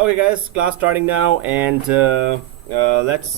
Okay, guys, class starting now, and let's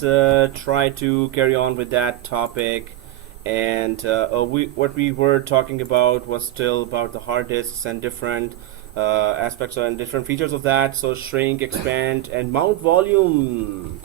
try to carry on with that topic. And what we were talking about was still about the hard disks and different aspects and different features of that. So shrink, expand, and mount volume.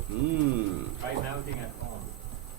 Try mounting at home.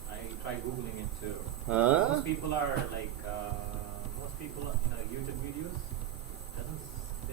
I tried googling it too. Huh? Most people are like, YouTube videos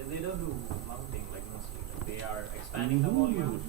they don't do mounting like mostly. Like they are expanding the volume.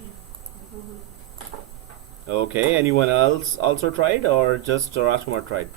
Okay, anyone else also tried, or just Rajkumar tried?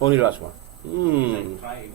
Only Rajkumar. I tried.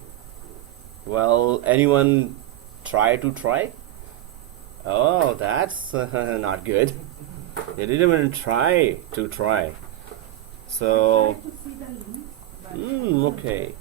Well, anyone try to try? Oh, that's not good. They didn't even try to try. So, okay.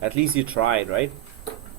At least you tried, right?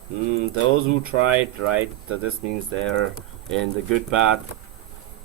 Those who tried, right? So this means they're in the good path.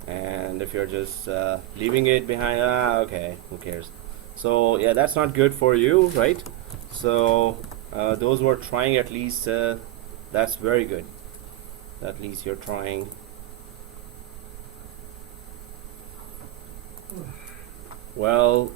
And if you're just leaving it behind, okay, who cares? So yeah, that's not good for you, right? So those who are trying, at least that's very good. At least you're trying. Well,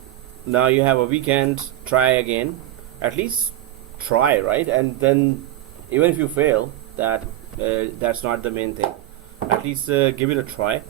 now you have a weekend. Try again. At least try, right? And then even if you fail, that's not the main thing. At least give it a try.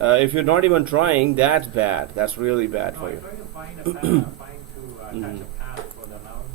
If you're not even trying, that's bad. That's really bad for you. I tried to find a attach a path for the mount,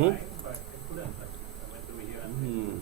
right? But it couldn't. Like, I went over here and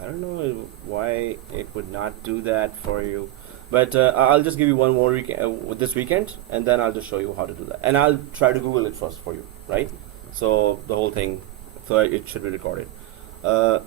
I don't know why it would not do that for you. But I'll just give you one more this weekend, and then I'll just show you how to do that. And I'll try to Google it first for you, right? So the whole thing, so it should be recorded. Let's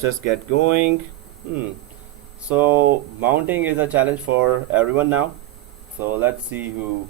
just get going. So mounting is a challenge for everyone now. So let's see who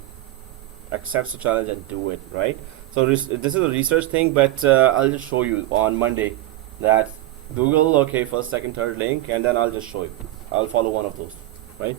accepts the challenge and do it, right? So this is a research thing, but I'll just show you on Monday that Google, okay, first, second, third link, and then I'll just show you. I'll follow one of those, right?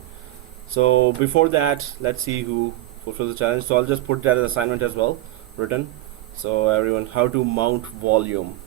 So before that, let's see who fulfills the challenge. So I'll just put that as assignment as well, written. So everyone, how to mount volume.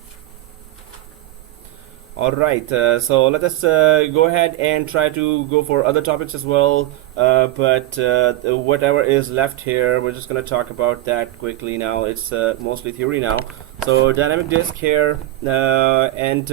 Alright, so let us go ahead and try to go for other topics as well, but whatever is left here, we're just going to talk about that quickly now. It's mostly theory now. So dynamic disk here, and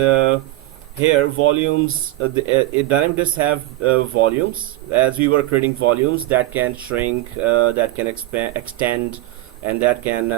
here volumes, dynamic disks have volumes, as we were creating volumes that can shrink, that can extend, and that can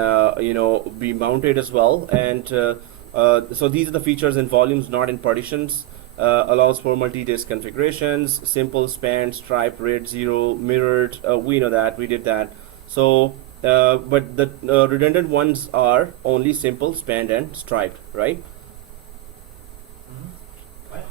be mounted as well. And so these are the features in volumes, not in partitions. Allows for multi-disk configurations, simple, span, stripe, RAID 0, mirrored. We know that, we did that. So, but the redundant ones are only simple, spanned, and striped, right?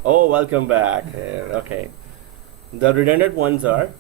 Oh, welcome back. Okay. The redundant ones are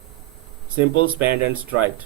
simple, spanned, and striped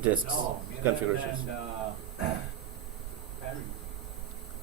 disks configurations.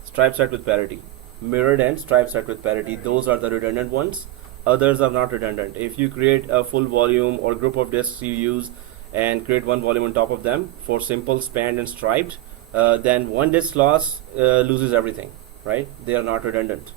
Stripe set with parity, mirrored and stripe set with parity. Those are the redundant ones. Others are not redundant. If you create a full volume or group of disks you use and create one volume on top of them for simple, spanned, and striped, then one disk loss loses everything, right? They are not redundant.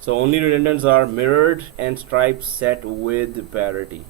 So only redundants are mirrored and stripe set with parity,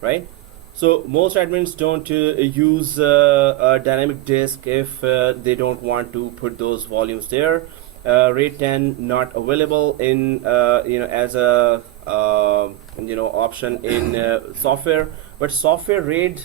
right? So most admins don't use a dynamic disk if they don't want to put those volumes there. RAID 10 not available in as a option in software, but software RAID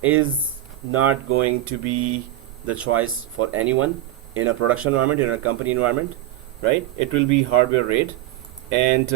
is not going to be the choice for anyone in a production environment, in a company environment, right? It will be hardware RAID, and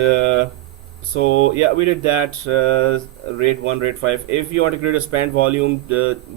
so yeah, we did that. RAID 1, RAID 5. If you want to create a span volume,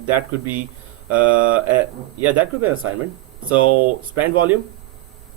that could be that could be an assignment. So span volume,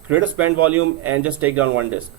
create a span volume and just take down one disk.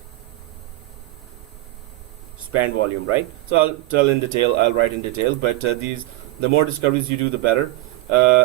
Span volume, right? So I'll tell in detail. I'll write in detail. But the more discoveries you do, the better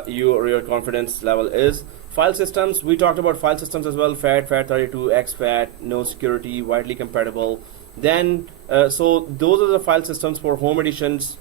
your confidence level is. File systems. We talked about file systems as well. FAT, FAT32, exFAT, no security, widely compatible. Then, so those are the file systems for home editions,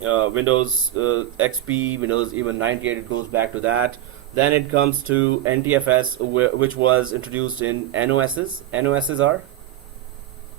Windows XP, Windows even 98, it goes back to that. Then it comes to NTFS, which was introduced in NOSs. NOSs are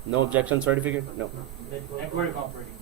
no objection certificate, no Network operating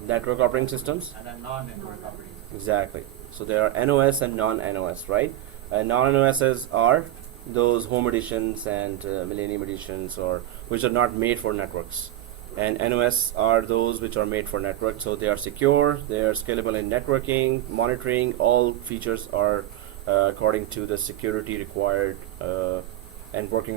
network operating systems. and then non-network operating. Exactly. So there are NOS and non-NOS, right? Non-NOSs are those home editions and Millennium editions, or which are not made for networks. And NOS are those which are made for networks. So they are secure, they are scalable in networking, monitoring. All features are according to the security required and working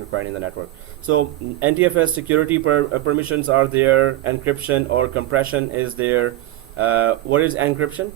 required in the network. So NTFS security permissions are there. Encryption or compression is there. What is encryption?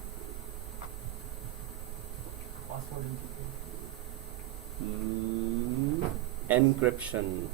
Password Encryption.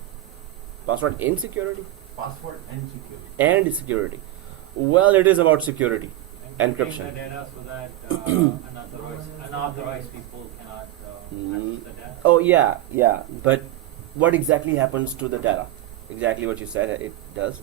Password insecurity Password and security. and security. Well, it is about security. Encrypting Encryption. the data so that unauthorized people cannot access the data. Oh yeah. But what exactly happens to the data? Exactly what you said it does.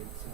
It's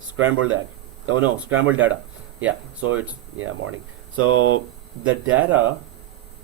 Scrambled that. Oh no, scrambled data. Yeah. So it's morning. So the data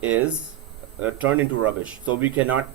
is turned into rubbish. So we cannot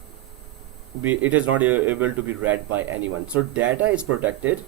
be. It is not able to be read by anyone. So data is protected.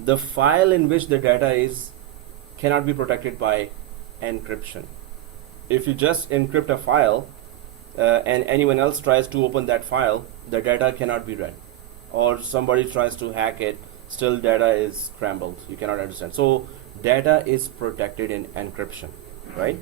The file in which the data is cannot be protected by encryption. If you just encrypt a file and anyone else tries to open that file, the data cannot be read, or somebody tries to hack it, still data is scrambled. You cannot understand. So data is protected in encryption, right?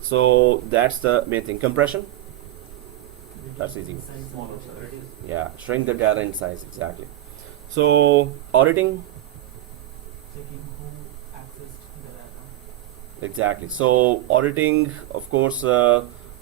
So that's the main thing. Compression, that's easy. smaller size. Yeah, shrink the data in size, exactly. So auditing, Checking who accessed the data. exactly. So auditing, of course,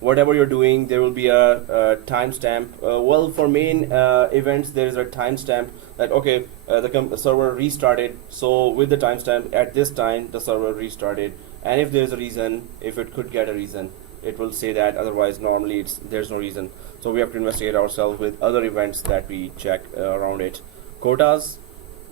whatever you're doing, there will be a timestamp. Well, for main events, there is a timestamp that okay, the server restarted. So with the timestamp at this time, the server restarted. And if there's a reason, if it could get a reason, it will say that. Otherwise, normally there's no reason. So we have to investigate ourselves with other events that we check around it. Quotas.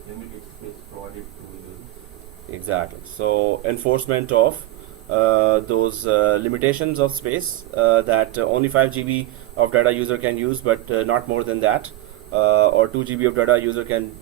Limited space provided to users. Exactly. So enforcement of those limitations of space that only 5 GB of data user can use, but not more than that, or 2 GB of data user can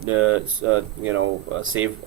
save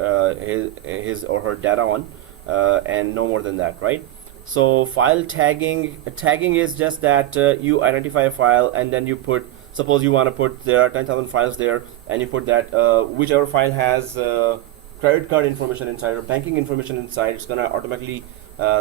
his or her data on, and no more than that, right? So file tagging is just that you identify a file and then you put. Suppose you want to put, there are 10,000 files there, and you put that whichever file has credit card information inside or banking information inside, it's gonna automatically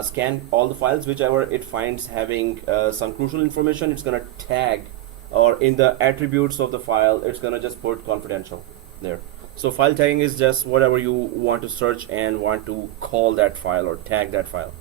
scan all the files. Whichever it finds having some crucial information, it's gonna tag, or in the attributes of the file, it's gonna just put confidential there. So file tagging is just whatever you want to search and want to call that file or tag that file.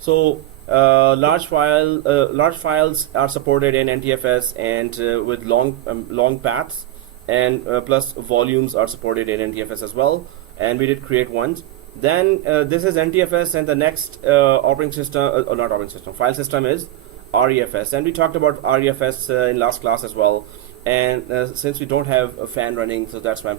So large files are supported in NTFS, and with long paths, and plus volumes are supported in NTFS as well. And we did create ones. Then this is NTFS, and the next operating system, not operating system, file system is REFS. And we talked about REFS in last class as well. And since we don't have a fan running, so that's why I'm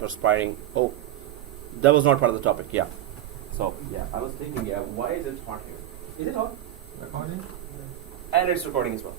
perspiring. Oh, that was not part of the topic. Yeah. So yeah, I was thinking, yeah, why is it hot here? Is it hot? Recording? And it's recording as well.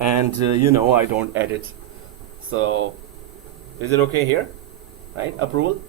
And I don't edit. So is it okay here? Right? Approval?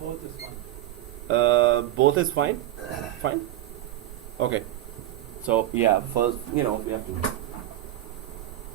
Both is fine. Both is fine? Fine? Okay. So yeah, first, we have to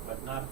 But not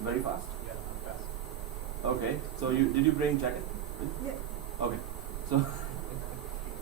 very fast. yeah, not fast. Okay. So did you bring jacket? Yeah. Okay. So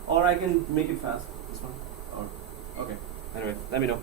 or I can make it fast. This one. Or okay. Anyway, let me know.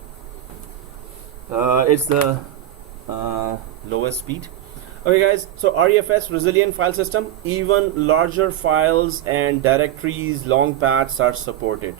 It's the lowest speed. Okay, guys. So REFS, resilient file system. Even larger files and directories, long paths are supported.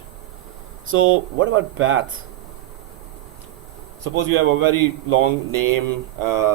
So what about path? Suppose you have a very long name,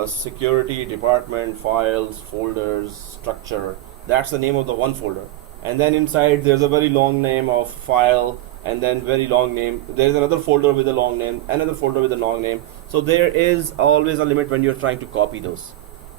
security department, files, folders, structure. That's the name of the one folder. And then inside there's a very long name of file, and then very long name. There's another folder with a long name, another folder with a long name. So there is always a limit when you're trying to copy those,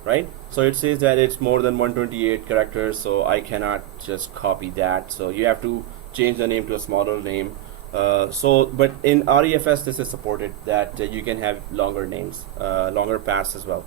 right? So it says that it's more than 128 characters, so I cannot just copy that. So you have to change the name to a smaller name. But in REFS, this is supported that you can have longer names, longer paths as well.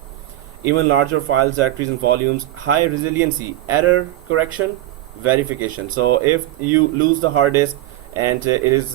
Even larger files, directories, and volumes, high resiliency, error correction, verification. So if you lose the hard disk and it is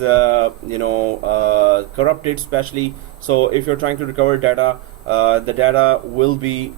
corrupted, especially, so if you're trying to recover data, the data will be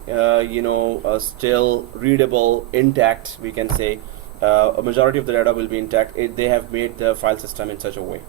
still readable, intact, we can say. A majority of the data will be intact. They have made the file system in such a way,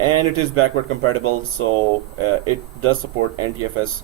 and it is backward compatible, so it does support NTFS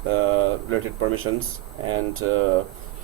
related permissions, and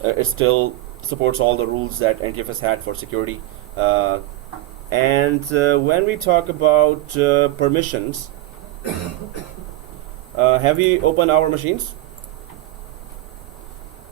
it still supports all the rules that NTFS had for security. And when we talk about permissions, have we opened our machines?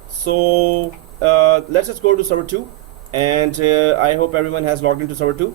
So let's just go to server 2, and I hope everyone has logged into server 2.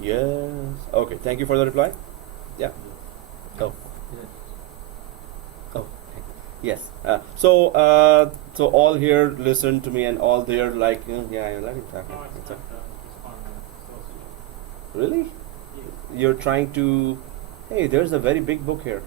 Yes. Okay, thank you for the reply. Yeah. Oh. Oh. Yes. So all here listen to me, and all there like, yeah, let him talk. No, it's It's not okay. responding so slow. Really? Yeah. You're trying to? Hey, there's a very big book here.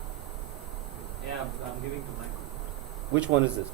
Yeah, I'm giving to Michael. Which one is this?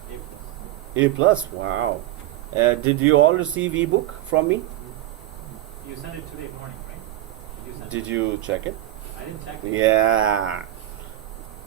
A+. A plus. Wow. Did you all receive ebook from me? You sent it today morning, right? Did you check it? I didn't check it. Yeah.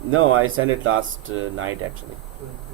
No, I sent it last night actually.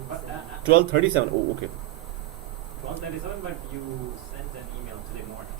But, 12:37. Oh, okay. 12:37, but you sent an email today morning,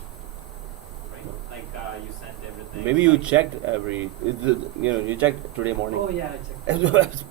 right? Like you sent everything. Maybe you checked you checked today morning. Oh yeah, I checked.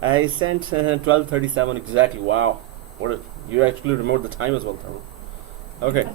I sent 12:37 exactly. Wow. You actually remembered the time as well, Tharun. Okay.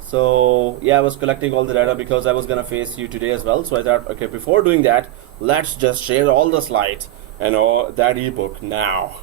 So yeah, I was collecting all the data because I was gonna face you today as well. So I thought, okay, before doing that, let's just share all the slides and that ebook now.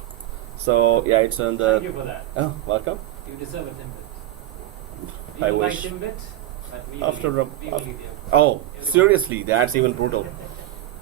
So yeah, it's on the. Thank you for that. Oh, welcome. You deserve a Timbit. I You wish. like Timbit, but we After will, a- we will after- give you. Oh, seriously, that's even brutal.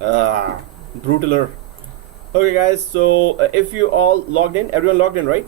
Brutaler. Okay, guys. So if you all logged in, everyone logged in, right?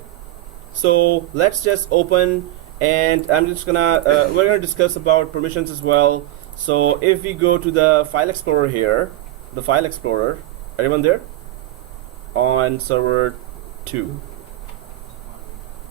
So let's just open, and I'm just gonna we're gonna discuss about permissions as well. So if we go to the file explorer here, the file explorer, everyone there? On server 2,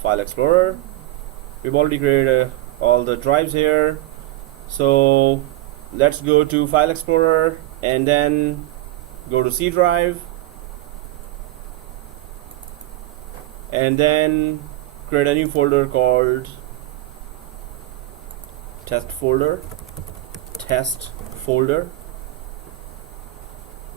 file explorer. We've already created all the drives here. So let's go to file explorer and then go to C drive, and then create a new folder called test folder.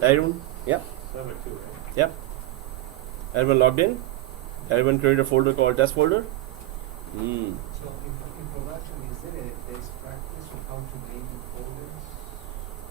Everyone? Yep. Server 2, right? Yep. Everyone logged in? Everyone created a folder called test folder? So in production, is there a best practice of how to name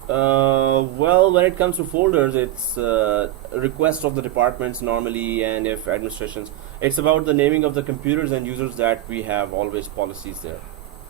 folders? Well, when it comes to folders, it's request of the departments normally, and if administrations, it's about the naming of the computers and users that we have always policies there.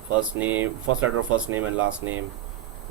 First letter of first name and last name,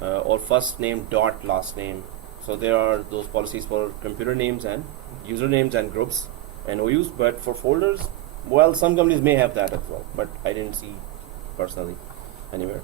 or first name dot last name. So there are those policies for computer names and usernames and groups and OUs. But for folders, well, some companies may have that as well, but I didn't see personally anywhere.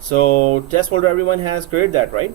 So test folder, everyone has created that, right?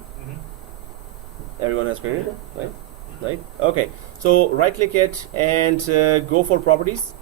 Everyone has created it, right? Right? Okay. So right click it and go for properties.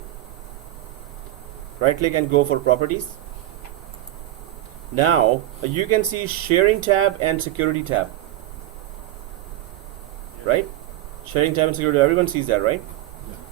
Right click and go for properties. Now you can see sharing tab and security tab. Right? Sharing tab and security, everyone sees that, right?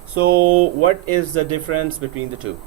So what is the difference between the two?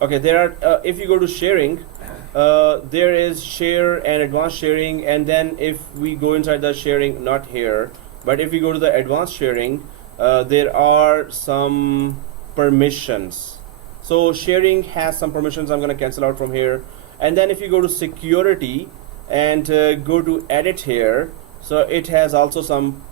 Okay, there are, if you go to sharing, there is share and advanced sharing, and then if we go inside the sharing, not here, but if we go to the advanced sharing, there are some permissions. So sharing has some permissions. I'm going to cancel out from here. And then if you go to security and go to edit here, so it has also some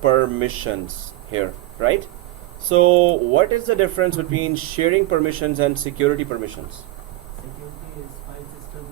permissions here, right? So what is the difference between sharing permissions and security permissions? Security is file system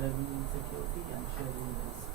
level security, and sharing is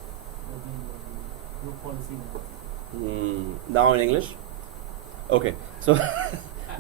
level group policy level. Now in English? Okay, so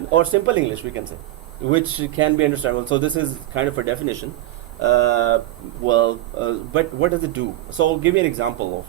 or simple English we can say, which can be understandable. So this is kind of a definition. But what does it do? So give me an example of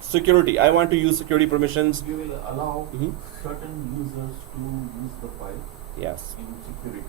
security. I want to use security permissions. You will allow Mhm. certain users to use the file Yes. in security,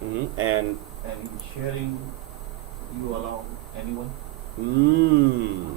And and in sharing, you allow anyone. No.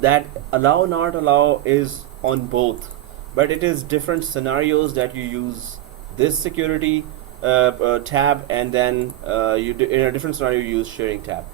That allow not allow is on both, but it is different scenarios that you use this security tab, and then in a different scenario you use sharing tab.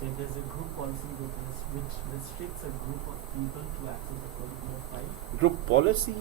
So if there's a group policy which restricts a group of people to access a particular file. Group policy.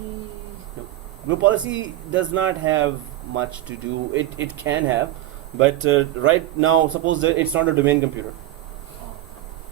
No. Group policy does not have much to do. It can have, but right now, suppose that it's not a domain computer.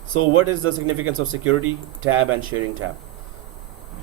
So what is the significance of security tab and sharing tab?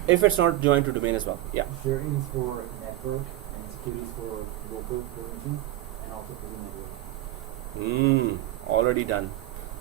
If it's not joined to domain as well, yeah. Sharing is for network and security is for local provision and also for the network. Already done.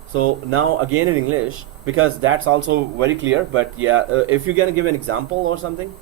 So now again in English, because that's also very clear. But yeah, if you're gonna give an example or something,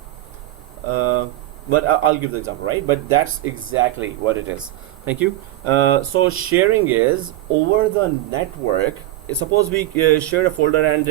but I'll give the example, right? But that's exactly what it is. Thank you. So sharing is over the network. Suppose we shared a folder, and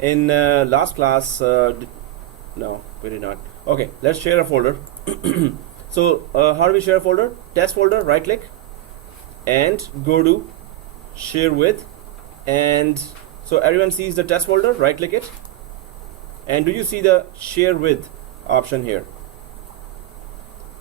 in last class, no, we did not. Okay, let's share a folder. So how do we share a folder? Test folder, right click, and go to share with, and so everyone sees the test folder, right click it, and do you see the share with option here?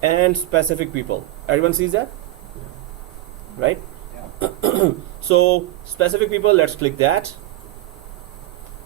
And specific people, everyone sees that, right? So specific people, let's click that,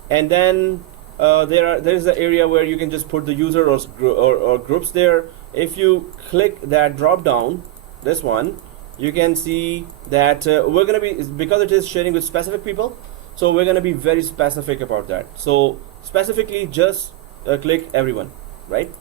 and then there is the area where you can just put the user or groups there. If you click that drop down, this one, you can see that we're gonna be, because it is sharing with specific people, so we're gonna be very specific about that. So specifically just click everyone, right?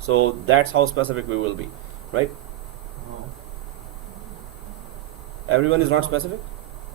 So that's how specific we will be, right? Everyone is not specific?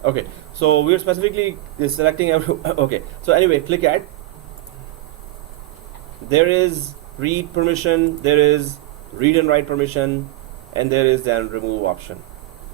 Okay, so we're specifically selecting okay, so anyway, click add. There is read permission, there is read and write permission, and there is then remove option,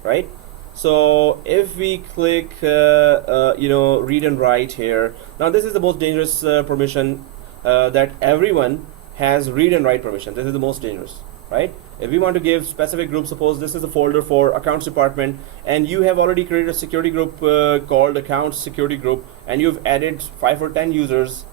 right? So if we click read and write here, now this is the most dangerous permission, that everyone has read and write permission. This is the most dangerous, right? If we want to give specific group, suppose this is a folder for accounts department, and you have already created a security group called accounts security group, and you've added 5 or 10 users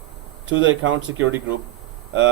to the account security group,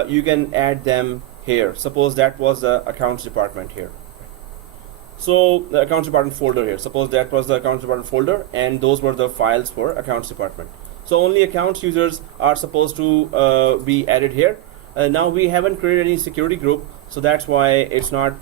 you can add them here. Suppose that was the accounts department here. So the accounts department folder here, suppose that was the accounts department folder, and those were the files for accounts department. So only accounts users are supposed to be added here. Now we haven't created any security group, so that's why it's not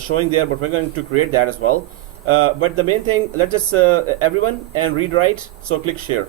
showing there, but we're going to create that as well. But the main thing, let's just everyone and read write. So click share.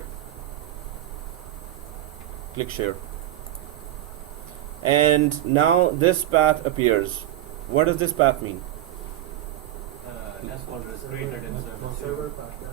Click share. And now this path appears. What does this path mean? Test folder is created in server.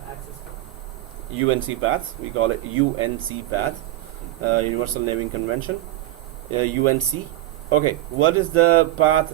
Access path. UNC path. We call it UNC path, Universal Naming Convention. UNC. Okay, what is the path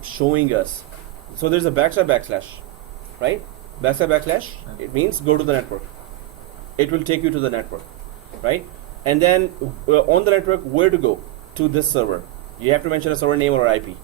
showing us? So there's a backslash, right? Backslash. It means go to the network. It will take you to the network, right? And then on the network, where to go? To this server. You have to mention a server name or IP.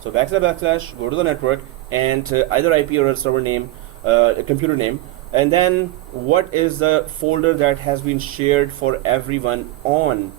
So backslash, go to the network, and either IP or a server name, a computer name, and then what is the folder that has been shared for everyone on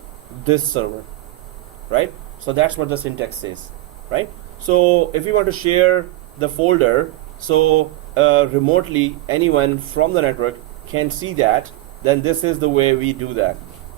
this server, right? So that's what the syntax says, right? So if we want to share the folder, so remotely anyone from the network can see that, then this is the way we do that.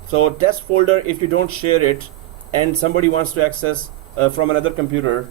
So test folder, if you don't share it and somebody wants to access from another computer,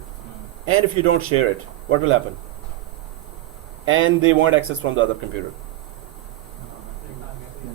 and if you don't share it, what will happen? And they want access from the other computer.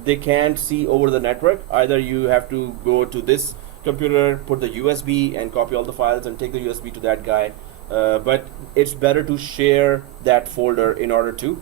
They can't see over the network. Either you have to go to this computer, put the USB and copy all the files and take the USB to that guy. But it's better to share that folder in order to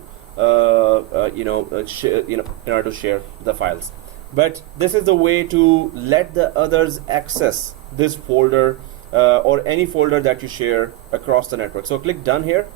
in order to share the files. But this is the way to let the others access this folder or any folder that you share across the network. So click done here.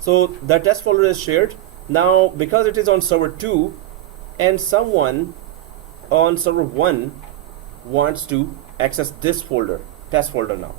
So the test folder is shared. Now because it is on server 2 and someone on server 1 wants to access this folder, test folder now.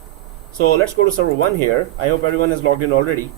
So let's go to server 1 here. I hope everyone has logged in already.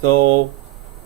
So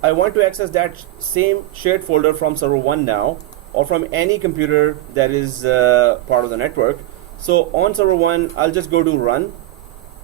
I want to access that same shared folder from server 1 now, or from any computer that is part of the network. So on server 1, I'll just go to run,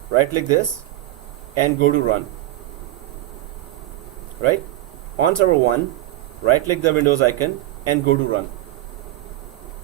right click this and go to run. Right? On server 1, right click the Windows icon and go to run.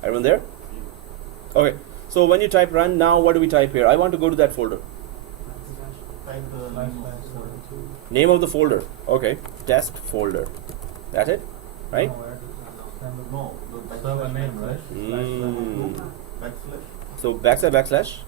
Everyone there? Okay. So when you type run, now what do we type here? I want to go to that folder. Type the Name of the folder. Okay. Test folder. That's it? Right? No, the server name, right? So backslash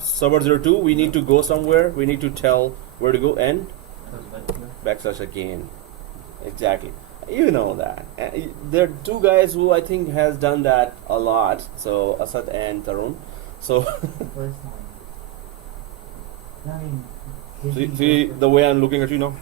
server 02. We need to go somewhere. We need to tell where to go and backslash again. Exactly. You know that. There are two guys who I think has done that a lot. So Asad and Tarun. So First time. I mean, see the way I'm looking at you now.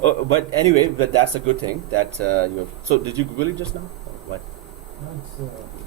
But anyway, but that's a good thing that you have. So did you Google it just now? Or what? no, it's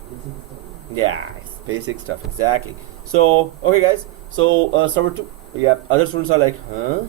basic stuff. Yeah, it's basic stuff, exactly. So, okay guys, so server 2, yeah, other students are like, huh?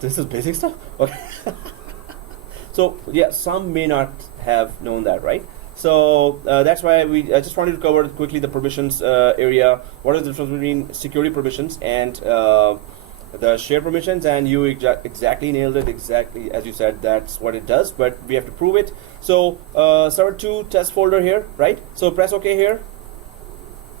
This is basic stuff? Okay. So, yeah, some may not have known that, right? So, that's why I just wanted to cover quickly the permissions area. What is the difference between security permissions and the share permissions? And you exactly nailed it, exactly as you said, that's what it does, but we have to prove it. So, server 2 test folder here, right? So, press OK here.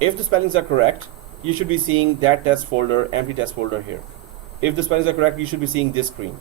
If the spellings are correct, you should be seeing that test folder, empty test folder here. If the spellings are correct, you should be seeing this screen.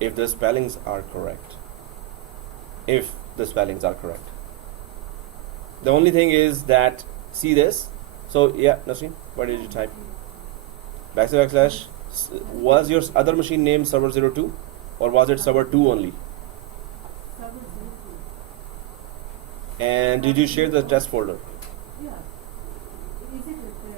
If the spellings are correct. If the spellings are correct. The only thing is that, see this? So, yeah, Nasreen, what did you type? Backslash. Was your other machine named server 02? Or was it server 2 only? And did you share the test folder?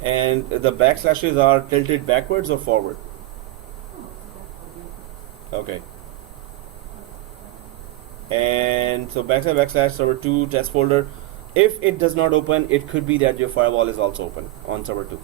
And the backslashes are tilted backwards or forward? Okay. And so backslash server 2 test folder. If it does not open, it could be that your firewall is also open on server 2.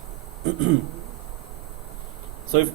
So if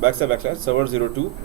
backslash server 02,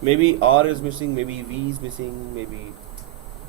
maybe R is missing, maybe V is missing, maybe.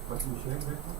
But you shared that one?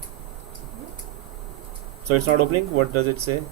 So it's not opening. What does it say?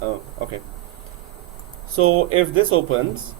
Oh, okay. So if this opens,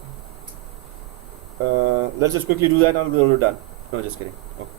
let's just quickly do that and we're done. No, just kidding. Okay.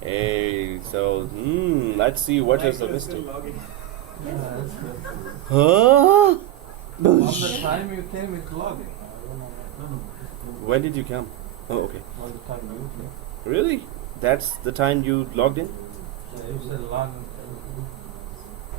Hey, so let's see what is the mistake. Huh? From the time you came, it's logging. When did you come? Oh, okay. All the time you came. Really? That's the time you logged in? Yeah, you said login.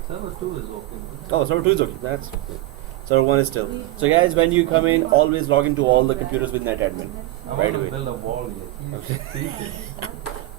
Server 2 is open. Oh, server 2 is okay. That's good. Server 1 is still. So guys, when you come in, always log into all the computers with NetAdmin. I Right want away. to build a wall here. Okay. Peeping.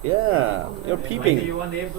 Yeah, you're Do peeping. you want the A++?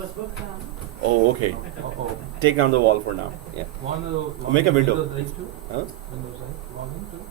Oh, okay. Uh-oh. Take down the wall for now. Yeah. Want to log Make a in window. Windows 8 too? Huh? Windows 8 login too?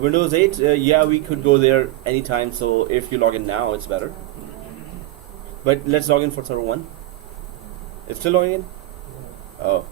Windows 8, yeah, we could go there anytime. So if you log in now, it's better. But let's log in for server 1. It's still logging in? Oh.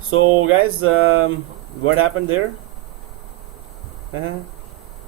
So guys, what happened there?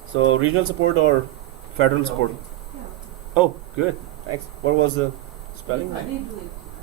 So regional support or federal support? Oh, good. Thanks. What was the spelling?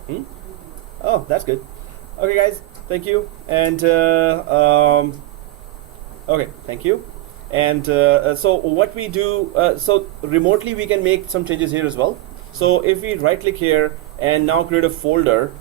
Hmm? Oh, that's good. Okay, guys. Thank you. And okay, thank you. And so what we do, so remotely we can make some changes here as well. So if we right click here and now create a folder,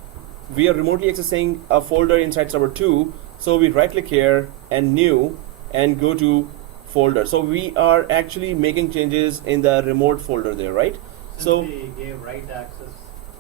we are remotely accessing a folder inside server 2. So we right click here and new and go to folder. So we are actually making changes in the remote folder there, right? Since So we gave write access,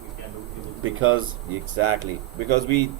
we can do it. because exactly, because we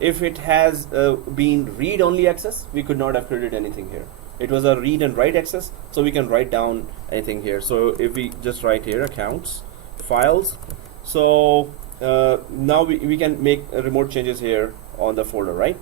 if it has been read-only access, we could not have created anything here. It was a read and write access, so we can write down anything here. So if we just write here accounts, files, so now we can make remote changes here on the folder, right?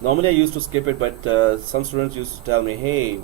Normally I used to skip it, but some students used to tell me, hey,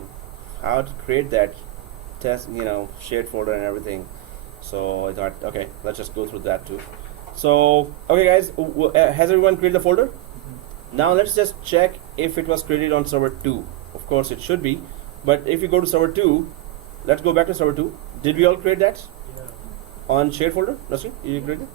how to create that test, shared folder and everything. So I thought, okay, let's just go through that too. So, okay guys, has everyone created the folder? Now let's just check if it was created on server 2. Of course it should be, but if you go to server 2, let's go back to server 2. Did we all create that Yeah. on shared folder? Nasri, you created it?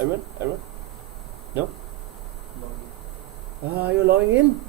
Everyone? No? You're logging in?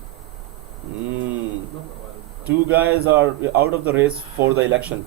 Two guys are out of the race for the election.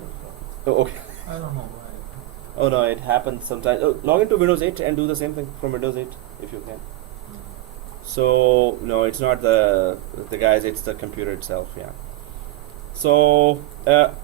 Oh, okay. I don't know why. Oh no, it happens sometimes. Oh, log into Windows 8 and do the same thing from Windows 8 if you can. So no, it's not the guys, it's the computer itself. Yeah. So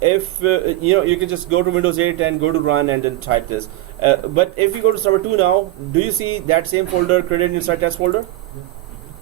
if you can just go to Windows 8 and go to run and then type this. But if you go to server 2 now, do you see that same folder created inside test folder?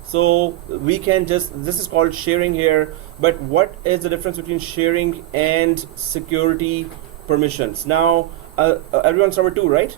So we can this is called sharing here. But what is the difference between sharing and security permissions? Now everyone server 2, right?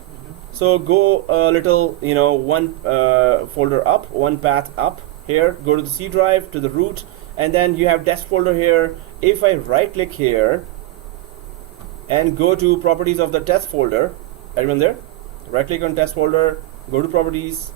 So go a little, one folder up, one path up here, go to the C drive, to the root, and then you have desk folder here. If I right click here and go to properties of the test folder, everyone there? Right click on test folder, go to properties.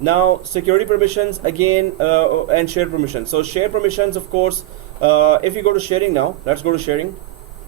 Now security permissions again and shared permissions. So share permissions, of course, if you go to sharing now, let's go to sharing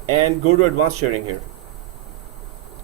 and go to advanced sharing here.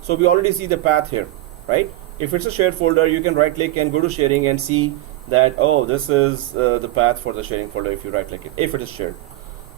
So we already see the path here, right? If it's a shared folder, you can right click and go to sharing and see that, oh, this is the path for the sharing folder if you right click it, if it is shared.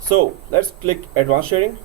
So let's click advanced sharing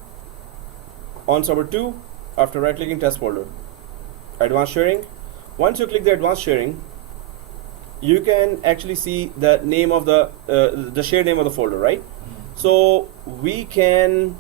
on server 2 after right clicking test folder. Advanced sharing. Once you click the advanced sharing, you can actually see the name of the shared name of the folder, right? So we can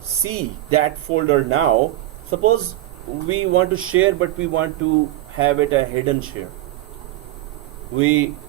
see that folder now. Suppose we want to share, but we want to have it a hidden share.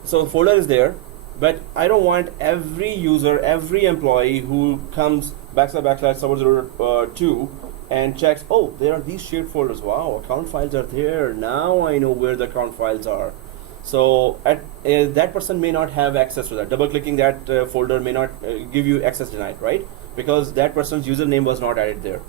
So folder is there, but I don't want every user, every employee who comes // server 02 and checks, oh, there are these shared folders. Wow, account files are there. Now I know where the account files are. So that person may not have access to that. Double clicking that folder may not give you access denied, right? Because that person's username was not added there.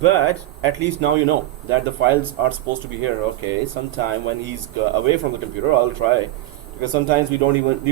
But at least now you know that the files are supposed to be here. Okay, sometime when he's away from the computer, I'll try. Because sometimes we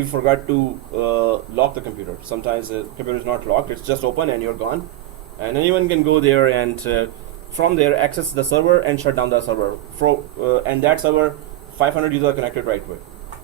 forgot to lock the computer. Sometimes the computer is not locked, it's just open and you're gone. And anyone can go there and from there access the server and shut down the server. And that server, 500 users are connected right away.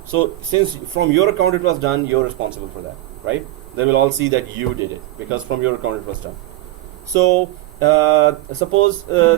So since from your account it was done, you're responsible for that, right? They will all see that you did it because from your account it was done. So suppose so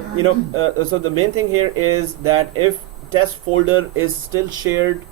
the main thing here is that if test folder is still shared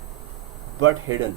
but hidden.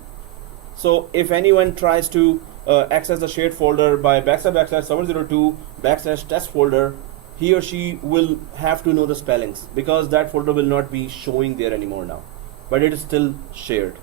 So if anyone tries to access the shared folder by // server 02 / test folder, he or she will have to know the spellings because that folder will not be showing there anymore now, but it is still shared.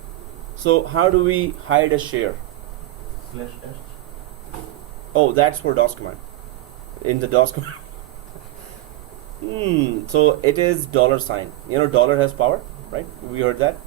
So how do we hide a share? /test. Oh, that's for DOS command. In the DOS command. So it is $sign. Dollar has power, right? We heard that.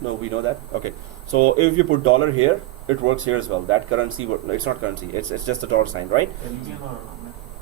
No, we know that. Okay. So if you put dollar here, it works here as well. That currency, no, it's not currency. It's just a $sign, right? Canadian or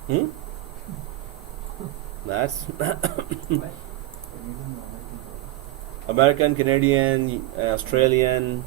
Hmm. That's American, Canadian, Australian.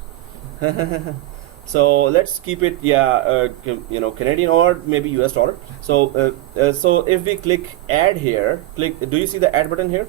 So let's keep it, Canadian or maybe US dollar. So so if we click add here, do you see the add button here?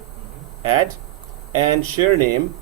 Add and share name.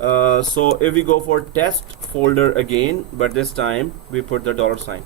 So if we go for test folder again, but this time we put the $sign.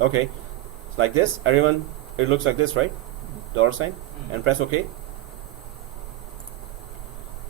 Okay, it's like this. Everyone, it looks like this, right? $sign, and press OK.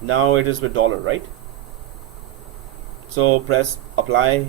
Now it is with dollar, right? So press apply.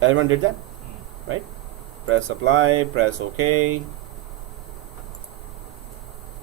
Everyone did that, right? Press apply, press OK,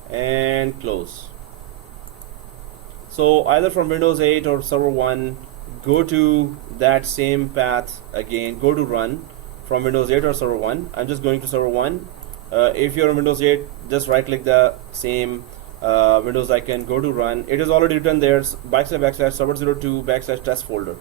and close. So either from Windows 8 or Server 1, go to that same path again, go to run from Windows 8 or Server 1. I'm just going to Server 1. If you're on Windows 8, just right click the same Windows icon, go to run. It is already written there, // server02 / test folder.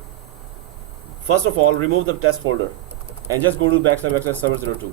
First of all, remove the test folder and just go to / server02.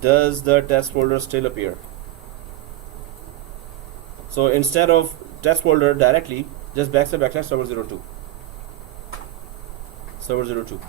Does the test folder still appear? So instead of test folder directly, just / server02. Server02.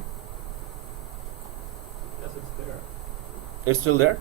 Yes, it's there. It's still there?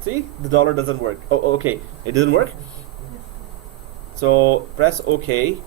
See, the dollar doesn't work. Oh, okay, it didn't work. So press OK,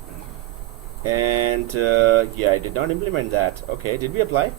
and yeah, I did not implement that. Okay, did we apply?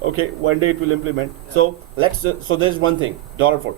Okay, one day it will implement. Yeah. So let's. So there's one thing, $4.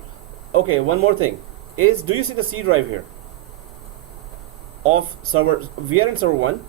Okay, one more thing is, do you see the C drive here? Of server, we are in server 1.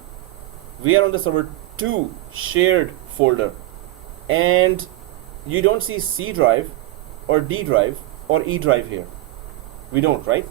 We are on the server 2 shared folder, and you don't see C drive or D drive or E drive here. We don't, right?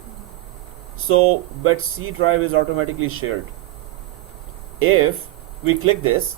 So, but C drive is automatically shared. If we click this,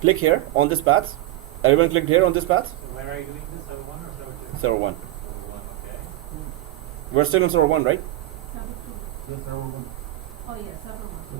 click here on this path. Everyone clicked here on this path? So where are you doing this? Server 1 or server 2? Server 1. Server 1, okay. We're still on server 1, right? Server two. Yes, server 1. Oh yeah, server one.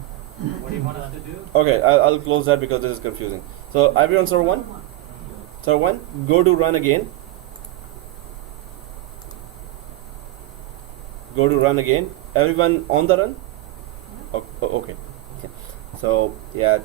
What do you want us to do? Okay, I'll close that because this is confusing. So, are we on server 1? Server 1, go to run again. Go to run again. Everyone on the run? Okay. So, yeah,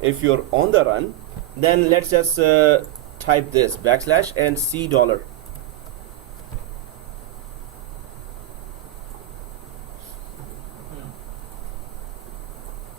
if you're on the run, then let's just type this / and C $.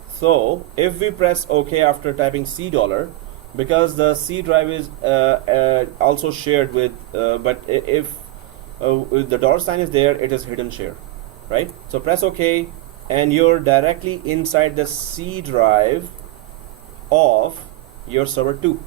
So if we press OK after typing C $, because the C drive is also shared with, but if the $sign is there, it is hidden share, right? So press OK, and you're directly inside the C drive of your server 2.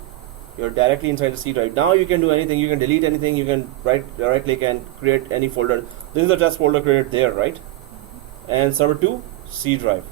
You're directly inside the C drive. Now you can do anything. You can delete anything. You can right click and create any folder. This is the test folder created there, right? And server 2, C drive.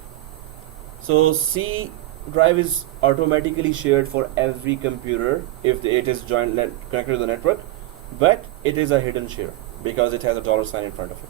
So C drive is automatically shared for every computer if it is connected to the network, but it is a hidden share because it has a $sign in front of it.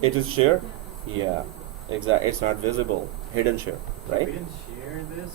It is shared? Yeah, exactly. It's not visible. Hidden share, So right? we didn't share this?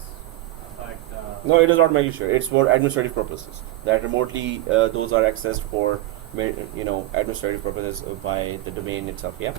In fact, No, it is automatically shared. It's for administrative purposes. That remotely, those are accessed for administrative purposes by the domain itself. Yeah.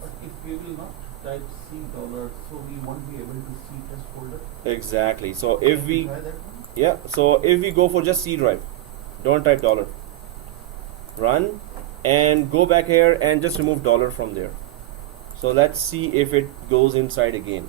But if we will not type C $, so we won't be able to see test folder. Exactly. So if we Try that one? Yeah, so if we go for just C drive, don't type $, run, and go back here and just remove $, from there. So let's see if it goes inside again,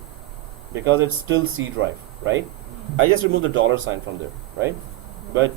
because it's still C drive, right? I just removed the $sign from there, right? But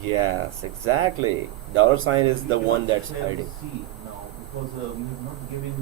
yes, exactly. $sign is We the cannot one that's share hiding. C now because we have not given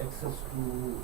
access to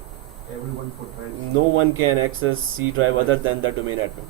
everyone for drive. No one can access C drive other than the domain admin.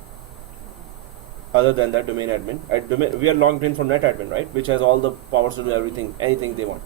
We are logged in from net admin, right? Which has all the powers to do everything, anything they want.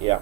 Yeah.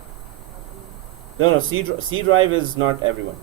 No, C drive is not everyone.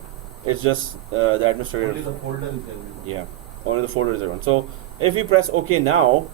It's just the administrator. Only the folder is everyone. Yeah, only the folder is everyone. So if we press OK now,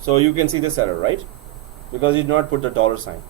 so you can see this error, right? Because you did not put the $sign,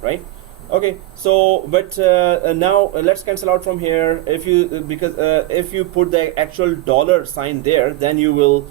right? Okay. So, but now let's cancel out from here. If you put the actual $sign there, then you will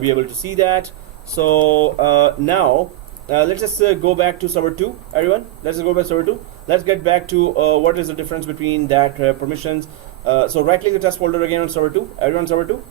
be able to see that. So now let's just go back to server 2, everyone. Let's just go back to server 2. Let's get back to what is the difference between that permissions. So right click the test folder again on server 2. Everyone on server 2?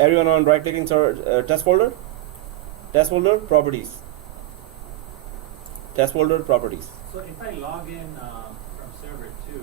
Everyone on right clicking server test folder? Test folder properties. Test folder properties. so if I log in from server 2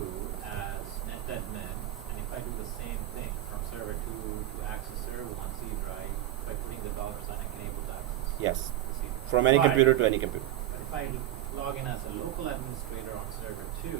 as netadmin, and if I do the same thing from server 2 to access server 1 C drive, by putting the $sign, I can able to access Yes. the C drive. From any Right. computer to any computer. But if I log in as a local administrator on server 2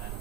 and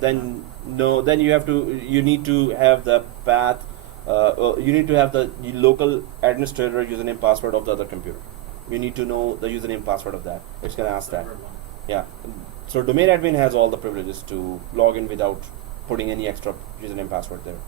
then no, then you need to have the path, you need to have the local administrator username password of the other computer. You need to know the username password of that. It's gonna ask that. Server one. Yeah. So domain admin has all the privileges to log in without putting any extra username password there.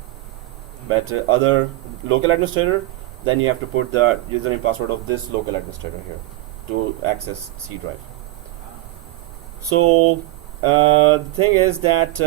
But other local administrator, then you have to put the username password of this local administrator here to access C drive. So the thing is that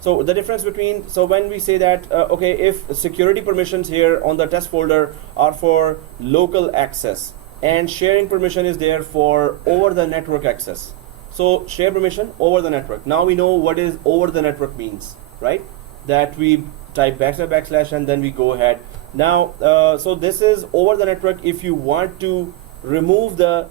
so the difference between, so when we say that okay, if security permissions here on the test folder are for local access and sharing permission is there for over the network access. So share permission over the network. Now we know what is over the network means, right? That we type \/ and then we go ahead. Now so this is over the network. If you want to remove the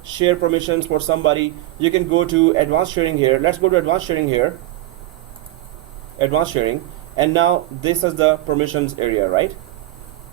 share permissions for somebody, you can go to advanced sharing here. Let's go to advanced sharing here. Advanced sharing, and now this is the permissions area, right?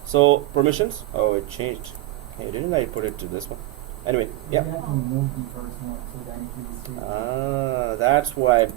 So permissions, oh, it changed. Hey, didn't I put it to this one? Anyway, yeah. You have to remove the first one so that it will stay. That's why,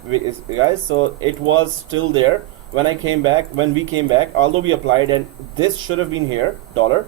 guys. So it was still there when I came back. When we came back, although we applied, and this should have been here. $.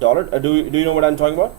Do you know what I'm talking about?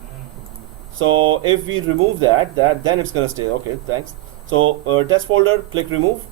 So if we remove that then it's gonna stay. Okay, thanks. So test folder, click remove.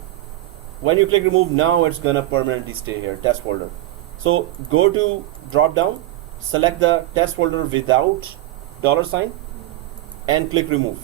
When you click remove, now it's gonna permanently stay here, test folder. So go to drop down, select the test folder without $, and click remove.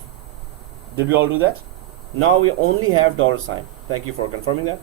Did we all do that? Now we only have $. Thank you for confirming that.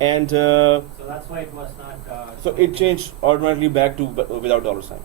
And So that's why it was not. so it changed automatically back to without $, Oh.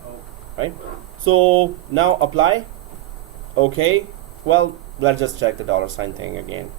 right? So now apply. Okay, well, let's just check the $sign thing again.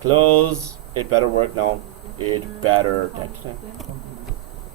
Close. It better work now. It better.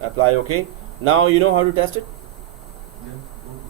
Apply. Okay. Now you know how to test it.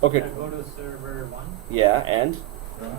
Okay. Go to server 1. Yeah, and And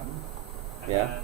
Yeah. then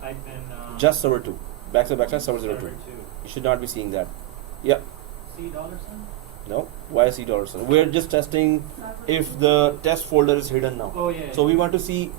type in. just server 2. / server 02. Server 2. You should not be seeing that. Yep. C $sign? No. Why C $? We're just testing if the test folder is hidden now. Oh yeah. So we want to see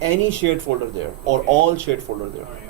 any shared folder there or all shared folder there. Alright.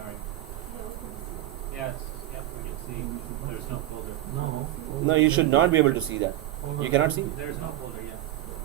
Yes. Yep. We can see. There's no folder. No. No, you should not be able to see that. You cannot see. There's no folder.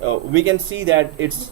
Yeah. We can see that it's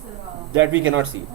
that we cannot see.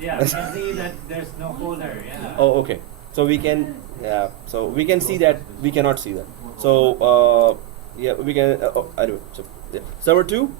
Yeah. We can see that there's no folder. Yeah. Oh, okay. So we can, yeah. So we can see that we cannot see that. So yeah, we can. Anyway, so yeah. Server 2,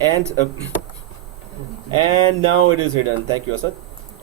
and now it is hidden. Thank you, Asad.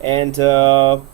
And so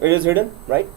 it is hidden, right?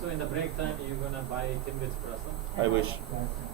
So in the break time, you're gonna buy Timbits Prasa? I wish.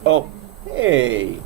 Oh, hey.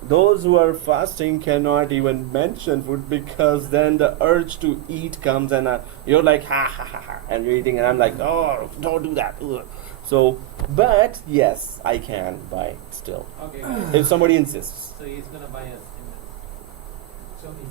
Those who are fasting cannot even mention food because then the urge to eat comes and you're like ha, and you're eating and I'm like, oh, don't do that. Ugh. So, but yes, I can buy still Okay. if somebody insists. So he's gonna buy us Timbits. So if you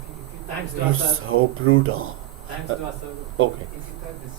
Thanks to You're us. so brutal. Thanks to us. Okay. if you type the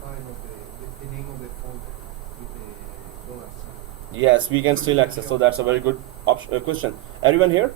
file of the name of the folder with the $sign. Yes, we can still access. So that's a very good question. Everyone here?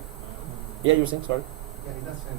Yeah, you were saying. Sorry. Yeah, it doesn't. I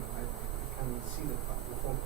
can see the folder.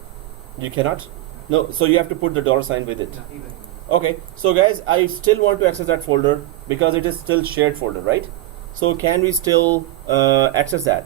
You cannot. No. So you have to put the $sign with it. Not even. Okay, so guys, I still want to access that folder because it is still shared folder, right? So can we still access that?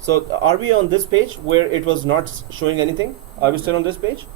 So are we on this page where it was not showing anything? Are we still on this page?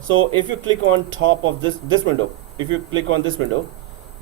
So if you click on top of this window, if you click on this window,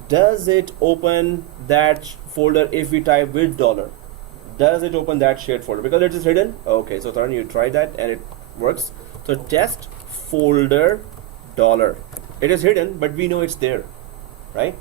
does it open that folder if we type with $? Does it open that shared folder? Because it is hidden. Okay, so Tarun, you try that and it works. So test folder $. It is hidden, but we know it's there, right?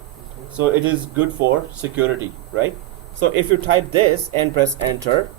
So it is good for security, right? So if you type this and press enter,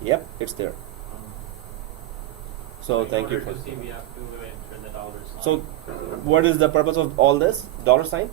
yep, it's there. So thank you for. To see, we have to enter the $sign. So what is the purpose of all this $sign?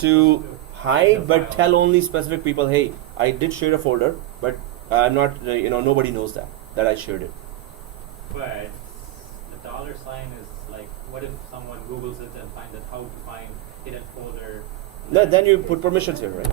To hide but tell only specific people, hey, I did share a folder, but I'm not, nobody knows that I shared it. But the $sign is like, what if someone Googles it and finds out how to find hidden folder? Then you put permissions here, right?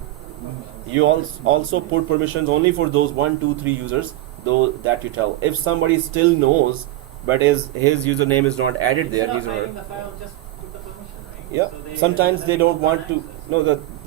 You also put permissions only for those 1, 2, 3 users, though that you tell. If somebody still knows, but his username is not added there, Instead he's of or her. hiding the file, just put the permission, right? Yeah. So they- Sometimes that they people don't want can't to. access. No,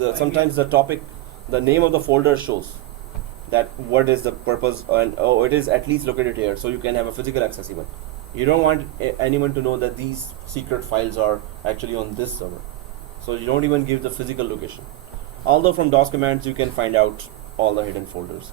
Right. sometimes the topic, the name of the folder shows that what is the purpose, and oh, it is at least located here, so you can have a physical access even. You don't want anyone to know that these secret files are actually on this server, so you don't even give the physical location. Although from DOS commands you can find out all the hidden folders,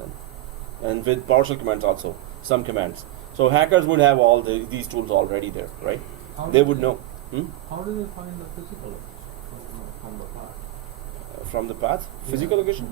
and with PowerShell commands also some commands. So hackers would have all these tools already there, right? How They do would know. How do they find the physical from the path? From the path, physical location.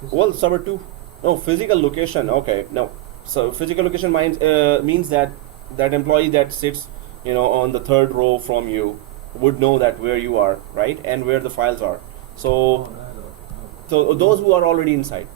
Physical. Well, server 2. No, physical location. Okay, no. So physical location means that employee that sits, on the third row from you would know that where you are, right, and where the files are. So, Oh, that, so those who are already inside.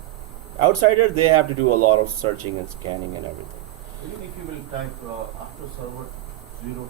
Outsider, they have to do a lot of searching and scanning and everything. Even if you will type after server 02,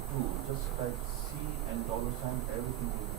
just type C and $sign, everything will be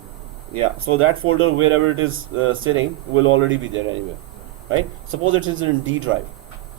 there. Yeah. So that folder, wherever it is sitting, will already be there anyway, right? Suppose it is in D drive,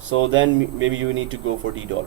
so then maybe you need to go for $,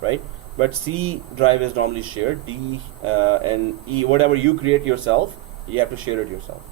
right? But C drive is normally shared. D and E, whatever you create yourself, you have to share it yourself,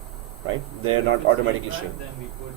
right? They're If not it's automatically C drive, shared. Then we put,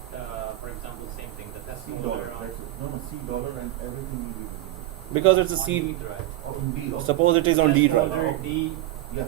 for example, same thing, the test C folder dollar, on, that's it. No, C dollar and everything will be visible. Because it's a on C. D drive. Oh, in D. Okay. Suppose it is on Test D drive. folder D, Yeah.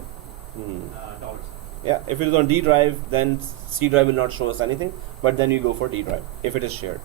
Hmm. $. Yeah, if it is on D drive, then C drive will not show us anything, but then you go for D drive if it is shared.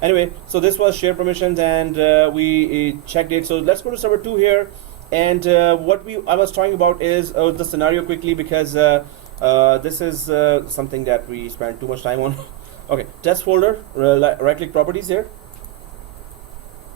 Anyway, so this was share permissions, and we checked it. So let's go to server 2 here, and what I was talking about is the scenario quickly, because this is something that we spent too much time on. Okay, test folder, right click properties here.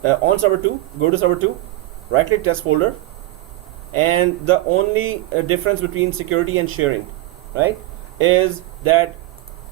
On server 2, go to server 2, right click test folder, and the only difference between security and sharing, right, is that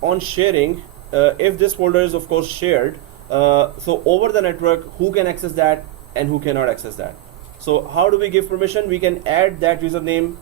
on sharing, if this folder is of course shared, so over the network, who can access that and who cannot access that. So how do we give permission? We can add that username,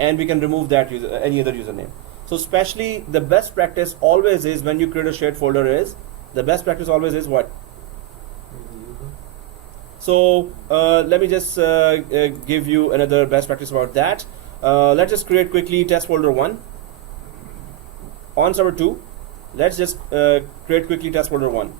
and we can remove that any other username. So especially the best practice always is, when you create a shared folder, is the best practice always is what? So let me just give you another best practice about that. Let's just create quickly test folder 1 on server 2. Let's just create quickly test folder 1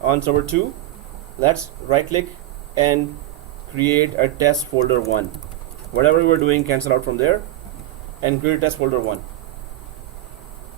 on server 2. Let's right click and create a test folder 1. Whatever we were doing, cancel out from there and create test folder 1.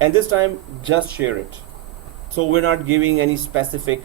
And this time just share it. So we're not giving any specific,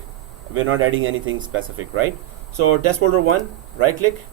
we're not adding anything specific, right? So test folder 1, right click,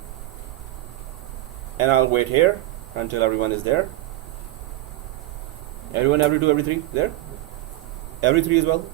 and I'll wait here until everyone is there. Everyone, every 2, every 3 there? Every 3 as well?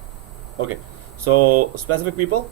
Okay, so specific people,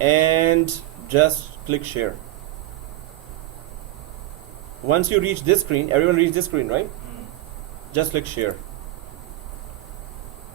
and just click share. Once you reach this screen, everyone reach this screen, right? Just click share,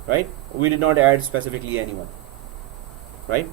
right? We did not add specifically anyone, right?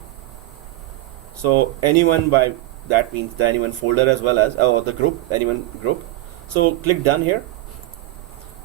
So anyone, by that means the anyone folder as well as the group, anyone group. So click done here.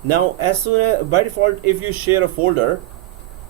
Now, as soon as, by default, if you share a folder,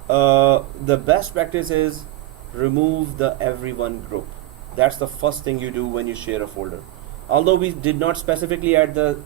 the best practice is remove the everyone group. That's the first thing you do when you share a folder. Although we did not specifically add the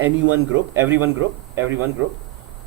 anyone group, everyone group,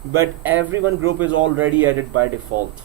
but everyone group is already added by default,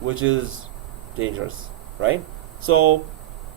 which is dangerous, right? So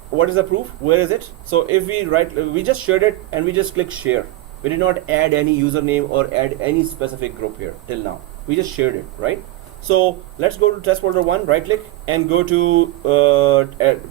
what is the proof? Where is it? So if we just shared it and we just click share. We did not add any username or add any specific group here till now. We just shared it, right? So let's go to test folder 1, right click, and go to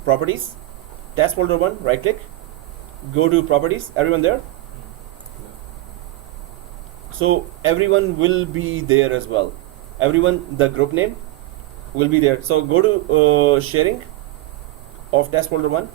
properties. Test folder 1, right click, go to properties. Everyone there? So everyone will be there as well. Everyone, the group name will be there. So go to sharing of test folder 1,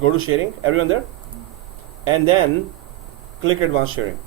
go to sharing, everyone there, and then click advanced sharing.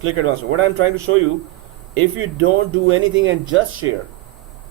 Click advanced sharing. What I'm trying to show you, if you don't do anything and just share,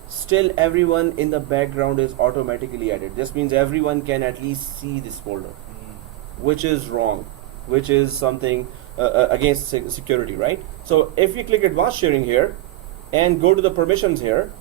still everyone in the background is automatically added. This means everyone can at least see this folder, which is wrong, which is something against security, right? So if you click advanced sharing here and go to the permissions here,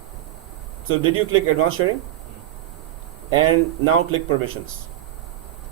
so did you click advanced sharing? And now click permissions.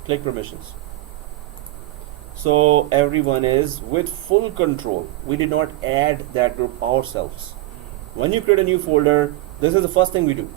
Click permissions. So everyone is with full control. We did not add that group ourselves. When you create a new folder, this is the first thing we do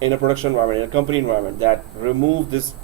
in a production environment, in a company environment, that remove this.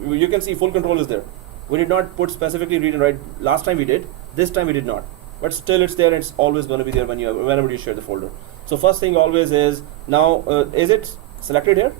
You can see full control is there. We did not put specifically read and write. Last time we did, this time we did not. But still it's there, and it's always going to be there whenever you share the folder. So first thing always is, now is it selected here?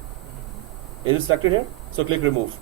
Is it selected here? So click remove.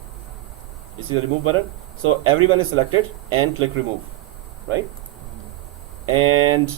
You see the remove button? So everyone is selected and click remove, right? And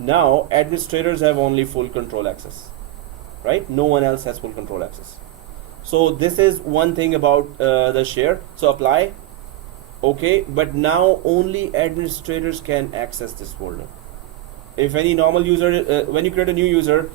now administrators have only full control access, right? No one else has full control access. So this is one thing about the share. So apply, okay, but now only administrators can access this folder. If any normal user, when you create a new user,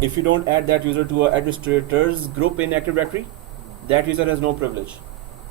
if you don't add that user to an administrators group in Active Directory, that user has no privilege,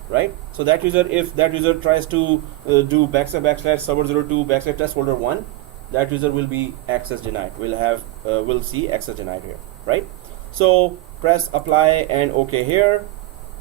right? So that user, if that user tries to do // server02 / test folder 1, that user will be access denied. Will see access denied here, right? So press apply and OK here.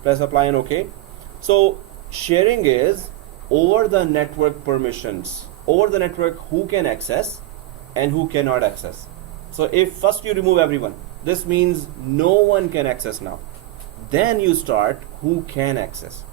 Press apply and OK. So sharing is over the network permissions, over the network who can access and who cannot access. So if first you remove everyone, this means no one can access now. Then you start who can access.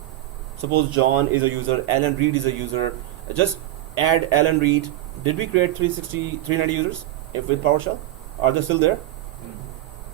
Suppose John is a user, Alan Reed is a user. Just add Alan Reed. Did we create 390 users with PowerShell? Are they still there?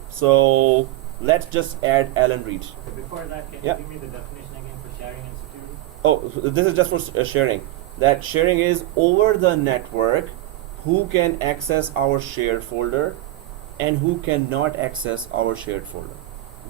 So let's just add Alan Reed. Before that, can Yeah. you give me the definition again for sharing and security? Oh, so this is just for sharing. That sharing is over the network who can access our shared folder and who cannot access our shared folder.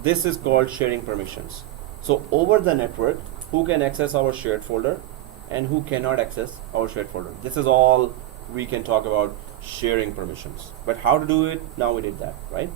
This is called sharing permissions. So over the network, who can access our shared folder and who cannot access our shared folder. This is all we can talk about sharing permissions. But how to do it? Now we did that, right?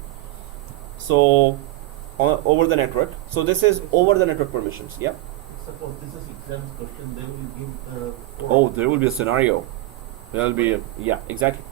So over the network. So this is over the network permissions. Yeah. Suppose this is exam question, they will give Oh, there will be a scenario. There will be yeah, exactly.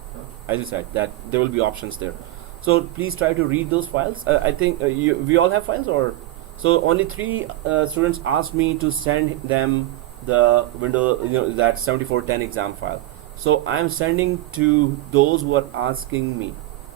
As you said, that there will be options there. So please try to read those files. I think we all have files, or so only 3 students asked me to send them the window, that 7410 exam file. So I am sending to those who are asking me.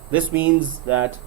This means that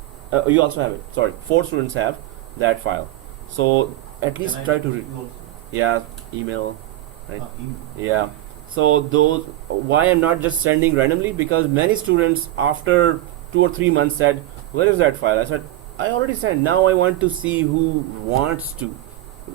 you also have it. Sorry, 4 students have that file. So at least try to read. Yeah, email, right? Yeah. So those, why I'm not just sending randomly, because many students after 2 or 3 months said, where is that file? I said, I already sent. Now I want to see who wants to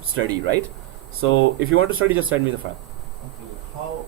study, right? So if you want to study, just send me the file. Okay, how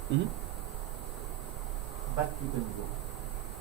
back you can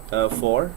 go For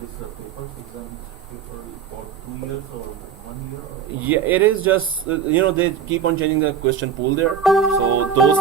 this papers, exam paper for 2 years or 1 year? Or yeah, it is just they keep on changing the question pool there. So those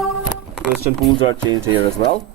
question pools are changed here as well.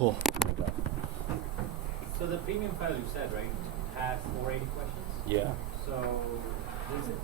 Oh my God. So the premium file you said, right, has 480 questions? Yeah. So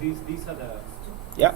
these are the... Yeah.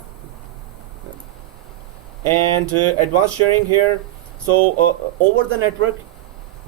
And advanced sharing here. So over the network,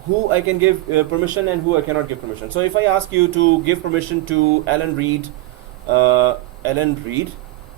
who I can give permission and who I cannot give permission. So if I ask you to give permission to Alan Reed,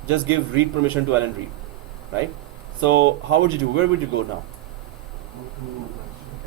just give read permission to Alan Reed, right? So how would you do? Where would you go now? go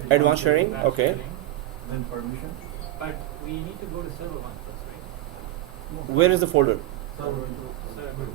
to Advanced sharing, okay. then permission. But we need to go to server 1 first, right? Where is the folder? Server Server 2.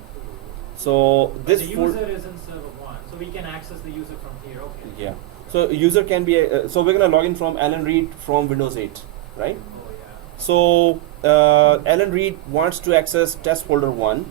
So But this the folder. user is in server 1, so we can access the user from here, okay. Yeah. So user can be so we're gonna log in from Alan Reed from Windows 8, right? Oh yeah. So Alan Reed wants to access test folder 1,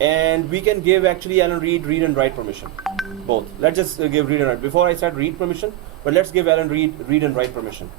and we can give actually Alan Reed read and write permission, both. Let's just give read and write. Before I start read permission, but let's give Alan Reed read and write permission.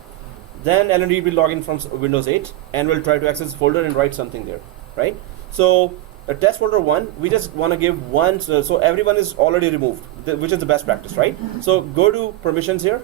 Then Alan Reed will log in from Windows 8 and will try to access the folder and write something there, right? So test folder 1, we just want to give one, so everyone is already removed, which is the best practice, right? So go to permissions here.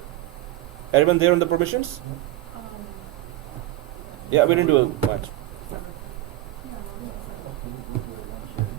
Everyone there on the permissions? Yeah, we didn't do much. Okay, go to advanced sharing.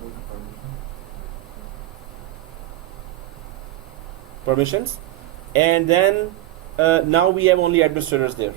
And go to permission. Permissions, and then now we have only administrators there.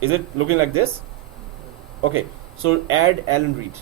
Is it looking like this? Okay, so add Alan Reed.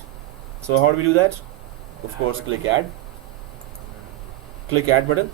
So how do we do that? Of course, click add. click add button.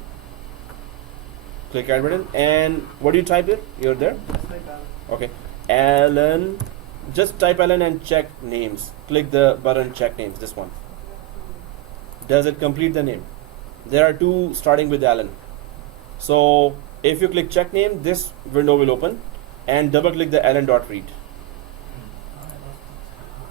Click add button, and what do you type here? You're there? Just like Alan. Okay. Alan. Just type Alan and check names. Click the button check names, this one. Does it complete the name? There are two starting with Alan. So if you click check name, this window will open, and double click the Alan.read.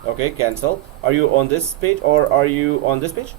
Okay, cancel. Are you on this page or are you on this page?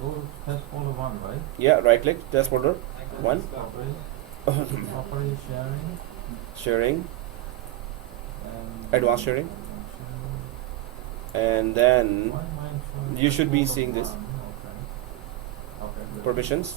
Go test folder 1, right? Yeah, right click, test folder. I got One. stuck. Property sharing Sharing, and advanced sharing, and then Why am I showing you should be folder seeing this. 1? Okay. permissions,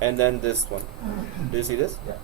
and then this one. Do you see this? Yeah.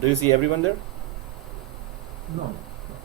Do you see everyone there? No.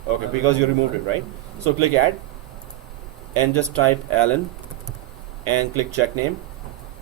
Okay, because you removed it, right? So click add and just type Alan and click check name.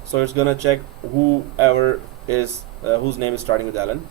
So it's gonna check whoever is whose name is starting with Alan.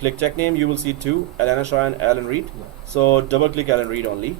Click check name, you will see two, Alana Shaw and Alan Reed. Yeah. So double click Alan Reed only.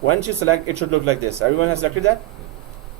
Once you select, it should look like this. Everyone has selected that?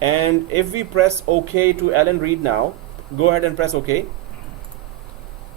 And if we press OK to Alan Reed now, go ahead and press OK.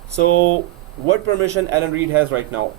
So what permission Alan Reed has right now?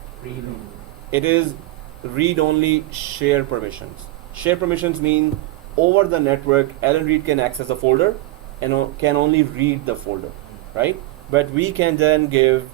It is read only share permissions. Share permissions mean over the network, Alan Reed can access the folder and can only read the folder, right? But we can then give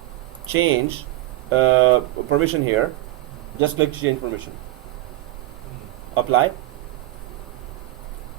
change permission here. Just click change permission. Apply.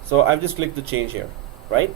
So I've just clicked the change here, right?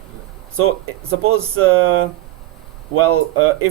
So suppose, if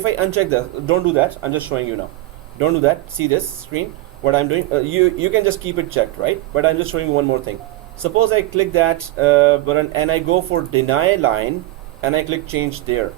I uncheck this, don't do that. I'm just showing you now. Don't do that. See this screen? What I'm doing? You can just keep it checked, right? But I'm just showing you one more thing. Suppose I click that button and I go for deny line and I click change there.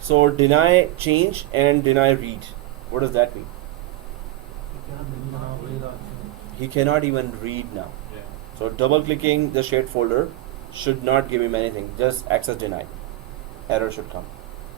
So deny change and deny read. What does that mean? He cannot even read now. Yeah. So double clicking the shared folder should not give him anything, just access denied. Error should come,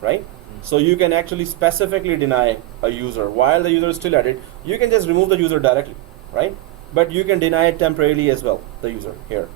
right? So you can actually specifically deny a user while the user is still at it. You can just remove the user directly, right? But you can deny it temporarily as well, the user here.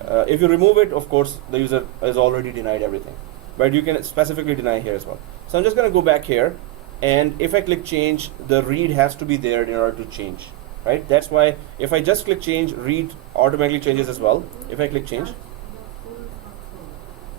If you remove it, of course, the user is already denied everything. But you can specifically deny here as well. So I'm just going to go back here, and if I click change, the read has to be there in order to change, right? That's why if I just click change, read automatically changes as well. If I click change,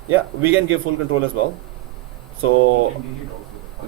yeah, we can give full control as well. So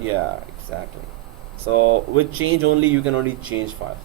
yeah, exactly. So with change only, you can only change files.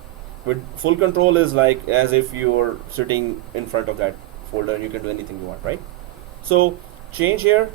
With full control is like as if you're sitting in front of that folder and you can do anything you want, right? So change here.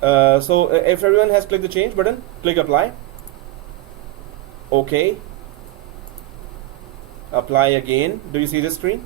So if everyone has clicked the change button, click apply. Okay. Apply again. Do you see this screen?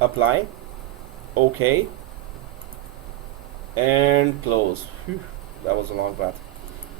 Apply. Okay. And close. Whew, that was a long path.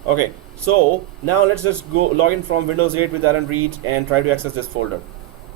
Okay, so now let's just go log in from Windows 8 with Alan Reed and try to access this folder.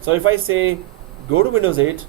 So if I say go to Windows 8,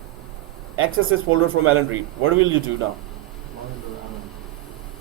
access this folder from Alan Reed, what will you do now?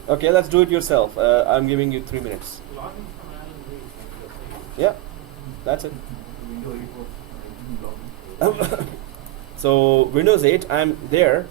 Okay, let's do it yourself. I'm giving you 3 minutes. Login from Alan Reed from Windows 8. Yeah, that's it. Windows 8 was login. So Windows 8, I'm there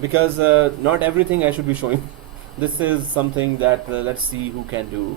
because not everything I should be showing. This is something that let's see who can do.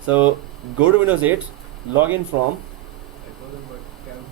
So go to Windows 8, log in from. It wasn't what Cam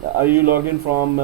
proposed. Are you logged in from?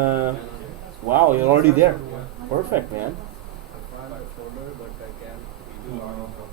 Wow, you're already there. Perfect, man. I found a folder, but I can't do log in from.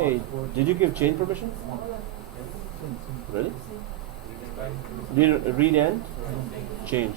Hey, did you give change permission? Really? Did you read and change?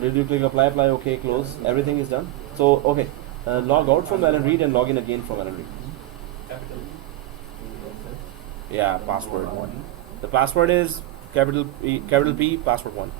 Did you click apply, okay, close? Everything is done. So okay, log out from Alan Reed and log in again from Alan Reed. Capital. Yeah, password 1. The password is capital P, password 1.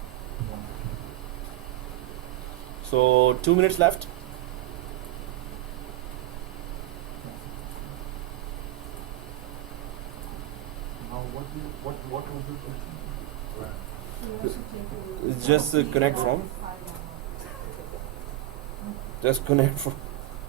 So 2 minutes left. Now what was the question? It's just connect from. Just connect from.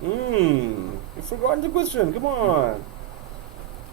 You forgot the question. Come on.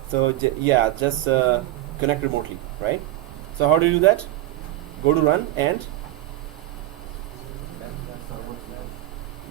So yeah, just connect remotely, right? So how do you do that? Go to run and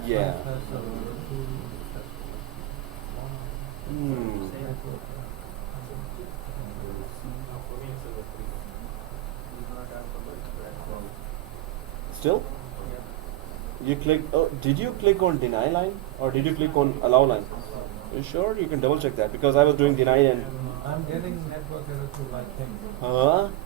Yeah. That's server 2. Hmm. For me, it's server 3. Still? You click. Oh, did you click on deny line or did you click on allow line? You sure? You can double check that because I was doing deny and. I'm getting network error through my thing.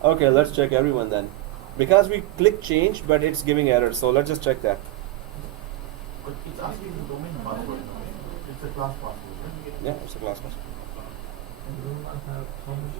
Okay, let's check everyone then. Because we click change, but it's giving error. So let's just check that. But it's asking the domain password. It's a class password. Right? Yeah, it's a class pass. And do not have some.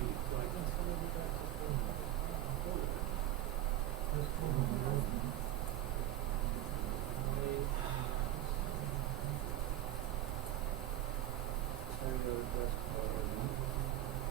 Just hold on.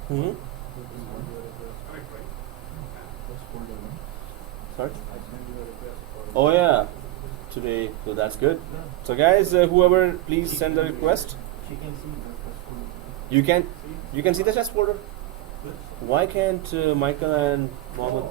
Hmm. Correct, right? Sorry. Oh yeah. Today, so that's good. So guys, whoever, please send the request. She can see the folder. You can see the test folder. Why can't Michael and Mohammed?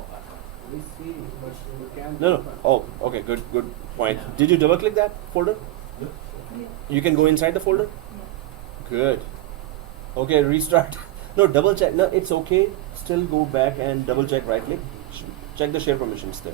We see, but we can't. No. Oh, okay. Good point. Did you double click that folder? Yeah. You can go inside the folder. Good. Okay, restart. No, double check. No, it's okay. Still go back and double check. Right click. Check the share permissions there.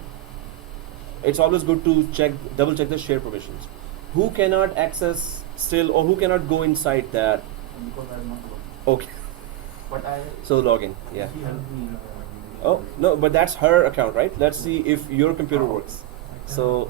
It's always good to double check the share permissions. Who cannot access still, or who cannot go inside that? Because I'm not working. Okay. But I. So login. Yeah. She helped me. Oh no, but that's her account, right? Let's see if your computer works. So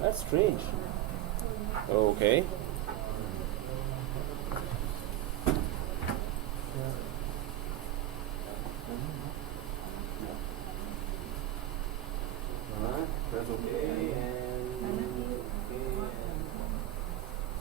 that's strange. Okay. That's okay.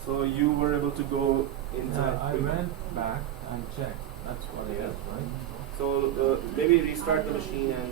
So you were able to go inside. Yeah, I went back and checked. That's what it is, right? So maybe restart the machine and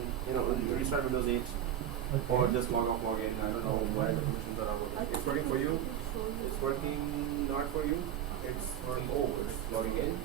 restart Windows 8 or just log off, log in. I don't know why the permissions are not working. It's working for you. It's working not for you. It's working. Oh, it's logging in.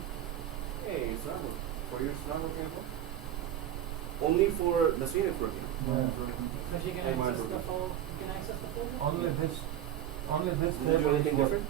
Hey, it's not working. For you, it's not working at all. Only for Nasreen it's working. So she can Hey, mine access the working. folder. You can access the folder. Only this. Only this. Did you do anything different?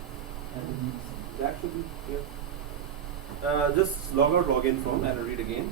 That should be here. Just log out, log in from and read again.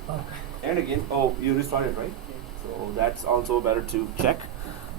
And again. Oh, you restarted, right? So that's also better to check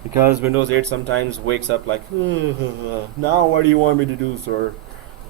because Windows 8 sometimes wakes up like, now what do you want me to do, sir?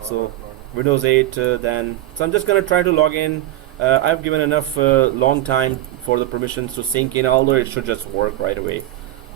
So Windows 8 then. So I'm just gonna try to log in. I've given enough long time for the permissions to sink in, although it should just work right away.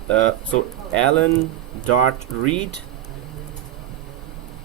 So Alan.read.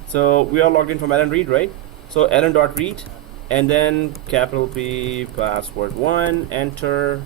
So we are logged in from Alan Read, right? So Alan.read and then capital P password 1, enter.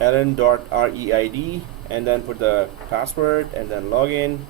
Alan.reid and then put the password and then log in.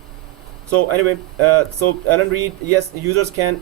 So anyway, so Alan Read, yes, users can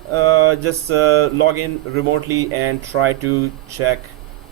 just log in remotely and try to check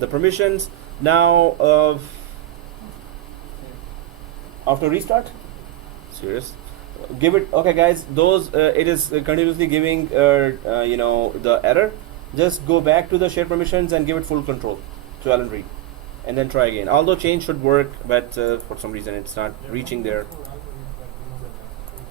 the permissions. Now, after restart, serious, give it. Okay, guys, those it is continuously giving the error. Just go back to the share permissions and give it full control to Alan Read, and then try again. Although change should work, but for some reason it's not reaching there.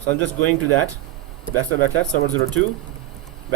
So I'm just going to that // server 02 /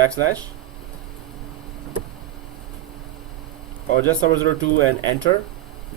or just server 02 and enter.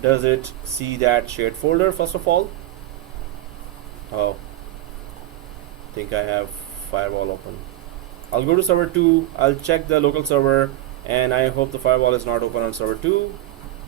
Does it see that shared folder first of all? Oh, I think I have firewall open. I'll go to server 2. I'll check the local server, and I hope the firewall is not open on server 2.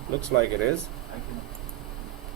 Looks like it is. I can.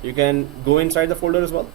You can go inside the folder as well.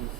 Yes.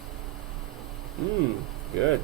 Good.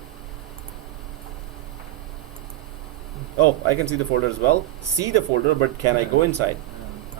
Oh, I can see the folder as well. See the folder, but can I go inside?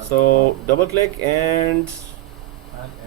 So double click and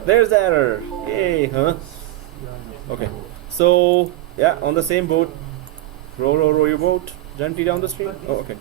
there's the error. Yay, huh? Okay. So yeah, on the same boat. Row your boat gently down the stream. Oh, okay.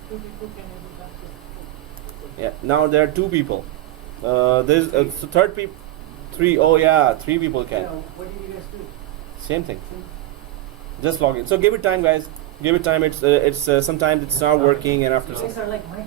Yeah. Now there are 2 people. There's the third people. 3. Oh yeah, 3 people can. What did you guys do? Same thing. Just log in. So give it time, guys. Give it time. It's sometimes it's not working, and after You some. guys are like micro.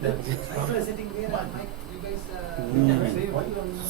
Michael is sitting there and Mike, you guys,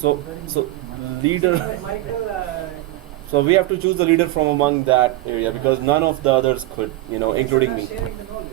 So leader. Michael, So we have to choose the leader from among that area because none of the others could, including me. sharing the knowledge.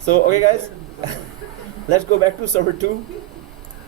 So okay, guys, let's go back to server 2.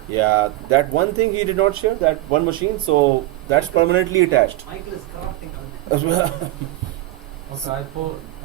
Yeah, that one thing he did not share, that one machine, so that's permanently attached. Michael is corrupting As well. Okay,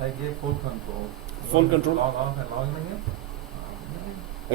I gave full control. Full control? Log off and log in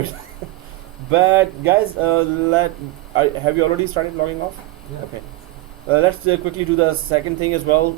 again? But guys, have you already started logging off? Yeah. Okay. Let's quickly do the second thing as well.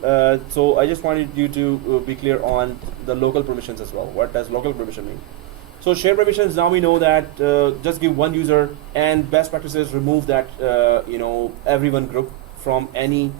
So I just wanted you to be clear on the local permissions as well. What does local permission mean? So shared permissions, now we know that just give one user, and best practices remove that everyone group from any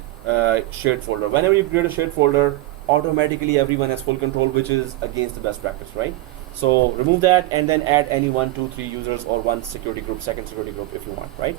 shared folder. Whenever you create a shared folder, automatically everyone has full control, which is against the best practice, right? So remove that and then add any 1, 2, 3 users or one security group, second security group if you want, right?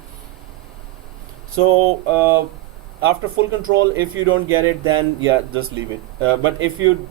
So after full control, if you don't get it, then yeah, just leave it. But if you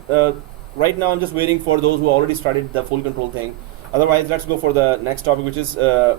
right now I'm just waiting for those who already started the full control thing. Otherwise, let's go for the next topic, which is the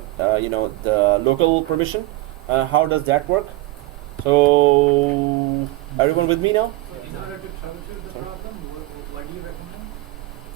local permission. How does that work? So everyone with me now? In order to troubleshoot the problem, what do you recommend?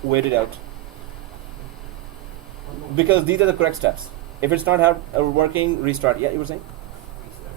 Wait it out. Because these are the correct steps. If it's not working, restart. Yeah, you were saying?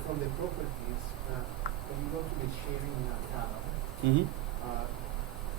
From the properties, when you go to the sharing tab, Mm-hmm.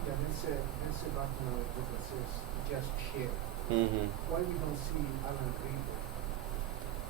there's a button over there that says just share. Mm-hmm. Why we don't see Alan Reed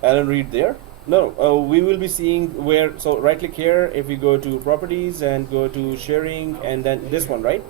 Alan Reed there? No, we will be seeing where, so right click here, if we go to properties and go to sharing and then this one, right?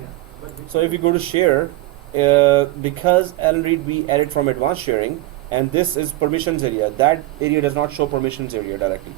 So if you go to share, because Alan Reed we added from advanced sharing, and this is permissions area, that area does not show permissions area directly.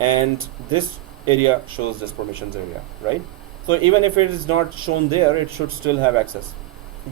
And this area shows this permissions area, right? So even if it is not shown there, it should still have access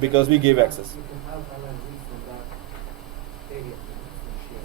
because we gave access. You can have Alan Reed from that area.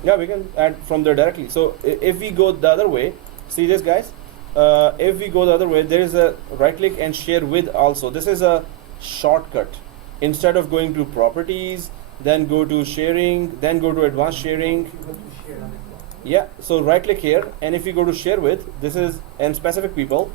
Yeah, we can add from there directly. So if we go the other way, see this guys, if we go the other way, there is a right click and share with also. This is a shortcut. Instead of going to properties, then go to sharing, then go to advanced sharing. If you go to share on the block, Yeah, so right click here, and if you go to share with, this is and specific people.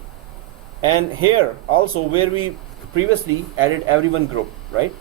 And here also where we previously added everyone group, right?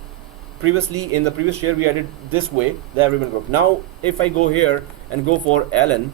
Previously in the previous share we added this way the everyone group. Now if I go here and go for Alan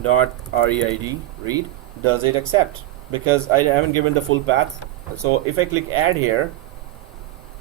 dot read, does it accept? Because I haven't given the full path. So if I click add here,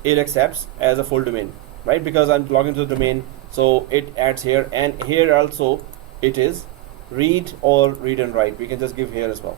it accepts as a full domain, right? Because I'm logging to the domain, so it adds here, and here also it is read or read and write. We can just give here as well,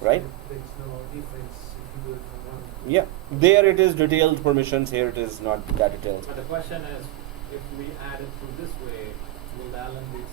right? there's no difference if you do it from one. Yeah, there it is detailed permissions, here it is not that detailed. But the question is, if we add it through this way, will Alan Reed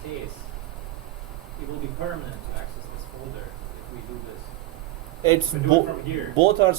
stays? It will be permanent to access this folder if we do this. It's We do it from here. both are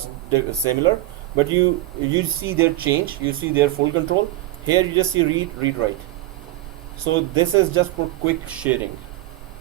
similar, but you see their change, you see their full control. Here you just see read write. So this is just for quick sharing,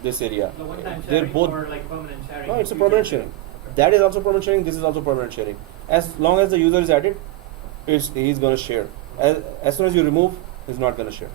this area. So one-time They're sharing both. or like permanent sharing? No, in it's a future? permanent sharing. That is also permanent sharing. This is also permanent sharing. As long as the user is added, he's gonna share. As soon as you remove, he's not gonna share.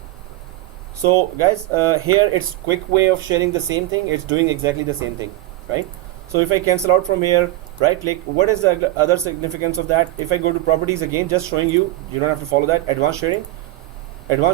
So guys, here it's quick way of sharing the same thing. It's doing exactly the same thing, right? So if I cancel out from here, right click. What is the other significance of that? If I go to properties again, just showing you, you don't have to follow that. Advanced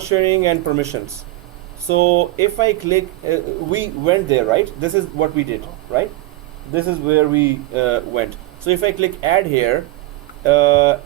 sharing and permissions. So if I click, we went there, right? This is what we did, right? This is where we went. So if I click add here, yeah,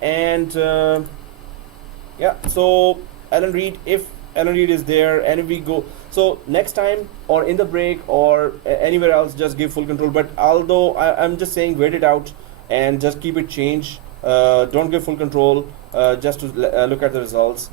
so Alan Reed, if Alan Reed is there, and if we go, so next time or in the break or anywhere else, just give full control. But although I'm just saying wait it out and just keep it changed, don't give full control, just to look at the results.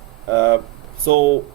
So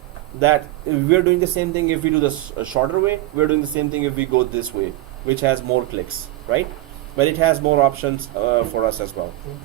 that we're doing the same thing if we do this shorter way, we're doing the same thing if we go this way, which has more clicks, right? But it has more options for us as well. Same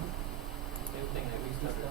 thing, I restarted.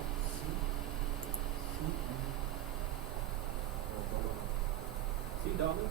See dollar?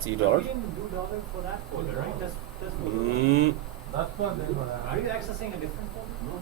$C. We didn't do dollar for that folder, right? That's folder. That's what they were Are you accessing a different folder?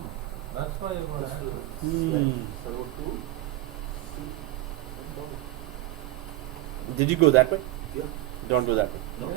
That's why it was Hmm. server 2. Did you go that way? Yeah. Don't go that way. No?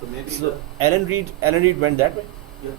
So maybe So Alan Reed went that way. yeah.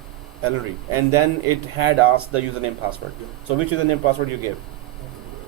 Alan Reed, and then it had asked the username password. Yeah. So which username password you gave?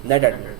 NetAdmin.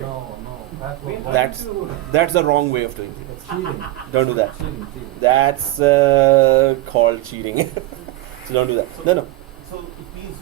No, that We was have That's to- that's the wrong way of doing things. It's cheating. Don't do that. Cheating. That's called cheating. So don't do that. No. So it means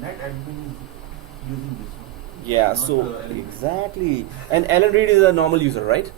net admin is using this one. Yeah. Not, So Alan Reed. exactly. And Alan Reed is a normal user, right?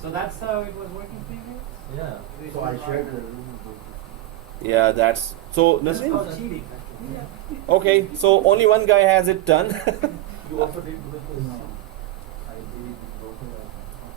So that's how it was working for you guys? Yeah. So I shared a room Yeah. That's so. This is Nasreen? called cheating, actually. Okay. So only one guy has it done. You also did with this? No. I did it with local.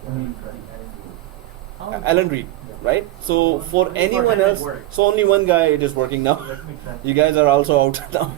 I mean, Alan Reed, right? So for Only for anyone him it else, works. so only one guy it is working now. Let me try. You guys are also out now.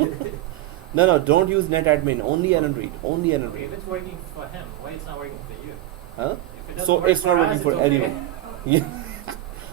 No, don't use NetAdmin. Only Alan Reed. Only Alan Okay, Reed. if it's working for him, why it's not working for you? Huh? If it doesn't So work it's not for working us, for it's okay. anyone. Yeah.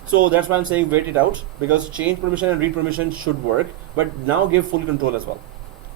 So that's why I'm saying wait it out, because change permission and read permission should work, but now give full control as well.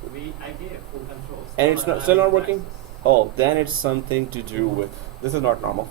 I gave full control. And it's not, I'm still not having working? access. Oh, then it's something to do with, this is not normal.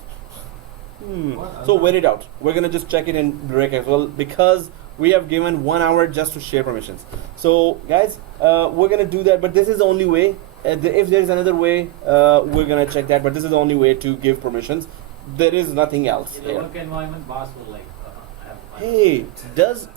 What So other- wait it out. We're gonna just check it in break as well, because we have given 1 hour just to share permissions. So guys, we're gonna do that, but this is the only way. If there is another way, we're gonna check that, but this is the only way to give permissions. There is nothing else In the here. work environment, boss will like, I have my Hey, does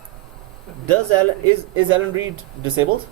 Alan is Alan Reed disabled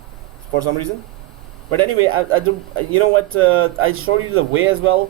for some reason? But anyway, I do. You know what? I showed you the way as well.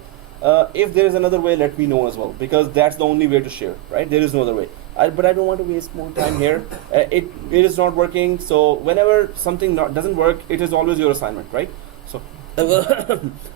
If there is another way, let me know as well, because that's the only way to share, right? There is no other way. But I don't want to waste more time here. It is not working. So whenever something doesn't work, it is always your assignment, right? So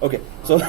okay. So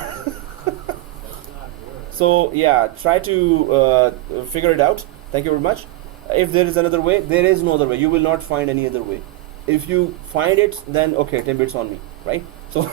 so yeah, try to figure it out. Thank you very much. If there is another way, there is no other way. You will not find any other way. If you find it, then okay, 10 bits on me, right? So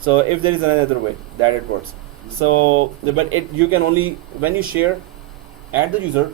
so if there is another way that it works. So but you can only, when you share, add the user,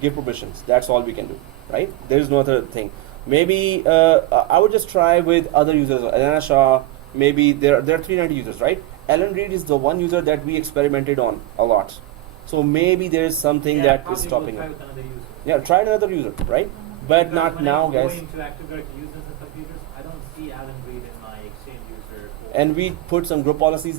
give permissions. That's all we can do, right? There is no other thing. Maybe I would just try with other users. Alana Shah, maybe there are 390 users, right? Alan Reed is the one user that we experimented on a lot. So maybe there is something that is stopping try it. with another user. Yeah, try another user, right? But Because not when now, I'm guys. going to Active Directory users and computers, I don't see Alan Reed in my Exchange user. And we put some group policies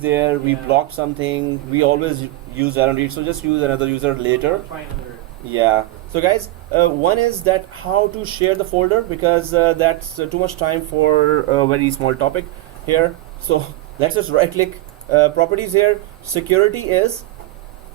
there. We Yeah. blocked something. We always use Alan Reed. So just use another user later. Try another. Yeah. So guys, one is that how to share the folder, because that's too much time for a very small topic here. So let's just right click properties here. Security is,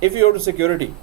if you go to security,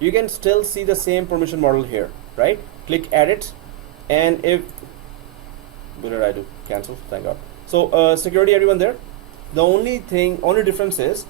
you can still see the same permission model here, right? Click edit, and if, what did I do? Cancel, thank God. So security, everyone there? The only difference is,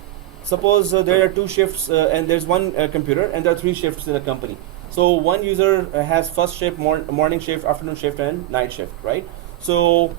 suppose there are 2 shifts and there's one computer and there are 3 shifts in a company. So one user has first shift, morning shift, afternoon shift, and night shift, right? So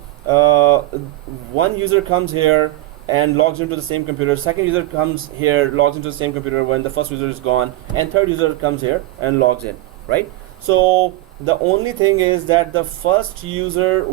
one user comes here and logs into the same computer. Second user comes here, logs into the same computer when the first user is gone, and third user comes here and logs in, right? So the only thing is that the first user,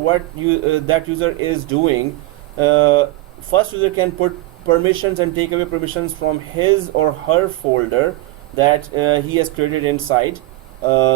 that user is doing, first user can put permissions and take away permissions from his or her folder that he has created inside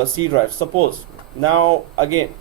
C drive. Suppose now again,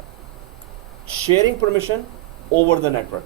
sharing permission over the network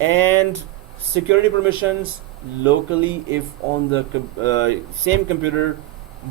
and security permissions locally. If on the same computer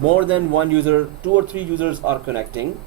more than one user, 2 or 3 users are connecting,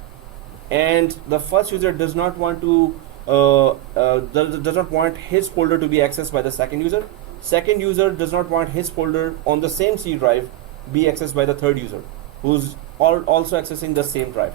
and the first user does not want to does not want his folder to be accessed by the second user. Second user does not want his folder on the same C drive be accessed by the third user, who's also accessing the same drive.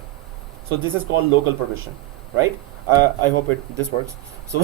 So this is called local permission, right? I hope this works. So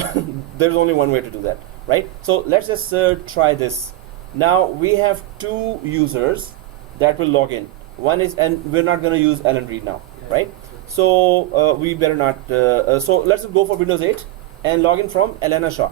there's only one way to do that, right? So let's just try this. Now we have 2 users that will log in. One is, and we're not going to use Alan Reed now, right? So we better not. So let's go for Windows 8 and log in from Alana Shah.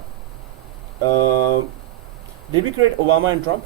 Did we create Obama and Trump?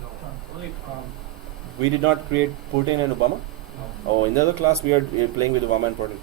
No, only Trump. We did not create Putin and Obama. Oh, in the other class we are playing with Obama and Putin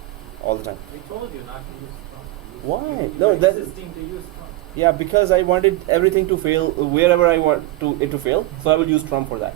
all the time. We told you not to use Trump. Why? You No, were that- insisting to use Trump. Yeah, because I wanted everything to fail wherever I want it to fail. So I will use Trump for that.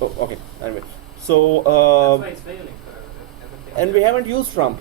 Oh, okay. Anyway, so That's why it's failing for everything. and we haven't used Trump.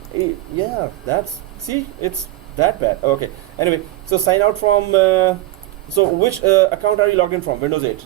Yeah, that's see, it's that bad. Okay. Anyway, so sign out from. So which account are you logged in from? Windows 8.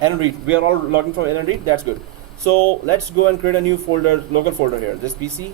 And read. We are all logged in from and read. That's good. So let's go and create a new folder, local folder here. This PC,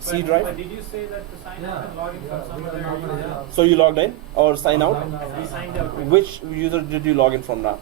C But drive. did you say that to sign Yeah. up and log in from some we other are logged in, user? yeah. So you logged in or sign out? We signed out. Which user did you log in from now?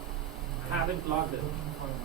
Haven't logged in.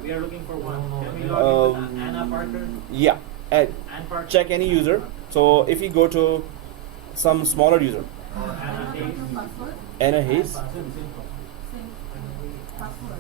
We are looking for one. No, Can we no, log in with Anna Parker? Yeah. Ann Parker? Check any user. So if you go to some smaller user, Or Anna Hayes? Password, Anna Hayes, same password,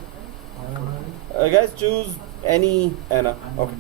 right? guys choose any Anna. Okay.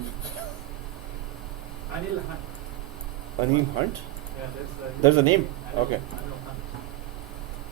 Anil Hunt. Anil Hunt. Yeah, There's a name. Anil- Okay. Anil Hunt.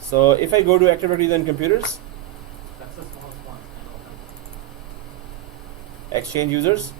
So if I go to Active Directory then computers, That's the smallest one. Anil Hunt. exchange users,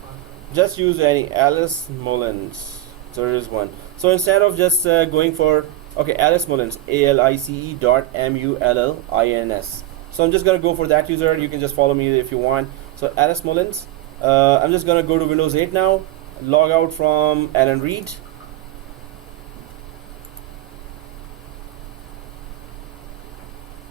just use any Alice Mullins. So there is one. So instead of just going for Alice Mullins, ALICE.MULLINS. So I'm just gonna go for that user. You can just follow me if you want. So Alice Mullins. I'm just gonna go to Windows 8 now. Log out from Alan Reed.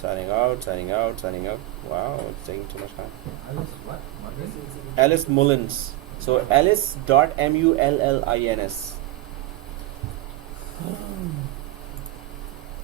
Signing out, signing out, signing out. Wow, it's taking too much time. Alice, what? What is it? Alice Mullins. So Alice.MULLINS.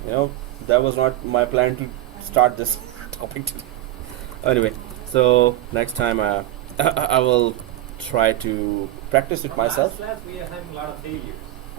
You know, that was not my plan to start this topic today. Anyway, so next time I will try to practice it From myself. Last class we are having a lot of failures.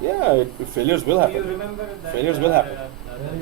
Yeah, failures will Do you happen. remember that? Failures will happen.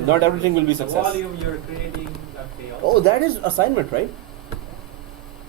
Not everything will be the success. volume you're creating got failed. Oh, that is assignment, right?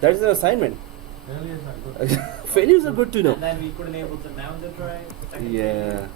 That is an assignment. Failures are good. Failures are good to know. And then we couldn't able to mount the drive. Second Yeah. failure.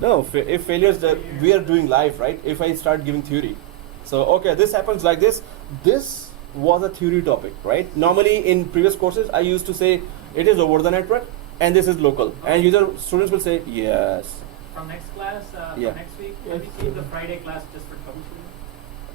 No, if failures that we are doing live, right? If I start giving theory, so okay, this happens like this. This was a theory topic, right? Normally in previous courses, I used to say it is over the network and this is local, and user students will say yes. From next class, Yeah. for next week, can we keep the Friday class just for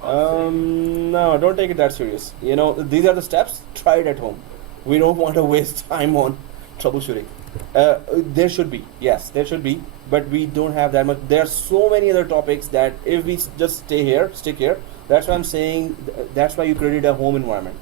troubleshooting? No, don't take it that serious. You know, these are the steps. Try it at home. We don't want to waste time on troubleshooting. There should be, yes, there should be, but we don't have that much. There are so many other topics that if we just stick here, that's why I'm saying, that's why you created a home environment.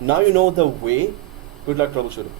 Now you know the way. Good luck troubleshooting.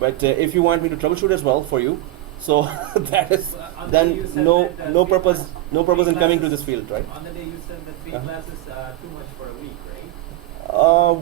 But if you want me to troubleshoot as well for you, so that is On the day you then said no that, no three purpose classes- in coming to classes- this field, right? On the day you said that 3 Uh-huh. classes too much for a week, right?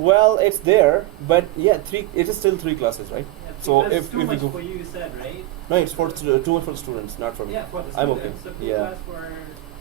Well, it's there, but yeah, it is still 3 classes, right? Yeah, 3 So classes if too we much go, for you said, right? no, it's for too much for the students, not for me. Yeah, for the I'm students. okay. So 2 Yeah. class for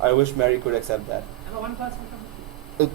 I wish Mary could accept that. and 1 class for troubleshooting.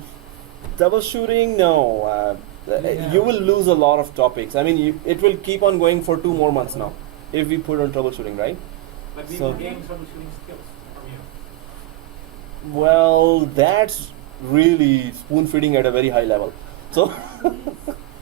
Troubleshooting, no. Yeah. You will lose a lot of topics. I mean, it will keep on going for 2 more months now if we put on troubleshooting, right? But we So- will gain troubleshooting skills from you. Well, that's really spoon feeding at a very high level. So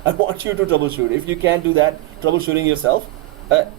I want you to troubleshoot. If you can't do that, troubleshooting yourself.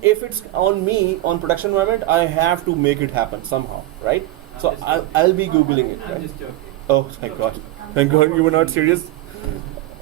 If it's on me on production environment, I have to make it happen somehow, right? I'm So just I'll, joking. I'll be googling it. I'm Right? just joking. Oh, thank God! Thank God you were not serious.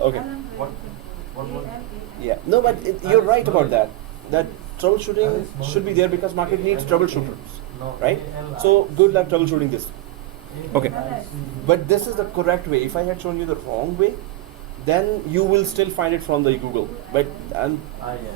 Okay. What was- Yeah. No, but you're right about that. That troubleshooting should be there because market needs troubleshooters, right? So good luck troubleshooting this. Okay. But this is the correct way. If I had shown you the wrong way, then you will still find it from the Google. But I'm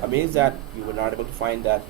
amazed that you were not able to find that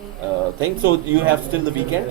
thing. So you have still the weekend.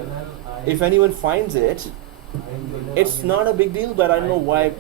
If anyone finds it, it's not a big deal. But I don't know why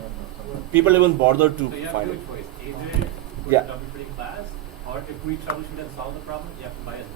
people even bother to So you have find 2 it. choices. Either put Yeah. troubleshooting class, or if we troubleshoot and solve the problem, you have to buy us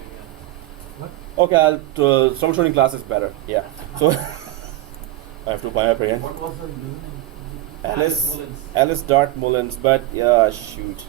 Premium. Okay, troubleshooting class is better. Yeah. So I have to buy up again. What was the username? Alice Mullins. Mullins. But yeah, shoot.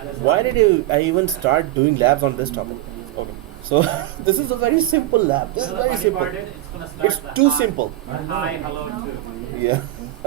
Alice Why Mullins. did I even start doing labs on this topic? Okay. So this is a very simple lab. This is You know the very funny simple. part is, it's gonna start It's the too hi- simple. the Hi, hello, too. Yeah.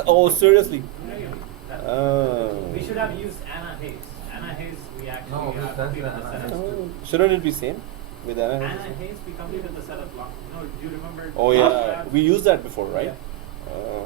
Oh, seriously. Really, that- Oh. We should have used Anna Hayes. Anna Hayes, we actually No, that's completed the Anna setup. Hayes. Oh, shouldn't it be same with Anna? Anna Hayes, we completed the setup long. No, do you remember? Oh last yeah, lab? we used that before, right? Yeah.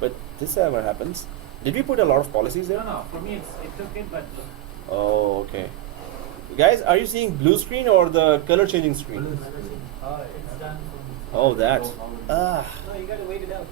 But this never happens. Did we put a lot of policies there? No, for me it took it, but Oh, okay. Guys, are you seeing blue screen or the color changing screen? It's done for me. Oh, that. So how will- Ah, no, you gotta wait it out.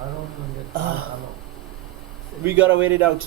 I don't even get. Ah. Hello. we gotta wait it out.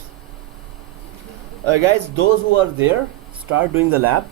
Guys, those who are there, start doing the lab.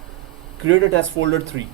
Create a test folder 3,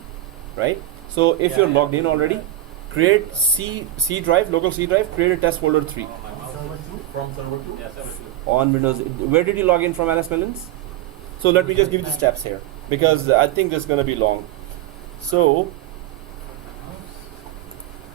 right? So if Yeah, you're yeah. logged in already, create C drive, local C drive, create a test folder 3 Oh, my mouse. Server two? From server 2? Yeah, server 2. on Windows. Where did you log in from, Alice Millens? So let me just give you the steps here because I think this is gonna be long. So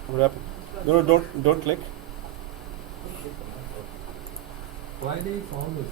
what happened? No, don't click. Friday always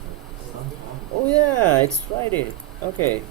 like Oh yeah, it's Friday. Okay.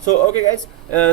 So okay guys,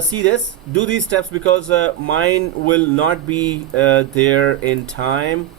see this. Do these steps because mine will not be there in time,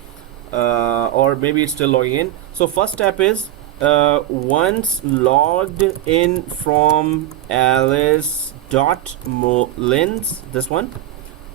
or maybe it's still logging in. So first step is once logged in from alice.mullins, this one,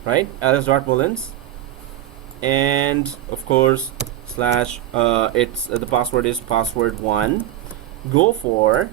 right? alice.mullins, and of course slash it's the password is password1. Go for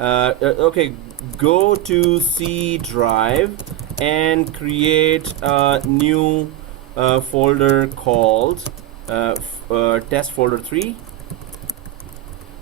okay, go to C drive and create a new folder called test folder 3.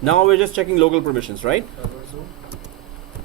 Now we're just checking local permissions, right?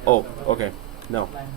Oh, okay. No. Line.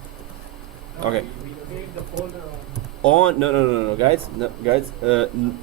Okay. We create the folder on. No, guys,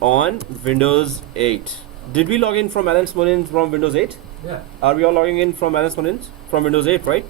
on Windows 8. Did we log in from Alice Mullins from Windows 8? Yeah. Are we all logging in from Alice Mullins from Windows 8, right?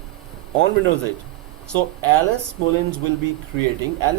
On Windows 8. So Alice Mullins will be creating a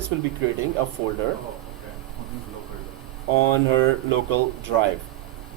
folder Oh, okay. On his local. on her local drive.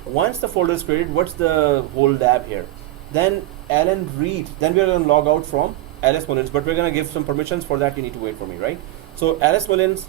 Once the folder is created, what's the whole lab here? Then Alan Reed, then we're going to log out from Alice Mullins, but we're going to give some permissions. For that you need to wait for me, right? So Alice Mullins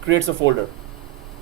creates a folder.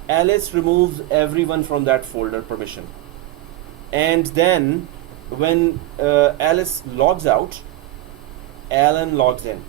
Alice removes everyone from that folder permission. And then when Alice logs out, Alan logs in.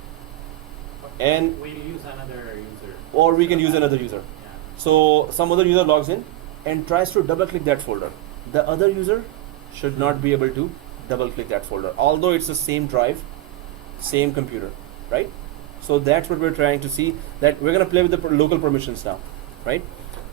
And We'll use another user. or we can use another user. Yeah. So some other user logs in and tries to double click that folder. The other user should not be able to double click that folder, although it's the same drive, same computer, right? So that's what we're trying to see, that we're going to play with the local permissions now, right?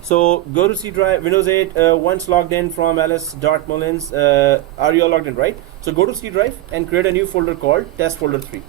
So go to C drive, Windows 8, once logged in from alice.mullins, are you all logged in, right? So go to C drive and create a new folder called test folder 3.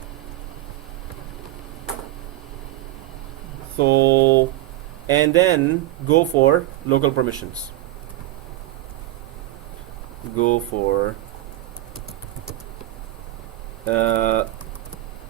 So, and then go for local permissions. Go for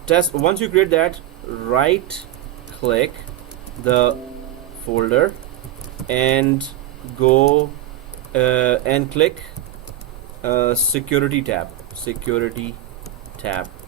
test. Once you create that, right click the folder and go and click security tab.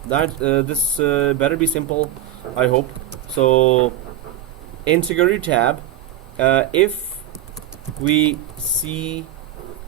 That this better be simple, I hope. So in security tab, if we see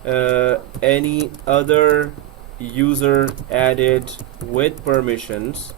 any other user added with permissions,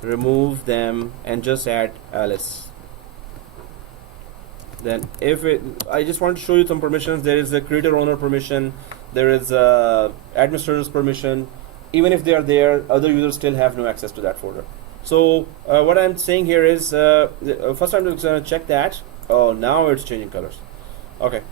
remove them and just add Alice. Then if it, I just want to show you some permissions. There is a creator owner permission, there is a administrator's permission. Even if they are there, other users still have no access to that folder. So what I'm saying here is first I'm going to check that. Oh, now it's changing colors. Okay.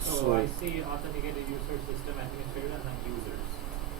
So I see authenticated user, system administrator, and then users.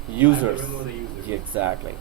Users. I have to remove the users. Yeah, exactly.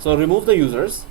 So remove the users.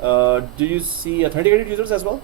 Do you see authenticated users as well?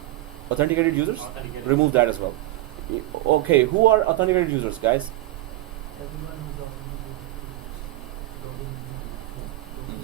Authenticated users? Authenticated. Remove that as well. Okay, who are authenticated users, guys? Everyone who's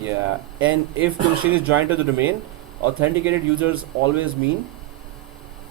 already Yeah, and if the machine is joined to the domain, authenticated users always mean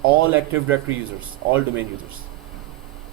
all Active Directory users, all domain users.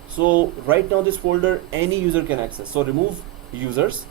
So right now this folder any user can access. So remove users,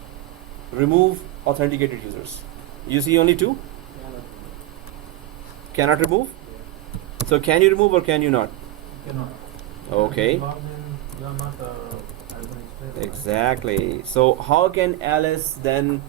remove authenticated users. You see only two? Cannot remove? So can you remove or can you not? Cannot. Okay. Log in, you are not administrator. Exactly. So how can Alice then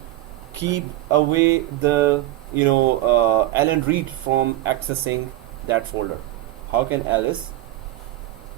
keep away the Alan Reed from accessing that folder? How can Alice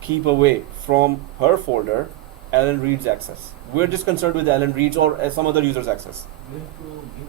keep away from her folder Alan Reed's access. We're just concerned with Alan Reed's or some other user's access. We have to give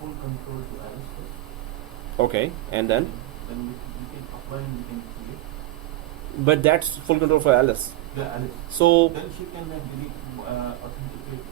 full control to Alice first. Okay, and then? Then we can apply and we can create But that's full control for Alice. the Alice. So, Then she can delete, authenticate.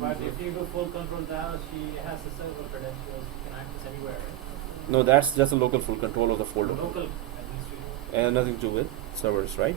But users. if you do full control down, she has the server credentials, she can access anywhere, right? no, that's just a local full control of the folder. Local administrator. And nothing to do with servers, right?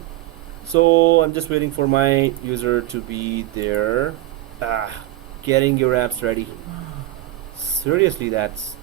So I'm just waiting for my user to be there. Getting your apps ready. Seriously, that's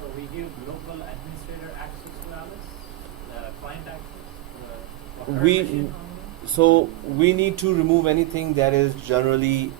So we give local administrator access to Alice, client access, for her We- machine only? so we need to remove anything that is generally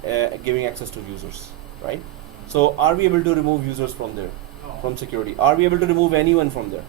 giving access to users, right? So are we able to remove users from there, No. from security? Are we able to remove anyone from there?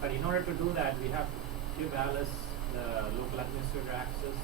But in order to do that, we have to give Alice the local administrator access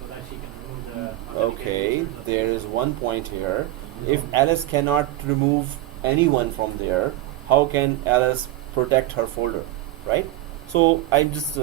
so that she can remove the authenticated Okay, users of the there user. is one point here. If Alice cannot remove anyone from there, how can Alice protect her folder, right? So I'm just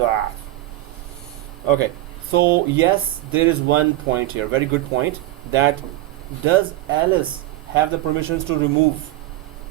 okay. So yes, there is one point here, very good point. That does Alice have the permissions to remove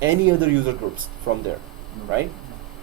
any other user groups from there, right?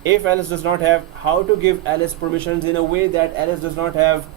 If Alice does not have, how to give Alice permissions in a way that Alice does not have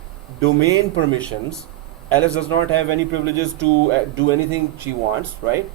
domain permissions, Alice does not have any privileges to do anything she wants, right?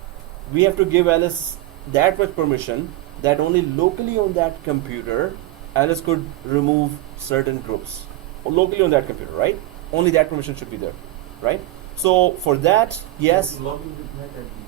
We have to give Alice that much permission that only locally on that computer Alice could remove certain groups. Locally on that computer, right? Only that permission should be there, right? So for that, yes, Log in with NetAdmin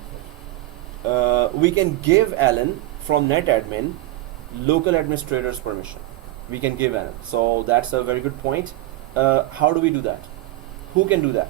first. we can give Alan from NetAdmin local administrator's permission. We can give Alan. So that's a very good point. How do we do that? Who can do that?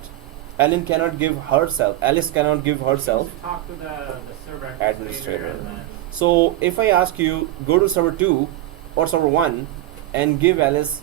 Alan cannot give herself. Alice cannot give herself. Just talk to the server Administrator. and then So if I ask you, go to server 2 or server 1 and give Alice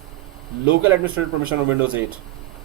local administrator permission on Windows 8,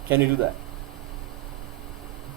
can you do that?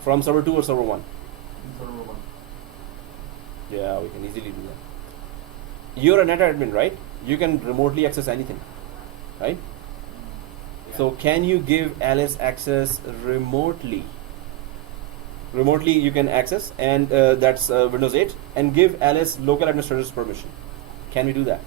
From server 2 or server 1? In server 1. Yeah, we can easily do that. You're a NetAdmin, right? You can remotely access anything, right? yeah. So can you give Alice access remotely? Remotely you can access, and that's Windows 8, and give Alice local administrator's permission. Can we do that?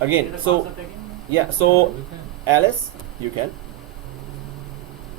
Again, see the so concept again? yeah, so We can. Alice, you can.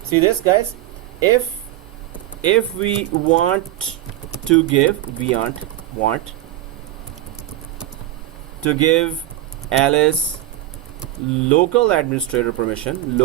See this, guys? If we want to give, want to give Alice local administrator permission,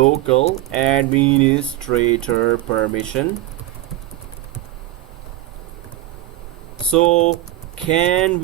so can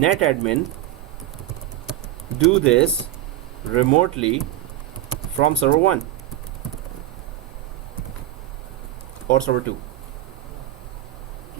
NetAdmin do this remotely from server 1 or server 2?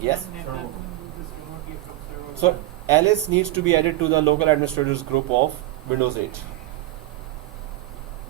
Yes. Can Server NetAdmin one. do this remotely from server So one? Alice needs to be added to the local administrators group of Windows 8.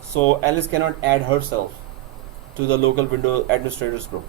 So Alice cannot add herself to the local Windows administrators group.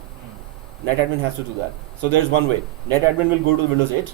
NetAdmin has to do that. So there's one way. NetAdmin will go to Windows 8.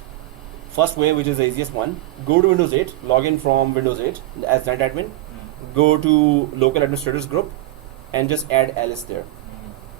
First way, which is the easiest one, go to Windows 8, log in from Windows 8 as NetAdmin, go to local administrators group, and just add Alice there.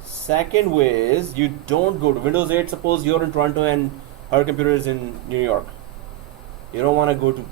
Second way is you don't go to Windows 8. Suppose you're in Toronto and her computer is in New York. You don't want to go to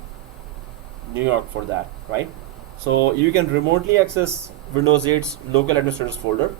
New York for that, right? So you can remotely access Windows 8's local administrators folder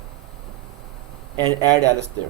and add Alice there.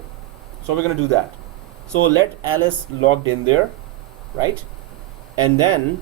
So we're going to do that. So let Alice logged in there, right? And then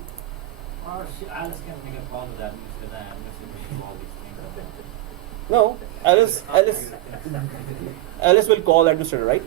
Or Alice can make a call to that administrator and message all these things. no, Alice will call administrator, right?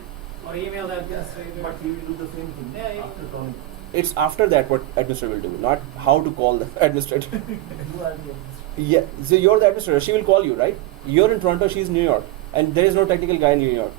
Or email the administrator. But you will do the same thing Yeah, yeah. after calling. It's after that what administrator will do, not how to call the administrator. You are the administrator. Yeah, so you're the administrator. She will call you, right? You're in Toronto, she's in New York, and there is no technical guy in New York.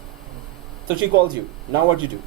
So she calls you. Now what you do?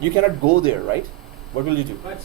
You cannot go there, right? What will you do? But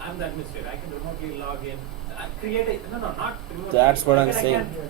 I'm the administrator. I can remotely log in. I create a not remotely. That's what I'm I saying. can- You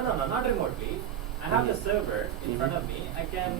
are doing not remotely. I have the server in front of me. I can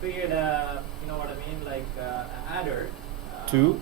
create a, you know what I mean, like an adder. To?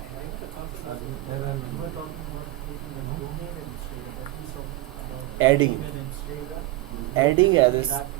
I think the concept There are You were talking about creating a domain administrator, but he's talking about Adding. domain administrator. Adding Alice. Exactly.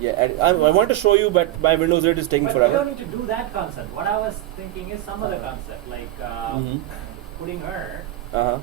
Yeah, I want to show you, but my Windows 8 is taking But we don't forever. need to do that concept. What I was thinking is some other concept, like Mhm. putting her Uh-huh.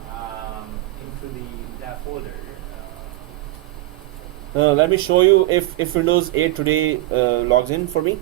into that folder. Let me show you if Windows 8 today logs in for me.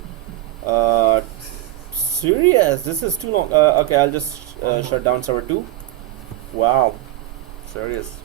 Serious, this is too long. Okay, I'll just shut down server 2. Wow, serious.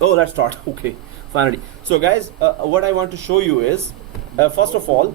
Oh, let's start. Okay, finally. So guys, what I want to show you is, first of all,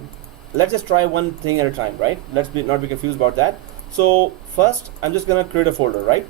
let's just try one thing at a time, right? Let's not be confused about that. So first, I'm just gonna create a folder, right?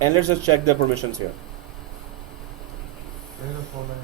And let's just check the permissions here. Where the folder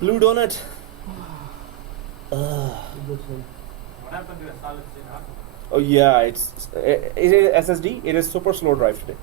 Blue donut. What happened to your solid state hard drive? Oh yeah, it is SSD. It is super slow drive today.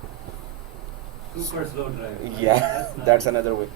Super slow drive. right? Yeah, nice. that's another way.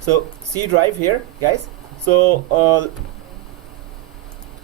So C drive here, guys. So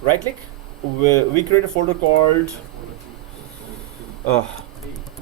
right click. We create a folder called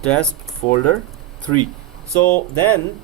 test folder 3. So then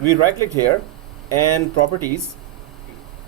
we right click here and properties,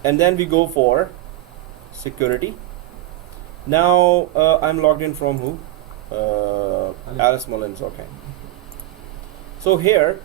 and then we go for security. Now I'm logged in from who? Alice Mullins. Okay. So here,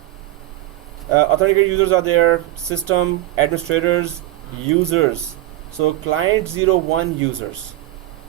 authenticated users are there, system, administrators, users. So client 01 users.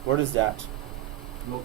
What is that? Local.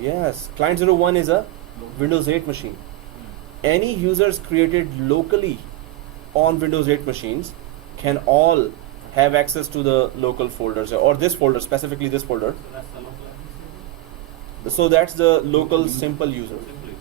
Yes, client 01 is a Windows 8 machine. Any users created locally on Windows 8 machines can all have access to the local folders, or this folder, specifically this folder. So that's the local administrator? So that's the local simple user. Simply.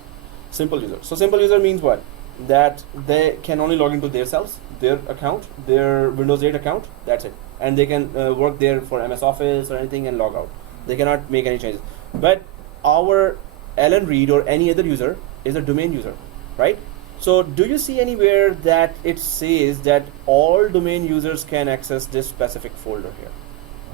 Simple user. So simple user means what? That they can only log into themselves, their account, their Windows 8 account. That's it, and they can work there for MS Office or anything and log out. They cannot make any changes. But our Alan Reed or any other user is a domain user, right? So do you see anywhere that it says that all domain users can access this specific folder here?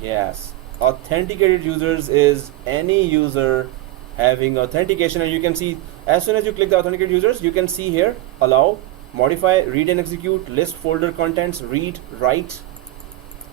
Yes. Authenticated users is any user having authentication, and you can see as soon as you click the authenticated users, you can see here allow, modify, read and execute, list folder contents, read, write.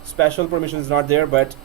Special permission is not there, but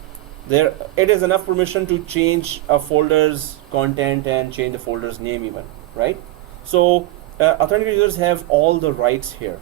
there it is enough permission to change a folder's content and change the folder's name even, right? So authenticated users have all the rights here,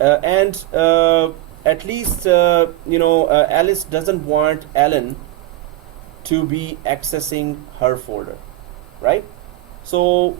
and at least Alice doesn't want Alan to be accessing her folder, right? So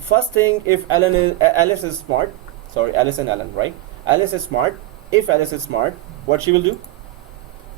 first thing, if Alice is smart, sorry, Alice and Alan, right? Alice is smart. If Alice is smart, what she will do?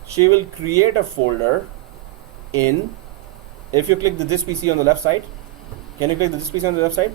She will create a folder in, if you click the this PC on the left side, can you click the this PC on the left side?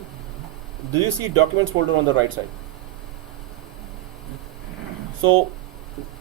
Do you see documents folder on the right side? So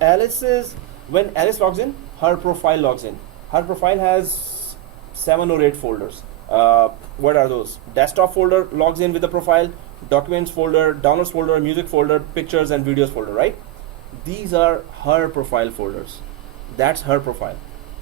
when Alice logs in, her profile logs in. Her profile has 7 or 8 folders. What are those? Desktop folder logs in with the profile, documents folder, downloads folder, music folder, pictures and videos folder, right? These are her profile folders. That's her profile.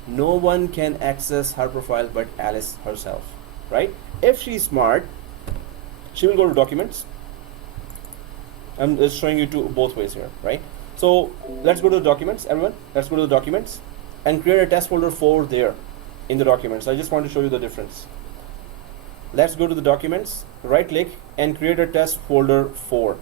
No one can access her profile but Alice herself, right? If she's smart, she will go to documents. I'm just showing you both ways here, right? So let's go to the documents, everyone. Let's go to the documents and create a test folder 4 there in the documents. I just want to show you the difference. Let's go to the documents, right click and create a test folder 4.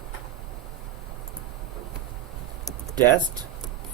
Test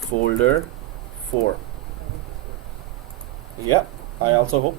folder 4. Yeah, I also hope.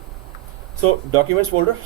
So documents folder.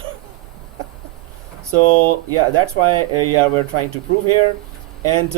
So yeah, that's why we're trying to prove here. And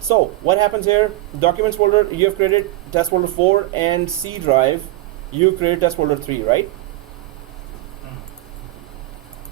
so what happens here? Documents folder, you have created test folder 4, and C drive, you created test folder 3, right?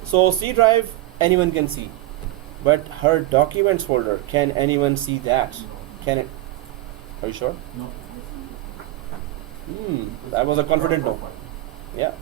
So C drive, anyone can see, but her documents folder, can anyone see that? Can it? Are you sure? No. That was a confident no. Yeah.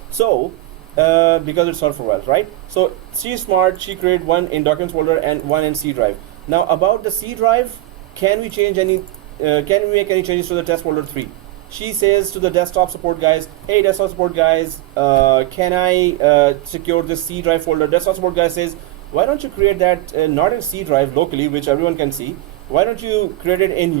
So because it's not for wealth, right? So she's smart. She created one in documents folder and one in C drive. Now about the C drive, can we change any? Can we make any changes to the test folder 3? she says to the desktop support guys, hey desktop support guys, can I secure this C drive folder? Desktop support guy says, why don't you create that not in C drive locally, which everyone can see, why don't you create it in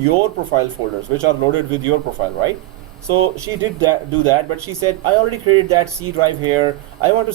your profile folders, which are loaded with your profile, right? So she did do that, but she said, I already created that C drive here, I want to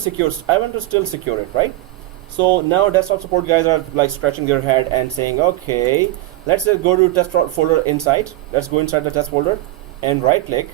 still secure it, right? So now desktop support guys are like scratching their head and saying, okay, let's go to test folder inside, let's go inside the test folder and right click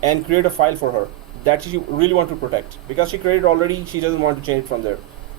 and create a file for her that she really want to protect, because she created already, she doesn't want to change from there.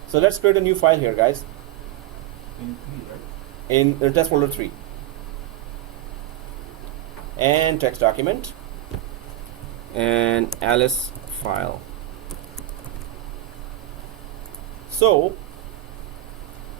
So let's create a new file here, guys, In 3, right? in test folder 3, and text document and Alice file. So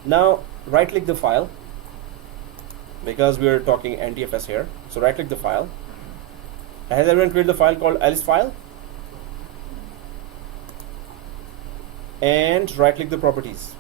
now right click the file, because we are talking NTFS here. So right click the file. Has everyone created the file called Alice file? And right click the properties.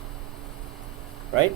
Right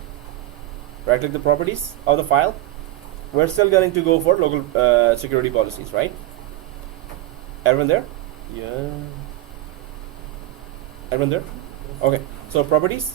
click the properties of the file. We're still going to go for local security policies, right? Everyone there? Yeah. Everyone there? Okay. So properties.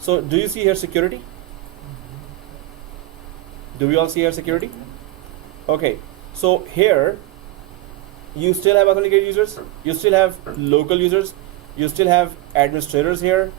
So do you see here security? Do we all see here security? Okay. So here you still have authenticated users, you still have local users, you still have administrators here,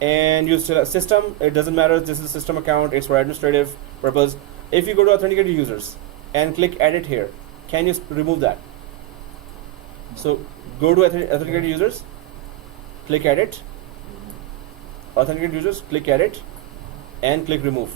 and you still have system. It doesn't matter, this is a system account, it's for administrative purpose. If you go to authenticated users and click edit here, can you remove that? So go to authenticated users, click edit, authenticated users, click edit, and click remove.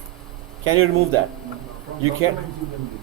Can you remove that? From You can. documents you can use it.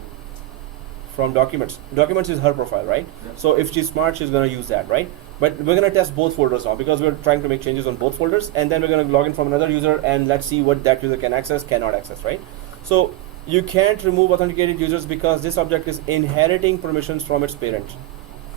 From documents. Documents is her profile, right? Yeah. So if she's smart, she's going to use that, right? But we're going to test both folders now, because we're trying to make changes on both folders, and then we're going to log in from another user and let's see what that user can access, cannot access, right? So you can't remove authenticated users because this object is inheriting permissions from its parent.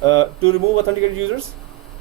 To remove authenticated users,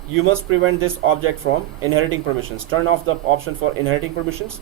you must prevent this object from inheriting permissions. Turn off the option for inheriting permissions.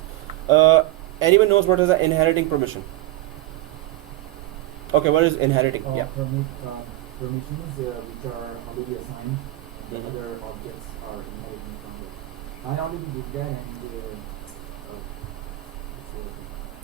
Anyone knows what is an inheriting permission? Okay, what is inheriting? Yeah. Permissions which are already assigned, the Mhm. other objects are inheriting from it. I already did that, and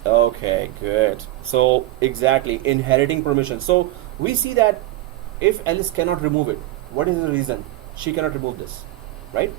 Okay, good. So exactly, inheriting permissions. So we see that if Alice cannot remove it, what is the reason she cannot remove this, right?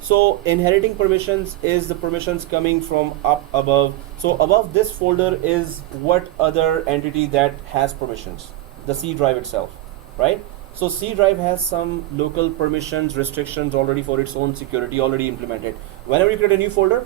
So inheriting permissions is the permissions coming from up above. So above this folder is what other entity that has permissions, the C drive itself, right? So C drive has some local permissions, restrictions already for its own security already implemented. Whenever you create a new folder,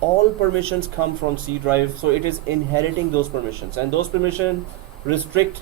all permissions come from C drive, so it is inheriting those permissions, and those permissions restrict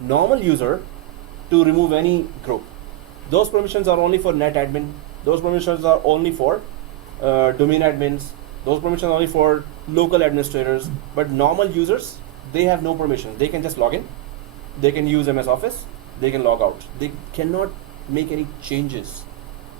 normal user to remove any group. Those permissions are only for net admin, those permissions are only for domain admins, those permissions are only for local administrators, but normal users, they have no permission. They can just log in, they can use MS Office, they can log out, they cannot make any changes.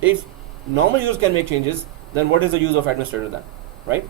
If normal users can make changes, then what is the use of administrator then, right?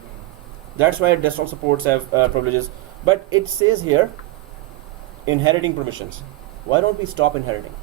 That's why desktop supports have privileges. But it says here, inheriting permissions. Why don't we stop inheriting?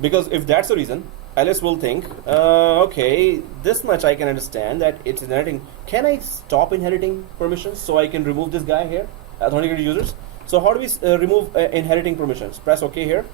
Because if that's the reason, Alice will think, okay, this much I can understand that it's inheriting. Can I stop inheriting permissions so I can remove this guy here, authenticated users? So how do we remove inheriting permissions? Press OK here,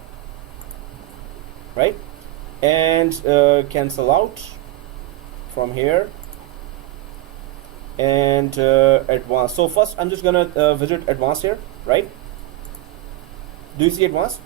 right? And cancel out from here. And advanced. So first I'm just gonna visit advanced here, right? Do you see advanced?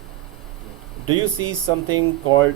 Do you see something called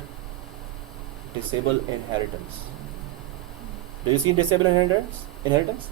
disable inheritance? Do you see disable inheritance?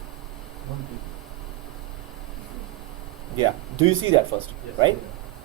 Yeah. Do you see that first? Yes. Right?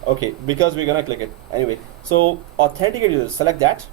Okay, because we're gonna click it anyway. So authenticated users, select that.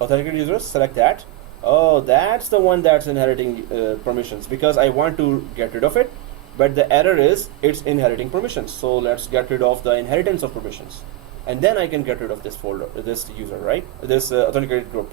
Authenticated users, select that. Oh, that's the one that's inheriting permissions, because I want to get rid of it, but the error is it's inheriting permissions. So let's get rid of the inheritance of permissions, and then I can get rid of this folder, this user, right? This authenticated group.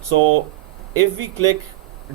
So if we click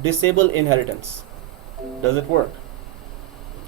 disable inheritance, does it work?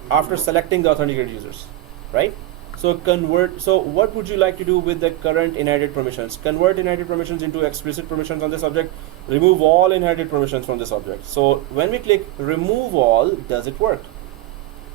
After selecting the authenticated users, right? So convert. So what would you like to do with the current inherited permissions? Convert inherited permissions into explicit permissions on this object. Remove all inherited permissions from this object. So when we click remove all, does it work?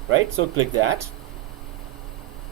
Right? So click that.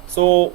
So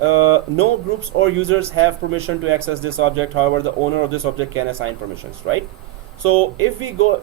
no groups or users have permission to access this object. However, the owner of this object can assign permissions, right? So if we go,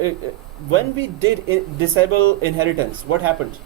when we did disable inheritance, what happened?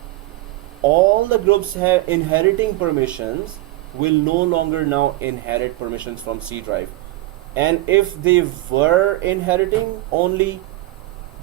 All the groups have inheriting permissions will no longer now inherit permissions from C drive. And if they were inheriting, only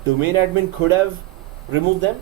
domain admin could have removed them.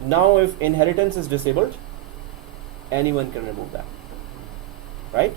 Now if inheritance is disabled, anyone can remove that, right?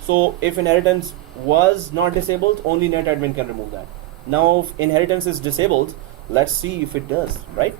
So if inheritance was not disabled, only net admin can remove that. Now if inheritance is disabled, let's see if it does, right?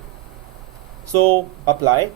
So apply.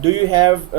Do you have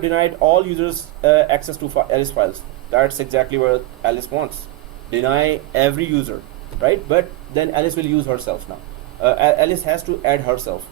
denied all users access to Alice files? That's exactly what Alice wants. Deny every user, right? But then Alice will use herself now. Alice has to add herself.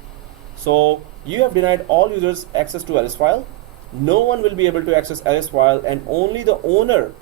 So you have denied all users access to Alice file. No one will be able to access Alice file, and only the owner,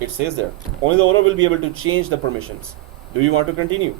it says there, only the owner will be able to change the permissions. Do you want to continue?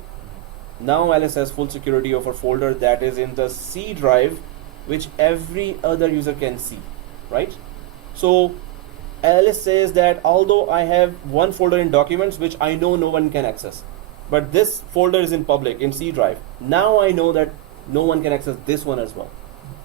Now Alice has full security of her folder that is in the C drive, which every other user can see, right? So Alice says that although I have one folder in documents which I know no one can access, but this folder is in public in C drive, now I know that no one can access this one as well.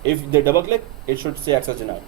If they double click, it should say access denied.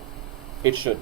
It should.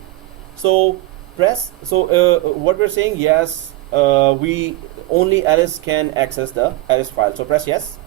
So press. So what we're saying, yes, we only Alice can access the Alice file. So press yes.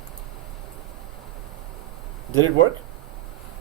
Did it work?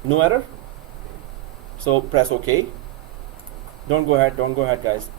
No error. So press OK. Don't go ahead, guys.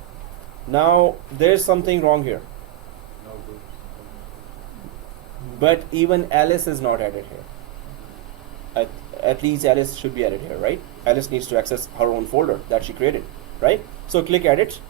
Now there's something wrong here. No groups. But even Alice is not added here. At least Alice should be added here, right? Alice needs to access her own folder that she created, right? So click edit.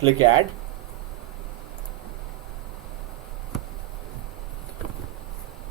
Click add.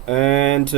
And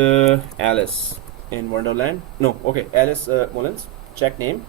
Alice in Wonderland. No, okay, Alice Mullins. Check name.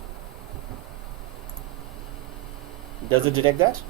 Does it detect that?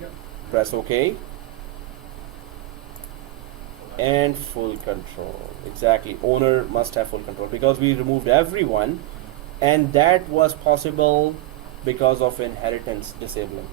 Yep. Press OK. And full control. Exactly. Owner must have full control because we removed everyone, and that was possible because of inheritance disabling,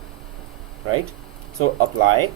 right? So apply.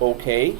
OK.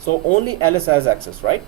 So only Alice has access, right?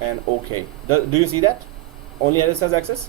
And OK. Do you see that? Only Alice has access?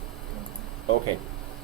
Okay.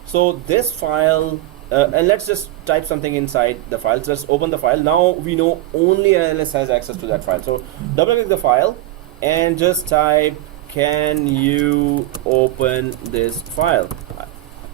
So this file, and let's just type something inside the file. So let's open the file. Now we know only Alice has access to that file. So double click the file and just type, can you open this file?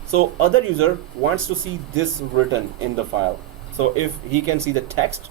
So other user wants to see this written in the file. So if he can see the text,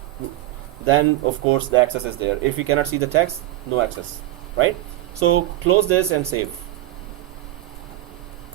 then of course the access is there. If he cannot see the text, no access, right? So close this and save.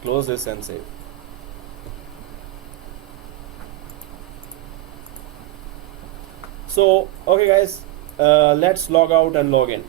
Close this and save. So okay guys, let's log out and log in.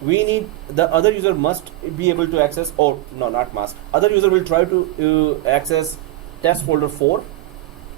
We need, the other user must be able to access, or no, not must, other user will try to access test folder 4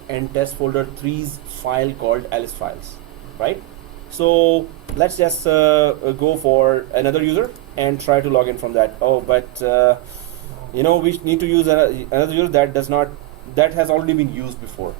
and test folder 3's file called Alice files, right? So let's just go for another user and try to log in from that. Oh, but you know, we need to use another user that does not, that has already been used before.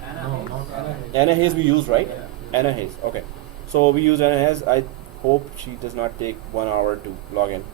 No, not Anna. Anna Hayes we use, right? Yeah. Anna Hayes, okay. So we use Anna Hayes. I hope she does not take 1 hour to log in.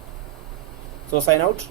So sign out.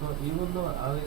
So even though Alice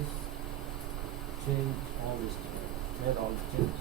changed all this stuff, made all the changes,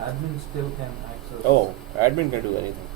admin still can access. Oh, admin can do anything.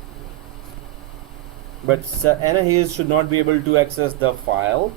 But Anna Hayes should not be able to access the file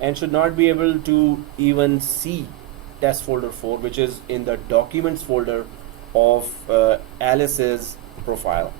and should not be able to even see test folder 4, which is in the documents folder of Alice's profile.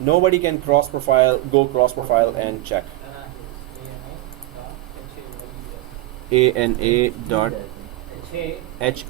Nobody can go cross profile and check. ANA dot HAYES.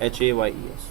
HAYES.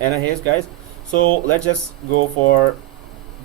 And here's guys. So let's just go for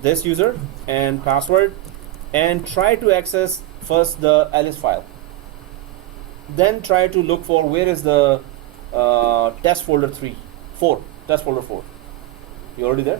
this user and password and try to access first the ls file. Then try to look for where is the test folder 4, test folder 4. You already there?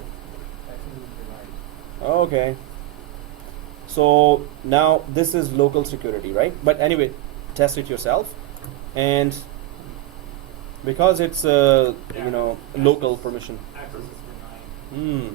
Okay. So now this is local security, right? But anyway, test it yourself. And because it's local permission. Access is denied.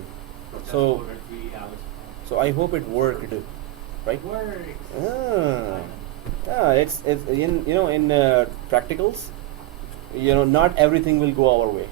Test So folder 3, Alice. so I hope it worked, right? Works. It's in practicals, not everything will go our way.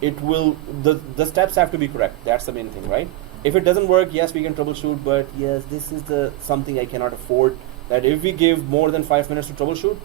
It will the steps have to be correct. That's the main thing, right? If it doesn't work, yes, we can troubleshoot, but yes, this is the something I cannot afford. That if we give more than 5 minutes to troubleshoot,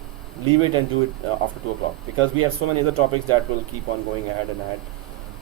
leave it and do it after 2 o'clock, because we have so many other topics that will keep on going ahead and ahead.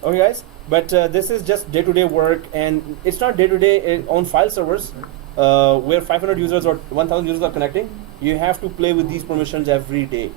Okay, guys, but this is just day-to-day work, and it's not day-to-day on file servers where 500 users or 1,000 users are connecting. You have to play with these permissions every day.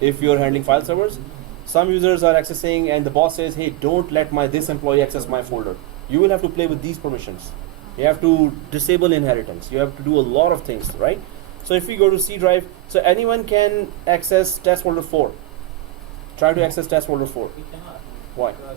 If you're handling file servers, some users are accessing, and the boss says, "Hey, don't let this employee access my folder." You will have to play with these permissions. You have to disable inheritance. You have to do a lot of things, right? So if we go to C drive, so anyone can access test folder 4. Try to access test folder 4. We cannot. Why? Because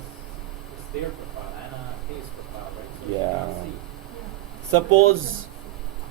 it's their profile and his profile, right? So we Yeah. cannot see. Suppose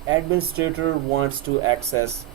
administrator wants to access,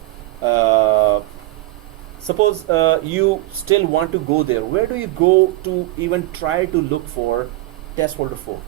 suppose you still want to go there. Where do you go to even try to look for test folder 4?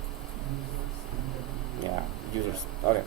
Yeah, users. Okay.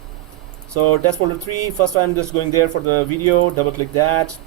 So test folder 3, first I'm just going there for the video, double click that,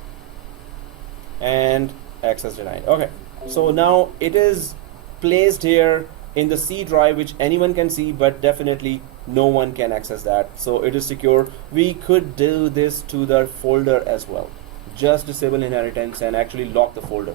and access denied. Okay. So now it is placed here in the C drive, which anyone can see, but definitely no one can access that. So it is secure. We could do this to the folder as well. Just disable inheritance and actually lock the folder,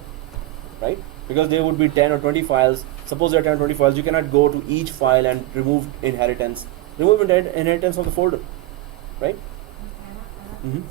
right? Because there would be 10 or 20 files. Suppose there are 10 or 20 files, you cannot go to each file and remove inheritance. Remove inheritance of the folder, right? Mhm.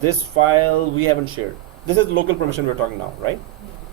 This file we haven't shared. This is local permission we're talking now, right?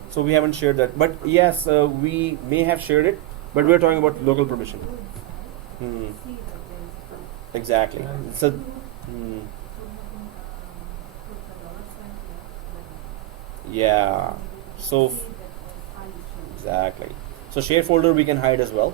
So we haven't shared that. But yes, we may have shared it, but we're talking about local permission. Exactly. So, yeah. So, exactly. So share folder we can hide as well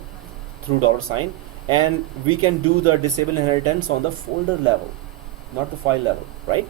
through $, and we can do the disable inheritance on the folder level, not the file level, right?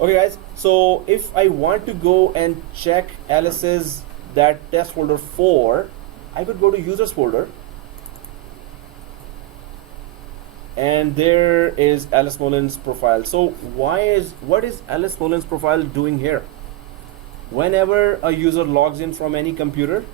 Okay, guys. So if I want to go and check Alice's that test folder 4, I could go to users folder, and there is Alice Mullins profile. So what is Alice Mullins profile doing here? Whenever a user logs in from any computer,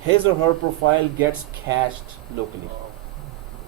his or her profile gets cached locally,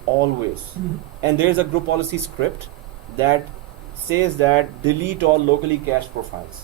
always. And there is a group policy script that says that delete all locally cached profiles.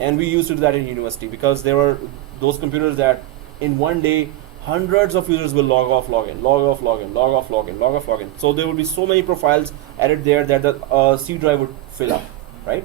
And we used to do that in university, because there were those computers that in one day hundreds of users will log off, log in, log off, log in, log off, log in, log off, log in. So there would be so many profiles added there that the C drive would fill up, right?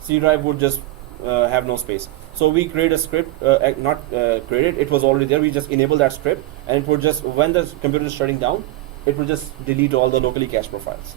C drive would just have no space. So we create a script, created, it was already there. We just enable that script, and it would just, when the computer is shutting down, it will just delete all the locally cached profiles.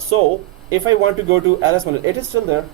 So if I want to go to Alice Mullins, it is still there.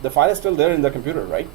The file is still there in the computer, right?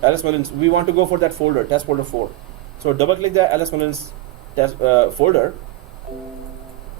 Alice Mullins, we want to go for that folder, test folder 4. So double click the Alice Mullins test folder,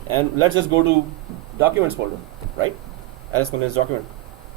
and let's just go to documents folder, right? Alice Mullins document.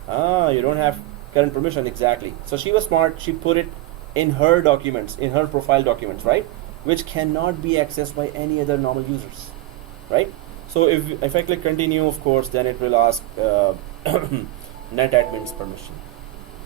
You don't have current permission, exactly. So she was smart, she put it in her documents, in her profile documents, right? Which cannot be accessed by any other normal users, right? So if I click continue, of course, then it will ask netadmin's permission,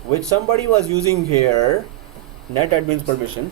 which somebody was using here, netadmin's permission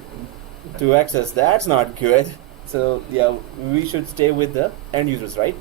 to access. That's not good. So yeah, we should stay with the end users, right?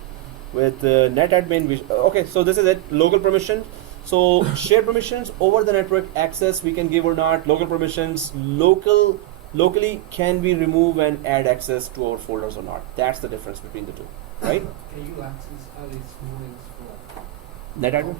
With netadmin, okay, so this is it, local permission. So share permissions over the network access we can give or not. Local permissions locally can we remove and add access to our folders or not. That's the difference between the two, right? Can you access Alice Mullins for NetAdmin?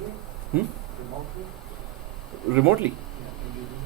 remotely? Remotely? Yeah, can you do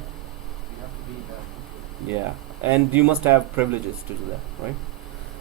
that? have to be that. Yeah, and you must have privileges to do that, right?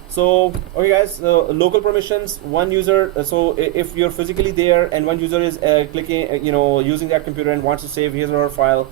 So, okay guys, local permissions, one user, if you're physically there and one user is clicking, using that computer and wants to save his or her file,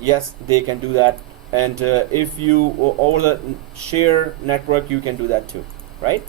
yes, they can do that. And if you, over the share network, you can do that too, right?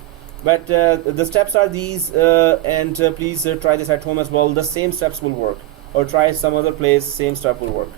But the steps are these, and please try this at home as well. The same steps will work, or try some other place, same step will work.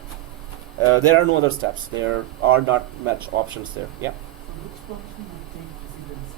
There are no other steps. There are not much options there. Yeah. So which permission would take precedence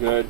then? If Good.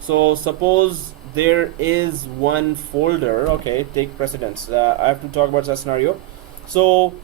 So suppose there is one folder. Okay, take precedence. I have to talk about that scenario. So,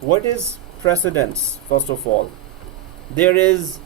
what is precedence? First of all, there is.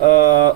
We're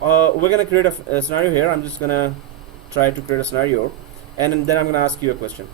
gonna create a scenario here. I'm just gonna try to create a scenario, and then I'm gonna ask you a question.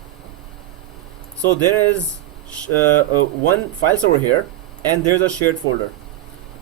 So there is one file server here, and there's a shared folder,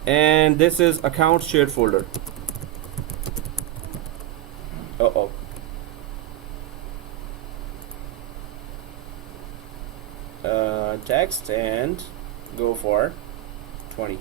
and this is account shared folder. Text and go for 20.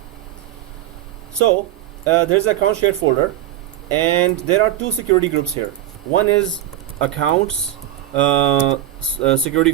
So there's an account shared folder, and there are two security groups here. One is accounts security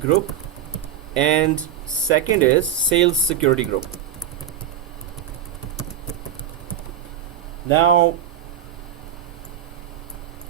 group, and second is sales security group. Now,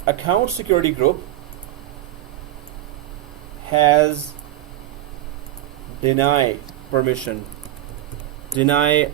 account security group has deny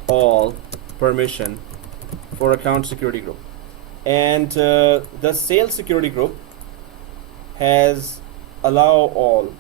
all permission for account security group, and the sales security group has allow all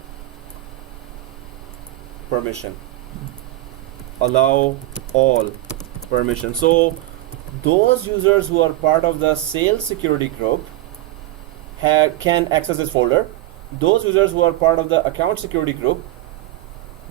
permission. So those users who are part of the sales security group can access this folder. Those users who are part of the account security group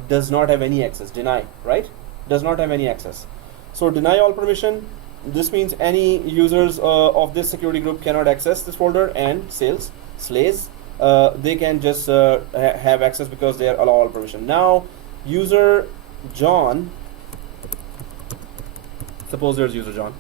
does not have any access. Deny, right? Does not have any access. So deny all permission. This means any users of this security group cannot access this folder, and sales slays they can just have access because they are allow all permission. Now, user John, suppose there's user John,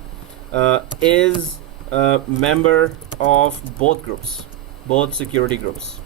is a member of both groups, both security groups.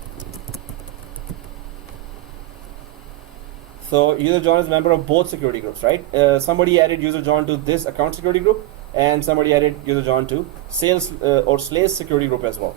So user John is a member of both security groups, right? Somebody added user John to this account security group, and somebody added user John to sales or slays security group as well.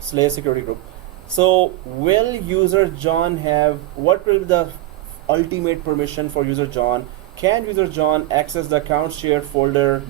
Slays security group. So will user John have, what will be the ultimate permission for user John? Can user John access the account shared folder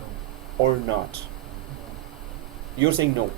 or not? You're saying no.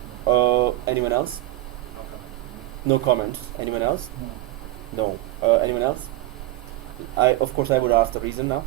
Anyone else? No comments. Anyone else? No. Anyone else? Of course I would ask the reason now.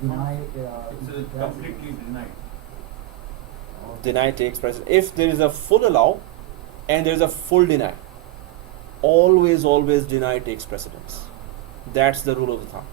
Deny. It's completely denied. Deny takes precedence. If there is a full allow and there is a full deny, always deny takes precedence. That's the rule of the thumb.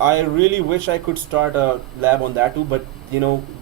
I really wish I could start a lab on that too, but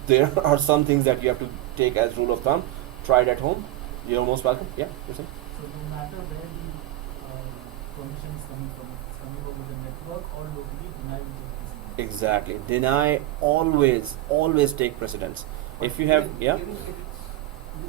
there are some things that you have to take as rule of thumb. Try it at home. You're most welcome. Yeah, you're saying? So no matter where the permission is coming from, if it's coming over the network or locally, deny will take precedence. Exactly. Deny always take precedence. If you have, yeah. Even if you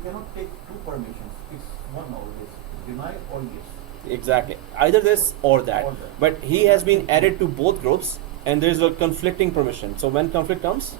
cannot take two permissions. It's one always. Deny or yes. Exactly. Either this or that. But he has been added to both groups, and there's a conflicting permission. So when conflict comes,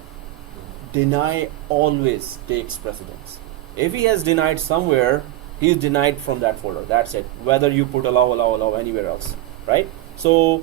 deny always takes precedence. If he has denied somewhere, he is denied from that folder. That's it. Whether you put allow anywhere else, right? So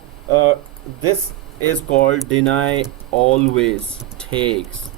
this is called deny always takes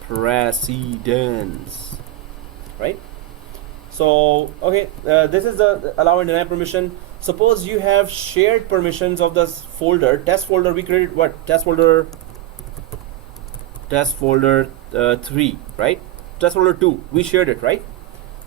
precedence, right? So okay, this is the allow and deny permission. Suppose you have shared permissions of this folder, test folder. We created what? Test folder 3, right? Test folder 2, we shared it, right?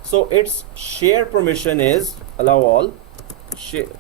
So its share permission is allow all.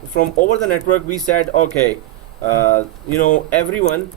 From over the network, we said, okay, everyone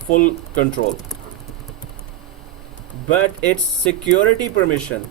full control. But its security permission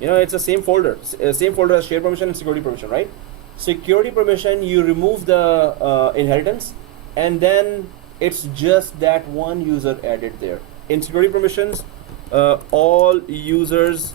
It's the same folder, same folder as share permission and security permission, right? Security permission, you remove the inheritance, and then it's just that one user added there. In security permissions, all users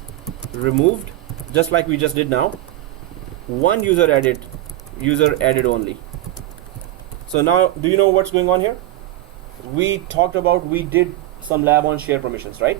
removed, just like we just did now. One user added only. So now, do you know what's going on here? We did some lab on share permissions, right?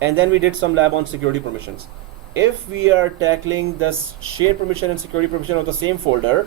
And then we did some lab on security permissions. If we are tackling the share permission and security permission of the same folder,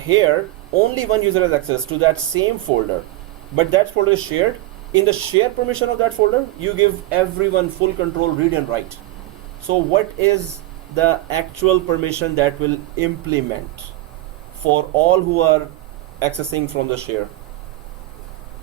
here only one user has access to that same folder, but that folder is shared. In the share permission of that folder, you give everyone full control, read and write. So what is the actual permission that will implement for all who are accessing from the share?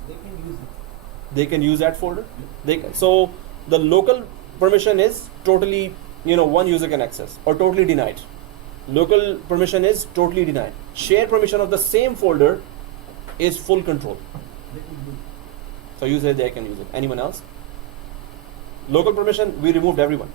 They can use it. They can use that folder. So the local permission is totally, one user can access, or totally denied. Local permission is totally denied. Share permission of the same folder is full control. They can use it. So you say they can use it. Anyone else? Local permission, we removed everyone.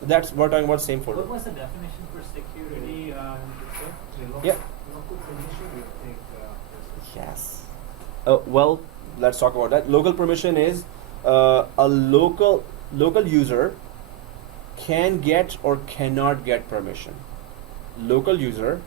That's we're talking about same folder. What was the definition for security? Yeah. Local permission will take Yes. Well, let's talk about that. Local permission is a local user can get or cannot get permission. Local user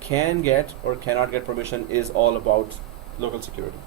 can get or cannot get permission is all about local security.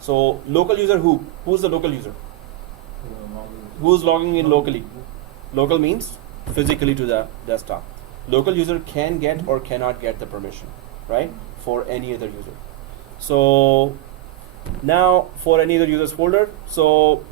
So local user who's the local user? Who's logging in locally? Local means physically to the desktop. Local user can get or cannot get the permission, right? For any other user. So now for any other user's folder, so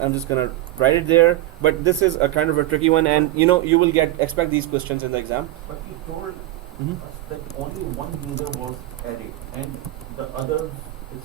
I'm just gonna write it there, but this is a kind of a tricky one, and you will expect these questions in the exam. But you told Mhm. us that only one user was added, and the other is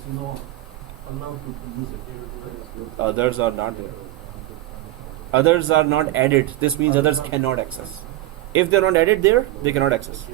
allowed to use it. Others are not there. Others are not added. This means others cannot access. If they're not added there, they cannot access.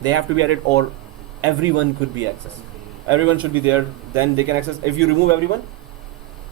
They have to be added, or everyone could be accessed. Everyone should be there, then they can access. If you remove everyone,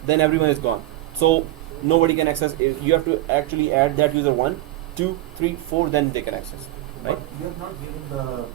then everyone is gone. So nobody can access. You have to actually add that user 1, 2, 3, 4, then they can access. Right? But you have not given the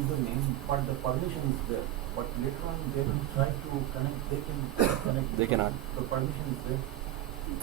username, but the permission is there. But later on, they will try to connect. They can connect. They cannot. The permission is there.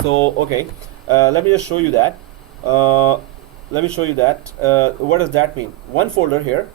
So okay, let me just show you that. What does that mean? One folder here.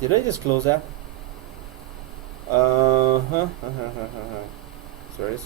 Did I just close that? Sorry.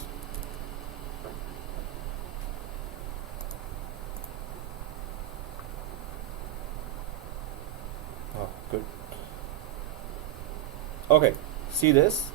Oh, good. Okay, see this?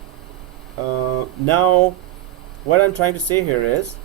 Now, what I'm trying to say here is,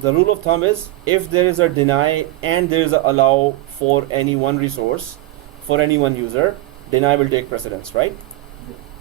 the rule of thumb is, if there is a deny and there is a allow for any one resource, for any one user, deny will take precedence, right?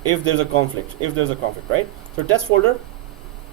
If there's a conflict, right? So test folder,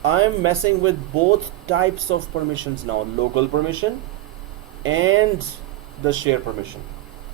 I'm messing with both types of permissions now, local permission and the share permission,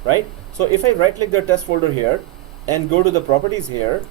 right? So if I right click the test folder here and go to the properties here,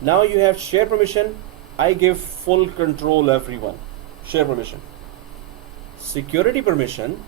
now you have share permission. I give full control everyone, share permission. Security permission,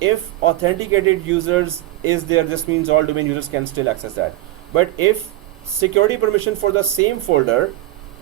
if authenticated users is there, this means all domain users can still access that. But if security permission for the same folder,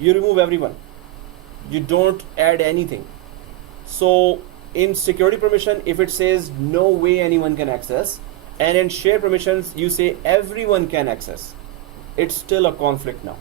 you remove everyone. You don't add anything. So in security permission, if it says no way anyone can access, and in share permissions, you say everyone can access, it's still a conflict now.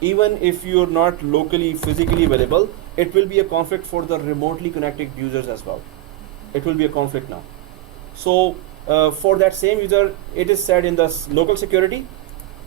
Even if you're not locally, physically available, it will be a conflict for the remotely connected users as well. It will be a conflict now. So for that same user, it is said in the local security,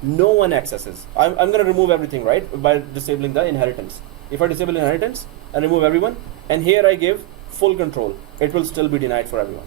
no one accesses. I'm going to remove everything, right, by disabling the inheritance. If I disable inheritance and remove everyone, and here I give full control, it will still be denied for everyone.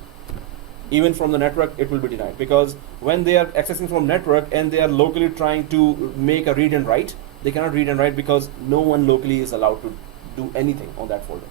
Even from the network, it will be denied, because when they are accessing from network and they are locally trying to make a read and write, they cannot read and write because no one locally is allowed to do anything on that folder.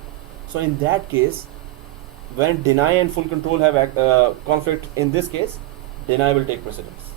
So in that case, when deny and full control have conflict, in this case, deny will take precedence.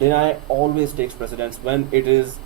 Deny always takes precedence when it is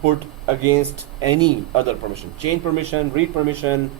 put against any other permission. Change permission, read permission,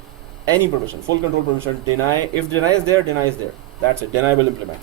any permission, full control permission. Deny, if deny is there, deny is there. That's it. Deny will implement.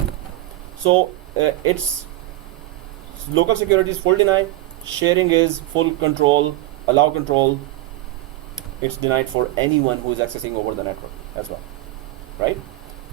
So it's local security is full deny, sharing is full control, allow control. It's denied for anyone who is accessing over the network as well, right?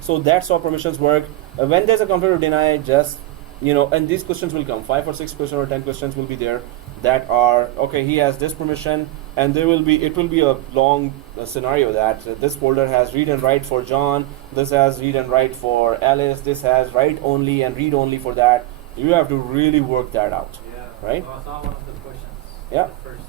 So that's how permissions work. When there's a conflict of deny, just, and these questions will come, 5 or 6 questions or 10 questions will be there that are, okay, he has this permission, and it will be a long scenario that this folder has read and write for John, this has read and write for Alice, this has write only and read only for that. You have to really work that out, Yeah. right? I saw one of the questions. Yeah. The first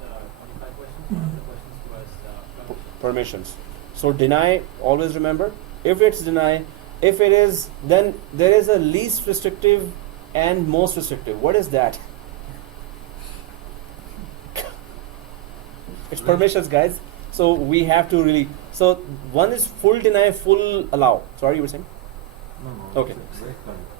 25 questions, one of the questions was Permissions. So deny, always remember, if it's deny, if it is, then there is a least restrictive and most restrictive. What is that? It's permissions, guys. So we have to really, so one is full deny, full allow. Sorry, you were saying? No. Okay. It's a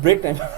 Break break time. time.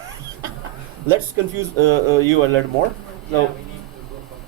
Let's confuse you a little more. yeah, So we need to go from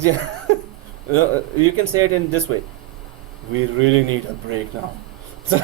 the yeah, you can say it in this way. We really need a break now. So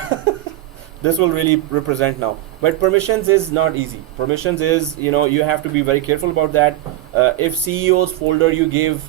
this will really represent now. But permissions is not easy. Permissions is, you have to be very careful about that. If CEO's folder you gave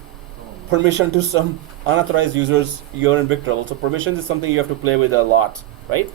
permission to some unauthorized users, you're in big trouble. So permissions is something you have to play with a lot, right?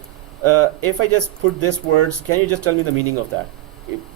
If I just put these words, can you just tell me the meaning of that?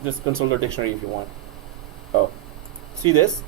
Just consult the dictionary if you want. Oh, see this?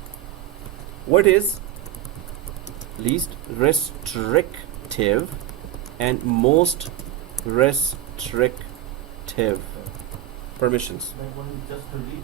What is least restrictive and most restrictive permissions? That one is just to read.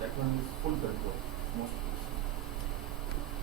That one is full control.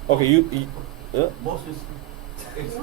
Okay, Most is it's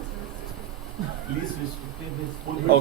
least restrictive is full control.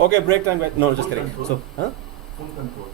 okay, break time. No, just Full kidding. control. So, Full control.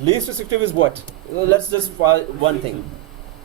least restrictive is what? Let's just one thing.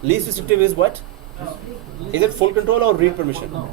Least restrictive is what? Is it full control or read permission? No,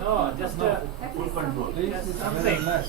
No, just Full control. Yes, Least is something. very less.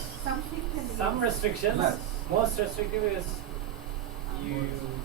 some restrictions. Less. Most restrictive is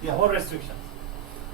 Yeah. more restrictions.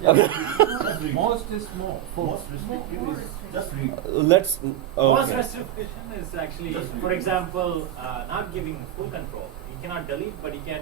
Okay. Just read. Most is more. Most restrictive is just read. Let's. Most Okay. restriction is actually, Just for read. example, not giving full control. You cannot delete, but you can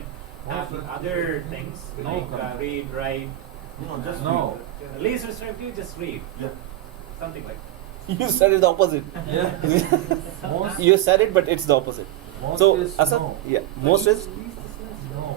have Most other things No like control. read, write. No, just No. Least restrictive, just read. read. Something like You said it the opposite. Yeah. Most, You said it, but it's the opposite. most So, is Asad, no. yeah, most is No.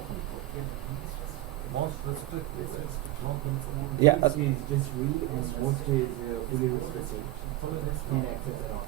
Most restrictive is no control. Yeah, Least is just read and most is fully restricted. Can't access at all.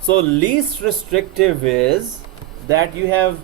so least restrictive is that you have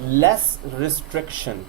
less restriction.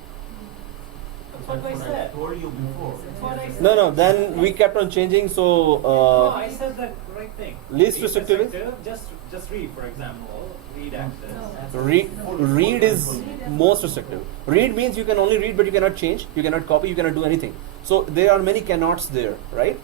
That's what I said. told you before. That's what I said. No, then we kept on changing. So No, I said that right thing. least restrictive is? Just read, for example, read access. read is most restrictive. Read means you can only read, but you cannot change, you cannot copy, you cannot do anything. So there are many cannots there, right?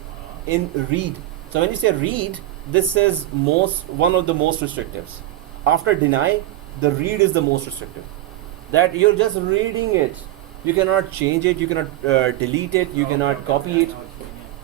In read. So when you say read, this is one of the most restrictives. After deny, the read is the most restrictive. That you're just reading it. You cannot change it, you cannot delete it, you cannot copy it,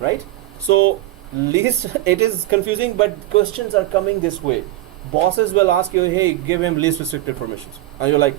right? So least, it is confusing, but questions are coming this way. Bosses will ask you, hey, give him least restricted permissions. And you're like,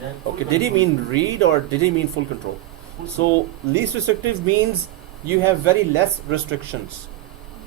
Then full okay, did he control. mean read or did he mean full control? Full So least restrictive means you have very less restrictions.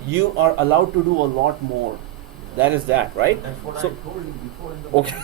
You are allowed to do a lot more. That is that, right? That's what So- I told you before in the Okay.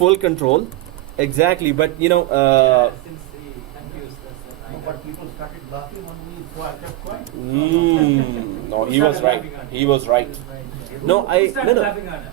Full control, exactly. But Since the confused, No, but people started laughing on me, so I kept quiet. no, he was right. He was right. No, no.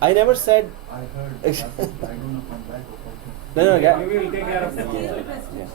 I never said. I heard. I don't know from back or from. No, yeah. We will take care of Still that. restriction.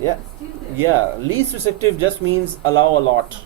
Yeah, Still there. yeah. Least restrictive just means allow a lot,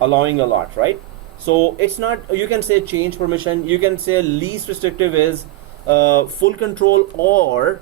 allowing a lot, right? So it's not. You can say change permission. You can say least restrictive is full control, or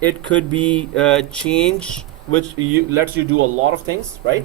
it could be change, which lets you do a lot of things, right?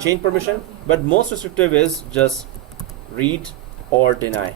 Change permission. But most restrictive is just read or deny.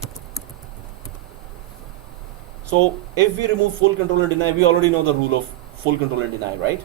So if we remove full control and deny, we already know the rule of full control and deny, right?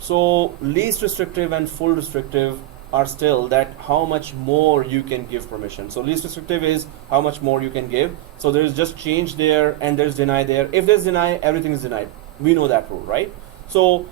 So least restrictive and full restrictive are still that how much more you can give permission. So least restrictive is how much more you can give. So there is just change there and there's deny there. If there's deny, everything is denied. We know that rule, right? So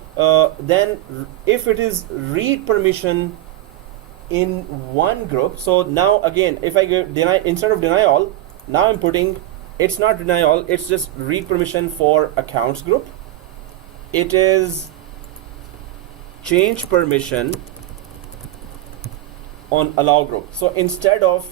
then if it is read permission in one group, so now again, if I give deny instead of deny all, now I'm putting, it's not deny all, it's just read permission for accounts group. It is change permission on allow group. So instead of,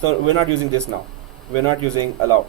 so we're not using this now. We're not using allow.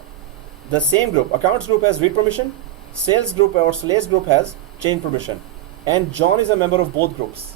The same group, accounts group has read permission, sales group or slaves group has change permission. And John is a member of both groups.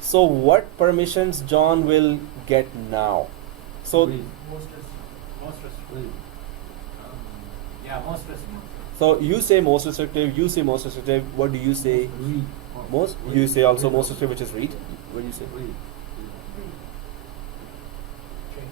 So what permissions John will get now? So Read. Most restrictive. Read. Yeah, most restrictive. so you say most restrictive, you say most restrictive. What do you say? Read. Most? Read. You say also Read. most restrictive, which is read. What do you say? Read. Change.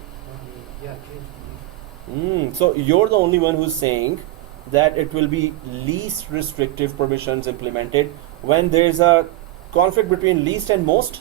Yeah, change. So you're the only one who's saying that it will be least restrictive permissions implemented when there's a conflict between least and most.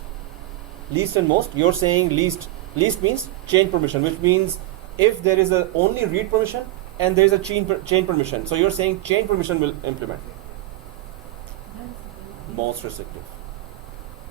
Least and most. You're saying least. Least means change permission, which means if there is a only read permission and there is a change permission. So you're saying change permission will implement most restrictive.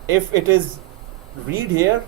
If it is read here,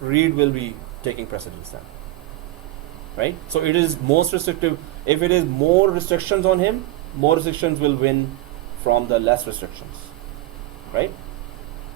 read will be taking precedence then. Right? So it is most restrictive. If it is more restrictions on him, more restrictions will win from the less restrictions. Right?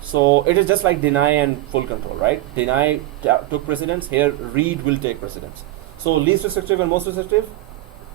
So it is just like deny and full control, right? Deny took precedence, here read will take precedence. So least restrictive and most restrictive,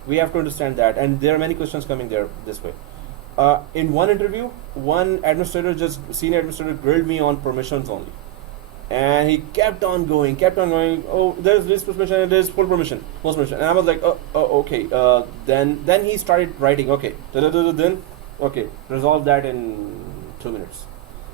we have to understand that, and there are many questions coming there this way. In one interview, one senior administrator grilled me on permissions only. And he kept on going, oh, there's least permission and there's full permission, most permission. And I was like, okay. Then he started writing, okay, then, okay, resolve that in 2 minutes.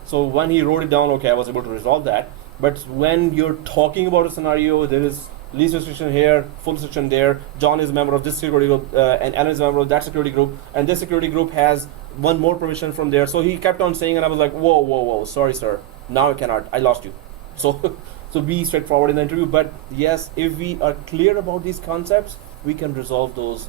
So when he wrote it down, okay, I was able to resolve that. But when you're talking about a scenario, there is least restriction here, full restriction there. John is a member of this security group, and Alan is a member of that security group, and this security group has one more permission from there. So he kept on saying, and I was like, whoa, sorry, sir. Now I cannot. I lost you. So, so be straightforward in the interview. But yes, if we are clear about these concepts, we can resolve those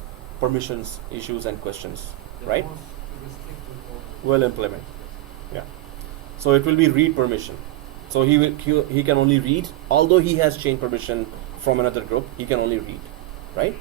permissions, issues, and questions, The right? most restrictive or- Will implement. Yeah. So it will be read permission. So he can only read, although he has change permission from another group, he can only read, right?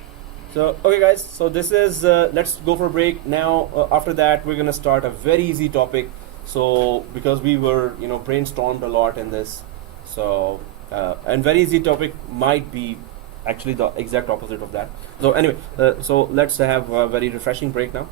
So okay guys, so this is let's go for a break now. After that we're gonna start a very easy topic. So because we were brainstormed a lot in this, so and very easy topic might be actually the exact opposite of that. So anyway, so let's have a very refreshing break now.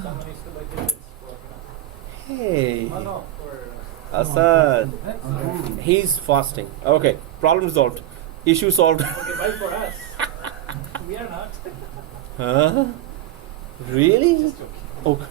Someone needs to buy tickets for. Hey, Oh no, for. Assad, That's he's fasting. Okay, problem solved, issue solved. Okay, buy for us. We are not. Huh? Really? Just joking. Okay.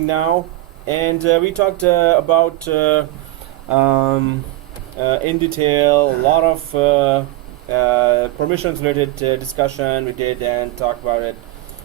Now, and we talked about in detail a lot of permissions related discussion we did and talked about it.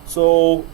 So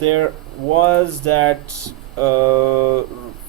there was that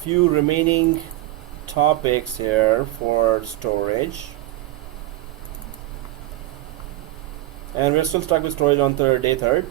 few remaining topics here for storage, and we're still stuck with storage on day 3rd.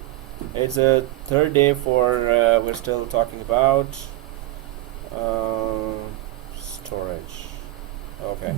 It's a third day for we're still talking about storage. Okay.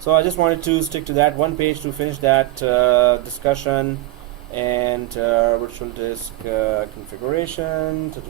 So I just wanted to stick to that one page to finish that discussion, and virtual disk configuration. Were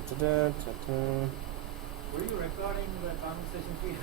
you recording the conversation feed?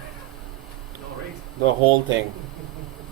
No, right? The whole thing,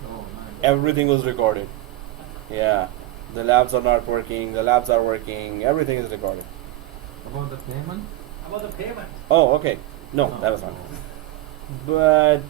oh, nice. everything was recorded. Yeah. The labs are not working, the labs are working, everything is recorded. About the payment? How about the payment? Oh, okay. No, that was not. But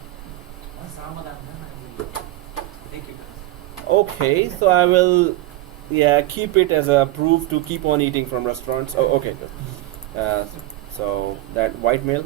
Thank you guys. okay, so I will, keep it as a proof to keep on eating from restaurants. Oh, okay, good. So that white mail.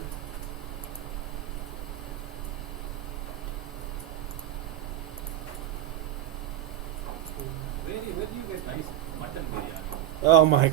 Oh my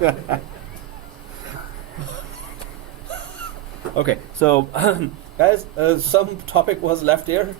god. Okay, so guys, some topic was left here.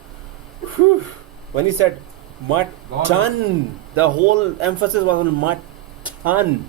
Whew. When he said mutton, the whole emphasis was on mutton.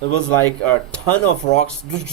So it was like a ton of rocks. God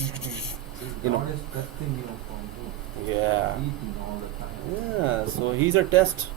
You know. is testing you from too. Yeah. Eating all the time. Yeah, so he's a test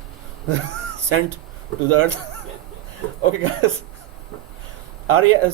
sent to the earth. Okay, guys.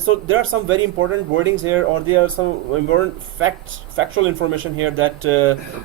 So there are some very important wordings here, or there are some important factual information here that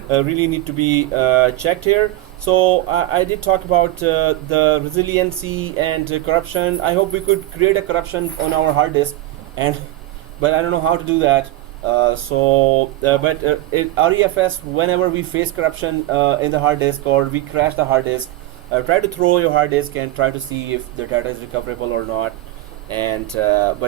really need to be checked here. So I did talk about the resiliency and corruption. I hope we could create a corruption on our hard disk, but I don't know how to do that. REFS, whenever we face corruption in the hard disk or we crash the hard disk, try to throw your hard disk and try to see if the data is recoverable or not. And have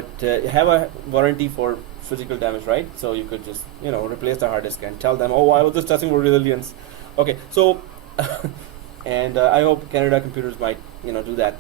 a warranty for physical damage, right? So you could just replace the hard disk and tell them, oh, I was just testing for resilience. Okay, so and I hope Canada Computers might do that.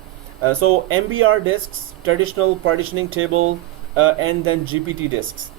So MBR disks, traditional partitioning table, and then GPT disks.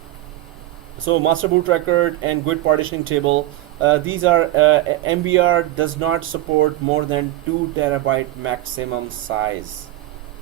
So master boot record and GUID partitioning table. These are MBR does not support more than 2 terabyte maximum size,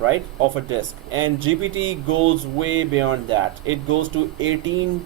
right, of a disk, and GPT goes way beyond that. It goes to 18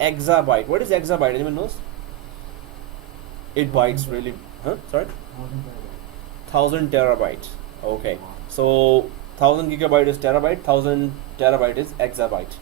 exabyte. What is exabyte? Anyone knows? 8 bytes, really? Huh? Sorry? 1000 terabyte. Okay, so 1000 gigabyte is terabyte, 1000 terabyte is exabyte,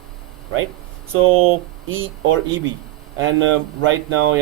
right? So E or EB, and right now,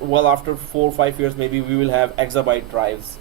well, after 4 or 5 years, maybe we will have exabyte drives.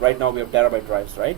Right now we have terabyte drives, right?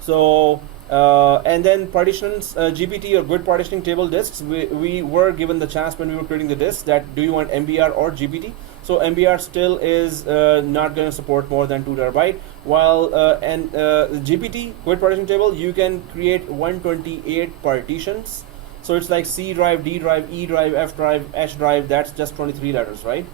So and then partitions, GPT or GUID partitioning table disks. We were given the chance when we were creating the disks that do you want MBR or GPT? So MBR still is not going to support more than 2 terabyte, while GPT, GUID partitioning table, you can create 128 partitions. So it's like C drive, D drive, E drive, F drive, H drive. That's just 23 letters, right?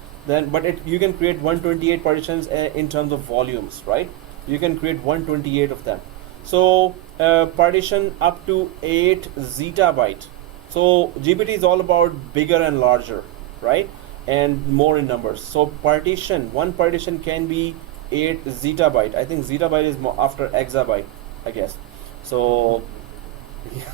You can create 128 partitions in terms of volumes, right? You can create 128 of them. So partition up to 8 zettabyte. So GPT is all about bigger and larger, right? And more in numbers. So one partition can be 8 zettabyte. I think zettabyte is more after exabyte, I guess. So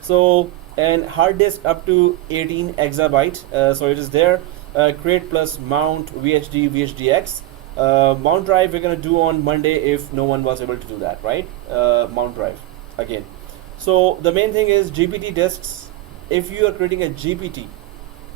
so, and hard disk up to 18 exabyte. So it is there. Create plus mount VHD, VHDX. Mount drive we're gonna do on Monday if no one was able to do that, right? Mount drive again. So the main thing is GPT disks. If you are creating a GPT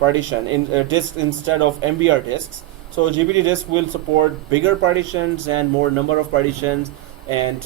partition in disk instead of MBR disks, so GPT disk will support bigger partitions and more number of partitions, and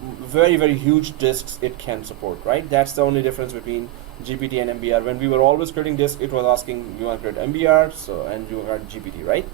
very, very huge disks it can support, right? That's the only difference between GPT and MBR. When we were always creating disk, it was asking you want to create MBR, and you want GPT, right?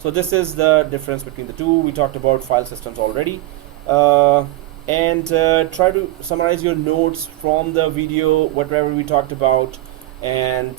So this is the difference between the two. We talked about file systems already. And try to summarize your notes from the video, whatever we talked about, and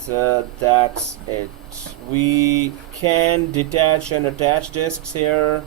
that's it. We can detach and attach disks here.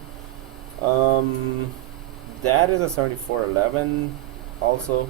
That is a 7411 also.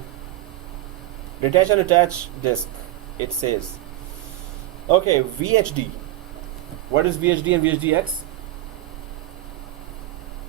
Detach and attach disk, it says. Okay, VHD. What is VHD and VHDX?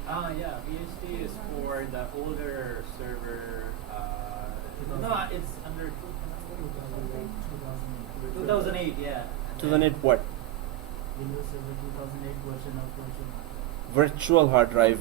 VHD is for the older server. No, it's under 2008, yeah. 2008 what? Windows Server 2008 version of Virtual hard drive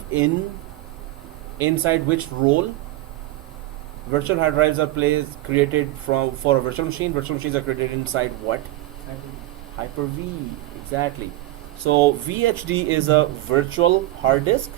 inside which role? Virtual hard drives are created for a virtual machine. Virtual machines are created inside what? Hyper-V, exactly. So VHD is a virtual hard disk,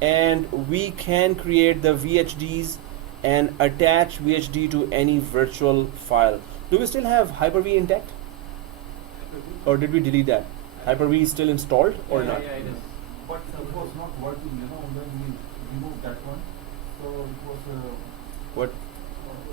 and we can create the VHDs and attach VHD to any virtual file. Do we still have Hyper-V intact? Or did we delete that? Hyper-V is still installed or not? Yeah, it is. But it was not working, when we removed that one. So it was What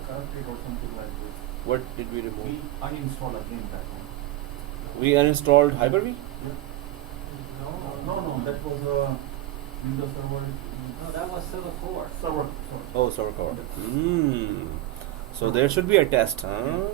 corrupted or something like this. What did we We remove? uninstalled again that one. We uninstalled Hyper-V? Yeah. No, that was Windows Server. No, that was server 4. Server. Oh, server cover. So there should be a test, huh?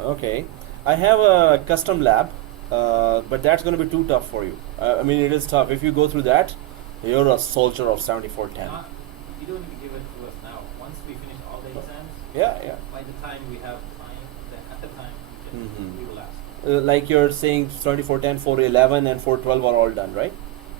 Okay. I have a custom lab, but that's going to be too tough for you. I mean, it is tough. If you go through that, you're a soldier of 7410. You don't need to give it to us now. Once we finish all the exams, Yeah. by the time we have time, then at the time we will ask. Like you're saying 7410, 411 and 412 are all done, right?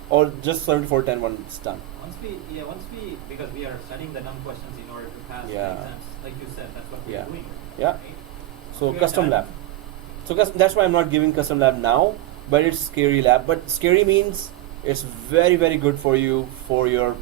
Or just 7410 one's done? Once we, because we are studying the numb questions in order to pass Yeah. the exams, like you said, that's what Yeah. we're doing. Yeah. Right? So We are custom done. lab. So that's why I'm not giving custom lab now, but it's scary lab. But scary means it's very, very good for you for your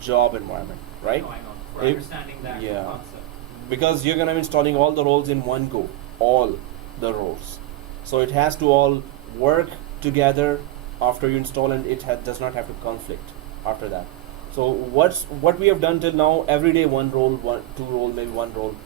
job environment, right? I know. For If- understanding that yeah. concept. Because you're gonna be installing all the roles in one go, all the roles. So it has to all work together after you install, and it does not have to conflict after that. So what we have done till now, every day one role, two role, maybe one role,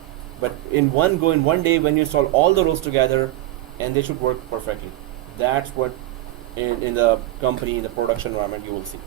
but in one go, in one day, when you install all the roles together, and they should work perfectly. That's what in the company, in the production environment, you will see.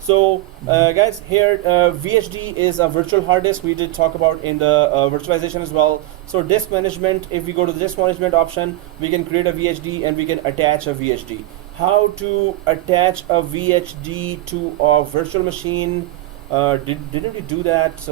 So guys, here VHD is a virtual hard disk. We did talk about in the virtualization as well. So disk management, if we go to the disk management option, we can create a VHD and we can attach a VHD. How to attach a VHD to a virtual machine? Didn't we do that?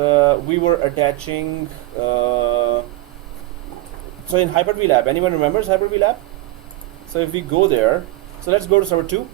We were attaching. So in Hyper-V Lab, anyone remembers Hyper-V Lab? So if we go there, so let's go to server 2.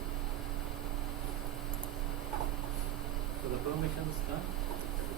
So the permissions done?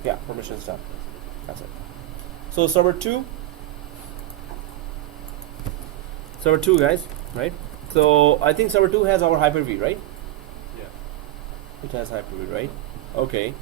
Yeah, permissions done. That's it. So server 2. Server 2, guys, right? So I think server 2 has our Hyper-V, right? Yeah. It has Hyper-V, right? Okay.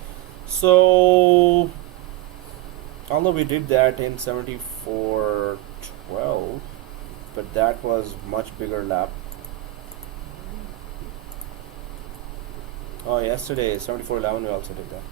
So although we did that in 7412, but that was much bigger lab. Oh, yesterday 7411 we also did that.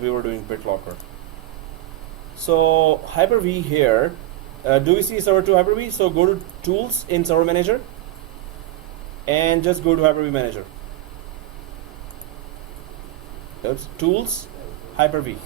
We were doing BitLocker. So Hyper-V here. Do we see server 2 Hyper-V? So go to tools in server manager and just go to Hyper-V manager. Oops, tools, Hyper-V.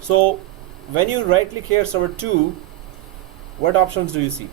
So when you right click here server 2, what options do you see?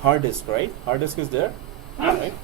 Hard disk, right? Hard disk is there, right?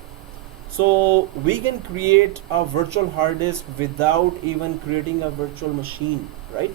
So we can create a virtual hard disk without even creating a virtual machine, right?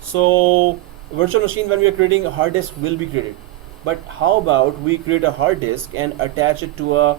So virtual machine, when we are creating a hard disk, will be created. But how about we create a hard disk and attach it to a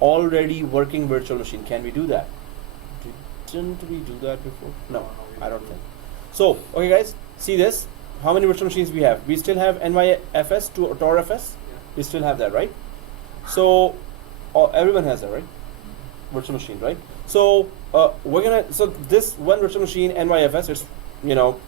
already working virtual machine? Can we do that? Didn't we do that before? No, I don't think. So, okay guys, see this. How many virtual machines we have? We still have NYFS to TORFS. We still have that, right? So everyone has that, right? Virtual machine, right? So we're gonna, so this one virtual machine NYFS, it's, you know,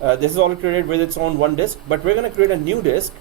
this is already created with its own one disk, but we're gonna create a new disk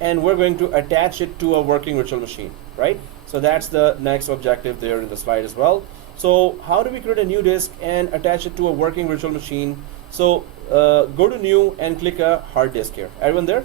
and we're going to attach it to a working virtual machine, right? So that's the next objective there in the slide as well. So how do we create a new disk and attach it to a working virtual machine? So go to new and click a hard disk here. Everyone there?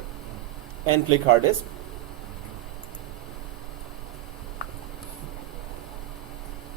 And click hard disk.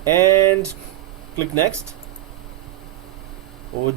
And click next.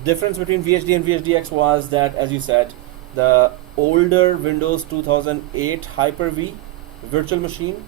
Difference between VHD and VHDX was that, as you said, the older Windows 2008 Hyper-V virtual machine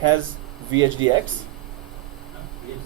has VHDX.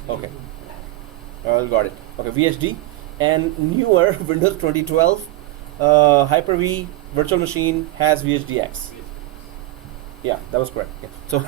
Okay, got it. Okay, VHD, and newer Windows 2012 Hyper-V virtual machine has VHDX. Yeah, that was correct. Yeah. So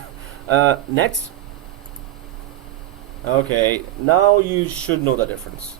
next. Okay, now you should know the difference.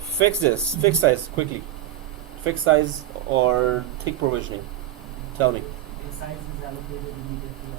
Fix this. Fix size quickly. Fix size or thick provisioning. Tell me. The size is allocated immediately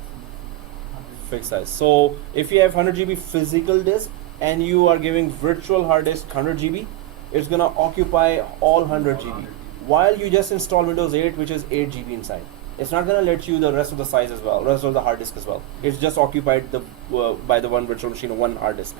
after the Fix size. So if you have 100 GB physical disk and you are giving virtual hard disk 100 GB, it's gonna occupy all 100 GB. While you just install Windows 8, which is 8 GB inside. It's not gonna let you the rest of the size as well, rest of the hard disk as well. It's just occupied by the one virtual machine or one hard disk.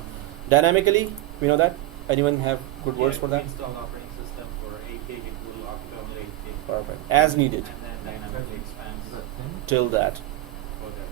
Dynamically, we know that. Anyone have good words for that? Install operating system for 8 gig, it will occupy only 8 gig. Perfect. As needed. And then dynamically expands Till that. further.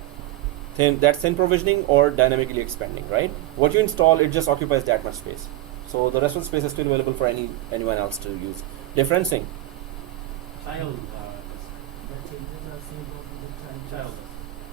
That's thin provisioning or dynamically expanding, right? What you install, it just occupies that much space. So the rest of the space is still available for anyone else to use. Differencing. Child The changes are saved onto the child.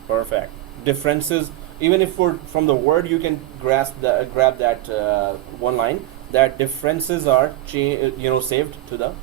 Perfect. Differences, even if from the word you can grab that one line, that differences are saved to the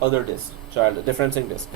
other disk, child differencing disk.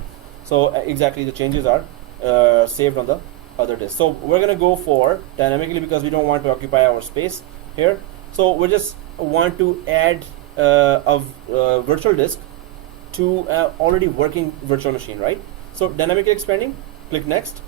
So exactly, the changes are saved on the other disk. So we're gonna go for dynamically because we don't want to occupy our space here. So we just want to add a virtual disk to already working virtual machine, right? So dynamically expanding, click next.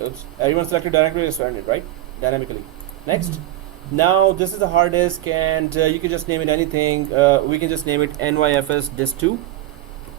Oops, everyone selected dynamically expanded, right? Dynamically. Next. Now this is the hard disk, and you can just name it anything. We can just name it NYFS disk 2.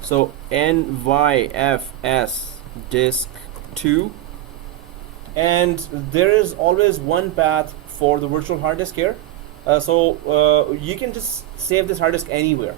So NYFS disk 2, and there is always one path for the virtual hard disk here. So you can just save this hard disk anywhere,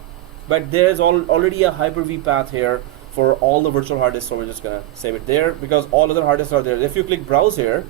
but there is already a Hyper-V path here for all the virtual hard disks, so we're just gonna save it there because all other hard disks are there. If you click browse here,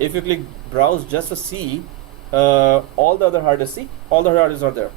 if you click browse just to see all the other hard disks, see all the hard disks are there.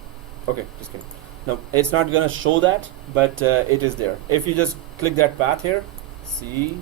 Okay, just kidding. No, it's not gonna show that, but it is there. If you just click that path here, see,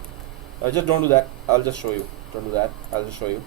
just don't do that. I'll just show you. Don't do that. I'll just show you.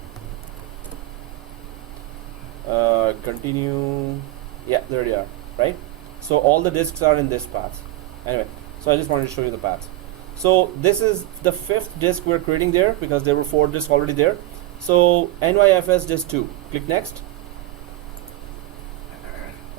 Continue. Yeah, there they are. Right. So all the disks are in this path. Anyway. So I just wanted to show you the path. So this is the 5th disk we're creating there because there were 4 disks already there. So NYFS disk 2. Click next.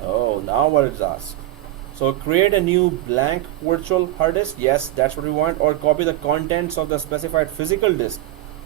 Oh, now what it asks. So create a new blank virtual hard disk. Yes, that's what we want. Or copy the contents of the specified physical disk.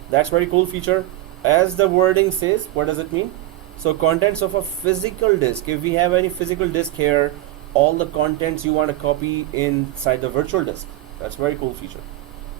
That's very cool feature. As the wording says, what does it mean? So contents of a physical disk. If we have any physical disk here, all the contents you want to copy inside the virtual disk. That's a very cool feature.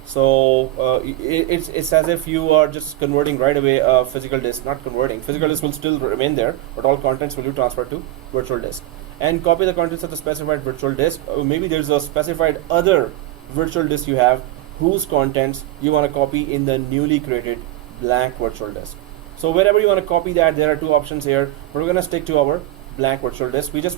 So it's as if you are just converting right away a physical disk. Not converting, physical disk will still remain there, but all contents will be transferred to virtual disk. And copy the contents of the specified virtual disk. Maybe there's a specified other virtual disk you have whose contents you want to copy in the newly created blank virtual disk. So wherever you want to copy that, there are 2 options here. We're going to stick to our blank virtual disk. We just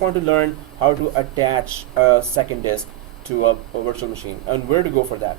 want to learn how to attach a second disk to a virtual machine and where to go for that.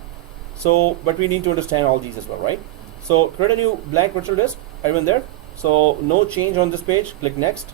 So, but we need to understand all these as well, right? So create a new blank virtual disk. Everyone there? So no change on this page. Click next.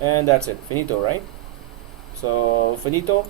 And that's it. Finito, right? So finito.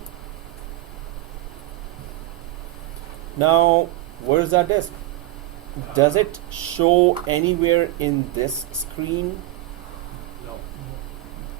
Now, where's that disk? Does it show anywhere in this screen? No.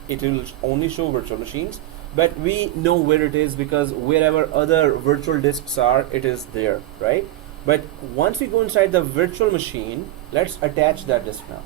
It will only show virtual machines, but we know where it is because wherever other virtual disks are, it is there, right? But once we go inside the virtual machine, let's attach that disk now,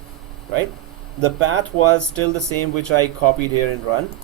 right? The path was still the same, which I copied here in run.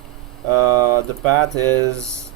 The path is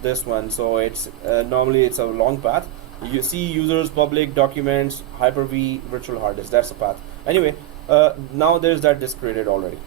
this one, so it's normally it's a long path. You see users, public, documents, Hyper-V, virtual hard disk. That's the path. Anyway, now there's that disk created already.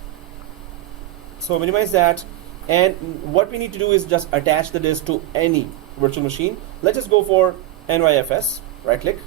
So minimize that, and what we need to do is just attach the disk to any virtual machine. Let's just go for NYFS. Right click.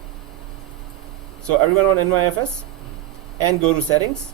So everyone on NYFS, and go to settings.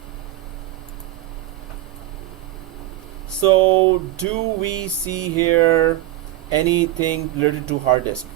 So do we see here anything related to hard disk?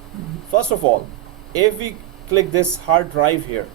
First of all, if we click this hard drive here,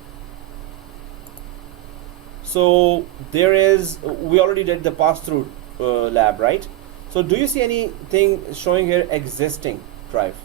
so there is, we already did the pass-through lab, right? So do you see anything showing here existing drive?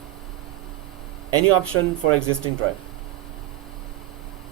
Any option for existing drive?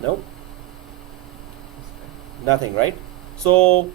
No? Nothing, right? So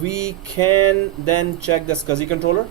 we can then check the SCSI controller.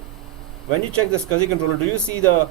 When you check the SCSI controller, do you see the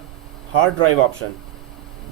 hard drive option?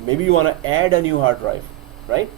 Maybe you want to add a new hard drive, right?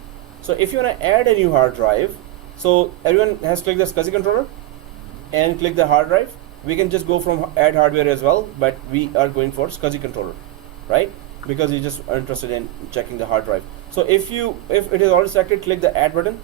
So if you want to add a new hard drive, so everyone has clicked the SCSI controller and click the hard drive. We can just go from add hardware as well, but we are going for SCSI controller, right? Because you just are interested in checking the hard drive. So if it is already selected, click the add button.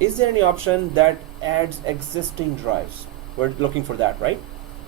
Is there any option that adds existing drives? We're looking for that, right?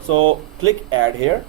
So click add here.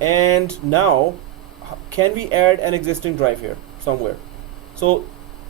And now, can we add an existing drive here somewhere? So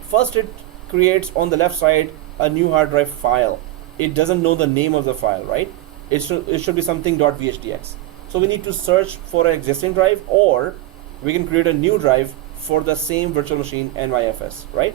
first it creates on the left side a new hard drive file. It doesn't know the name of the file, right? It should be something .vhdx. So we need to search for an existing drive, or we can create a new drive for the same virtual machine NYFS, right?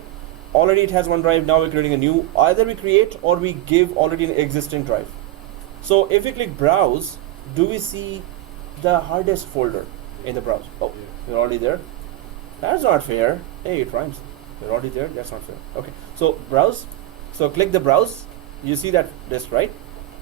Already it has one drive, now we're creating a new. Either we create or we give already an existing drive. So if we click browse, do we see the hard disk folder in the browse? Oh, we're already there. That's not fair. Hey, it rhymes. We're already there. That's not fair. Okay, so browse. So click the browse. You see that disk, right?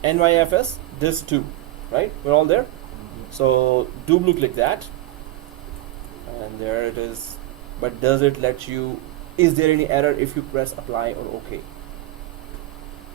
NYFS disk 2, right? We're all there. So do blue click that, and there it is. But does it let you? Is there any error if you press apply or OK?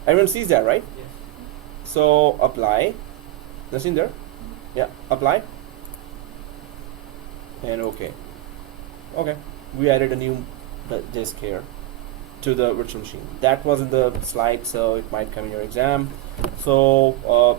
Everyone sees that, right? Yes. So apply. Nothing there? Yeah, apply. And OK. Okay, we added a new disk here to the virtual machine. That was in the slide, so it might come in your exam. So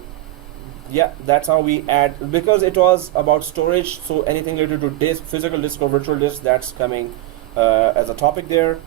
yeah, that's how we add, because it was about storage, so anything related to disk, physical disk or virtual disk, that's coming as a topic there.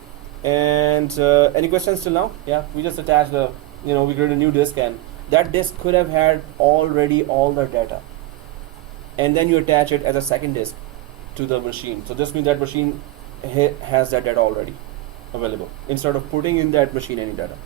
And any questions till now? Yeah, we just attached the, we created a new disk, and that disk could have had already all the data, and then you attach it as a second disk to the machine. So this means that machine has that data already available, instead of putting in that machine any data.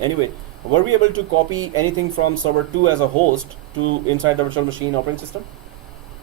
Anyway, were we able to copy anything from server 2 as a host to inside the virtual machine operating system?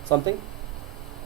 Something?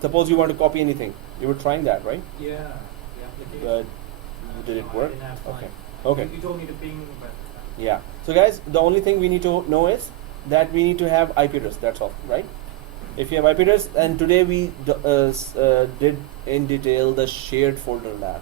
Suppose you want to copy anything. You were trying that, right? Yeah, the application. But did it No, I work? didn't have time. Okay. Okay. You told me to ping, but Yeah. So guys, the only thing we need to know is that we need to have IP address. That's all, right? If you have IP address, and today we did in detail the shared folder lab.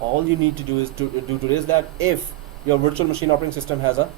All you need to do is to do today's lab if your virtual machine operating system has a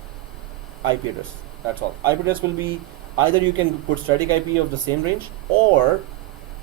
IP address. That's all. IP address will be either you can put static IP of the same range, or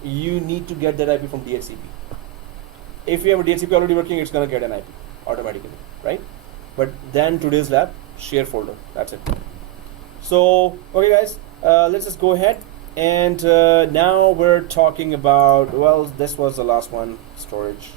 you need to get that IP from DHCP. If you have a DHCP already working, it's gonna get an IP automatically, right? But then today's lab, share folder. That's it. So okay, guys, let's just go ahead. And now we're talking about, well, this was the last one, storage.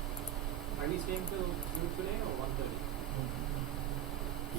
are we staying till 2 today or 1:30?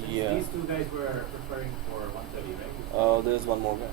Yeah. These two guys were preparing for 1:30, right? There's one more guy.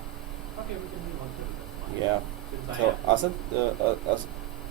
Okay, we can do 1:30. That's fine. Yeah. Since I So have- Asad,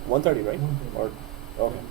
1:30, right? 1:30. Or okay.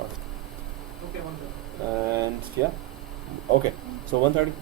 Okay. Okay, 1:30. And yeah, okay. So 1:30.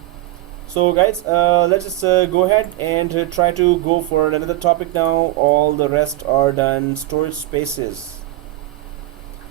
So guys, let's just go ahead and try to go for another topic now. All the rest are done. Storage spaces.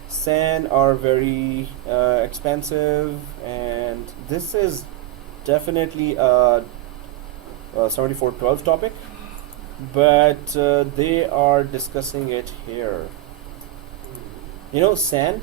SAN are very expensive, and this is definitely a 7412 topic, but they are discussing it here. SAN.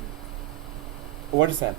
What is SAN?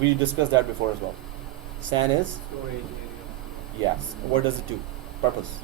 We discussed that before as well. SAN is, Storage area. yes. What does it do? Purpose.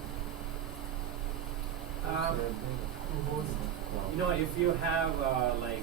If you have like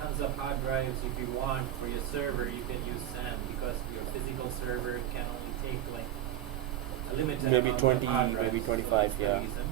tons of hard drives, if you want for your server, you can use SAN, because your physical server can only take like a limited Maybe amount 20, of hard drives. maybe So 25, that's the yeah. reason.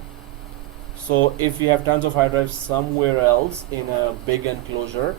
So if you have tons of hard drives somewhere else in a big enclosure,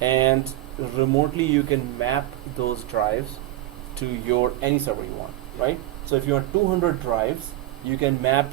and remotely you can map those drives to your any server you want, right? So if you want 200 drives, you can map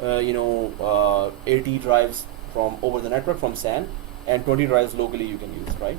80 drives from over the network from SAN, and 20 drives locally you can use, right?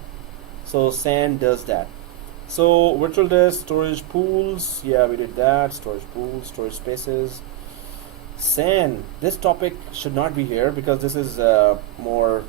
So SAN does that. So virtual disk, storage pools, yeah, we did that. Storage pools, storage spaces. SAN, this topic should not be here because this is a more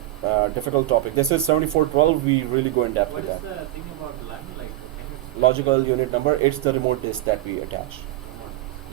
difficult topic. This is 7412, we really go in depth What with is that. the thing about LAN? Like, can you Logical unit number, it's the remote disk that we attach.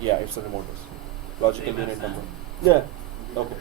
Yeah, it's a remote disk. Logical Same as unit SAN? number. Yeah. Okay.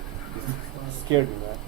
Scared me, man.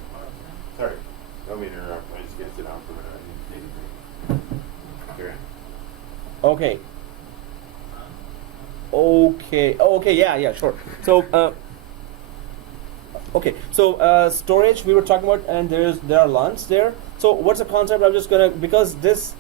Sorry, don't mean to interrupt. I just gotta sit down for a minute. I need to take a drink. Okay. Okay. Oh, okay. Yeah. Sure. So, okay. So, storage we were talking about, and there are LANs there. So, what's the concept? I'm just gonna, because this,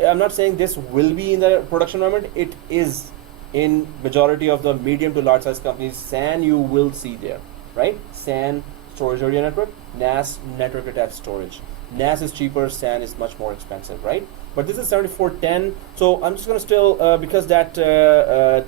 I'm not saying this will be in the production environment. It is in majority of the medium to large size companies. SAN you will see there, right? SAN, storage area network. NAS, network attached storage. NAS is cheaper, SAN is much more expensive, right? But this is 7410. So I'm just going to still, because that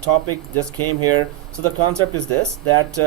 topic just came here. So the concept is this, that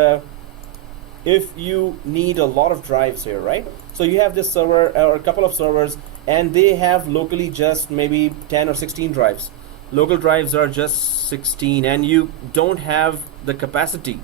if you need a lot of drives here, right? So you have this server or a couple of servers, and they have locally just maybe 10 or 16 drives. Local drives are just 16, and you don't have the capacity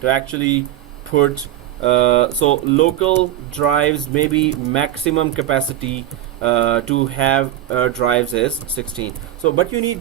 to actually put so local drives, maybe maximum capacity to have drives is 16. So but you need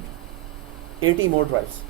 80 more drives,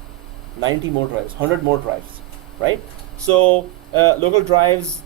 90 more drives, 100 more drives, right? So local drives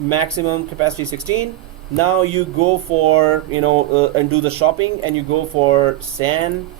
maximum capacity 16. Now you go for and do the shopping, and you go for SAN.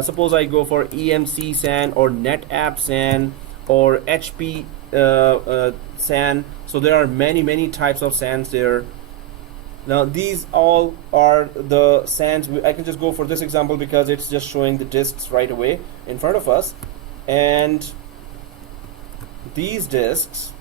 Suppose I go for EMC SAN or NetApp SAN or HP SAN. So there are many types of SANs there. Now these all are the SANs. I can just go for this example because it's just showing the disks right away in front of us. And these disks,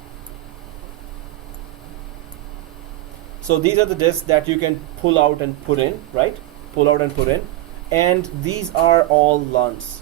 so these are the disks that you can pull out and put in, right? Pull out and put in. And these are all LUNs,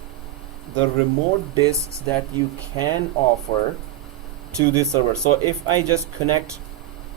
the remote disks that you can offer to this server. So if I just connect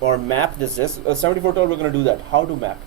or map this disk, 7412, we're going to do that. How to map,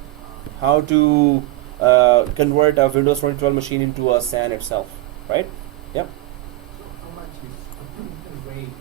how to convert a Windows 2012 machine into a SAN itself, right? Yep. So how much is the rate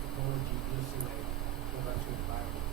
technology using a production environment?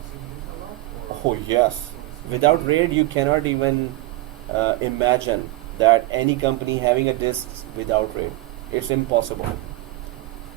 Is it used a lot? Or Oh yes. Without RAID, you cannot even imagine that any company having a disk without RAID. It's impossible.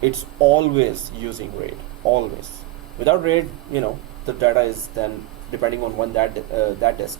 It's always using RAID, always. Without RAID, the data is then depending on when that disk.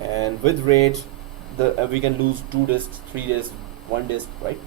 And with RAID, we can lose 2 disks, 3 disks, 1 disk, right?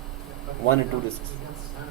but 1 and 2 disks. it gets SAN,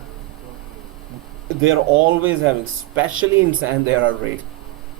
don't They're always having, especially in SAN, there are RAID,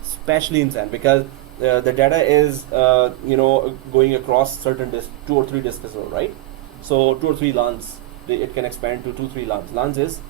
especially in SAN, because the data is going across certain disks, 2 or 3 disks as well, right? So 2 or 3 LUNs, it can expand to 2, 3 LUNs. LUNs is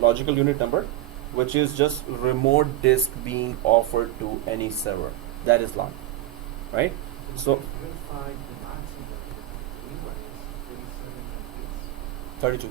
logical unit number, which is just remote disk being offered to any server. That is LUN, right? you? So Verify the maximum anyway is 32.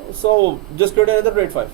32. So just create another RAID 5.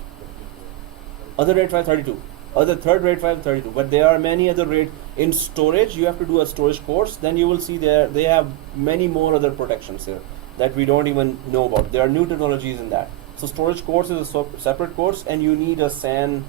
Other RAID 5 32. Other third RAID 5 32. But there are many other RAID in storage. You have to do a storage course. Then you will see they have many more other protections here that we don't even know about. There are new technologies in that. So storage course is a separate course, and you need a SAN.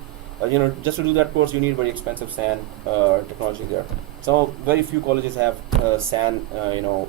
Just to do that course, you need very expensive SAN technology there. So very few colleges have SAN,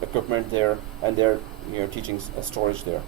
equipment there, and they're teaching storage there.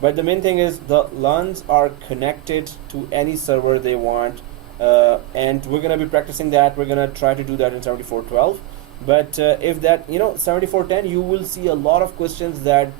But the main thing is the LUNs are connected to any server they want, and we're going to be practicing that. We're going to try to do that in 7412. But if that, 7410, you will see a lot of questions that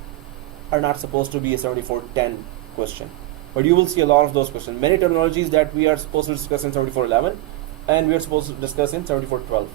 are not supposed to be a 7410 question. But you will see a lot of those questions. Many terminologies that we are supposed to discuss in 7411 and we are supposed to discuss in 7412.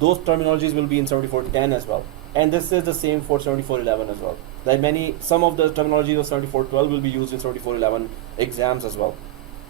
Those terminologies will be in 7410 as well. And this is the same for 7411 as well. Some of the terminologies of 7412 will be used in 7411 exams as well,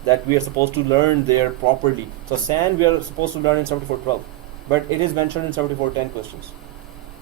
that we are supposed to learn there properly. So SAN we are supposed to learn in 7412, but it is mentioned in 7410 questions,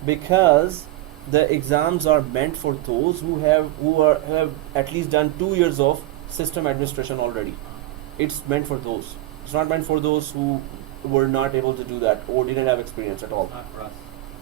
because the exams are meant for those who have at least done 2 years of system administration already. It's meant for those. It's not meant for those who were not able to do that or didn't have experience at all. Not for us.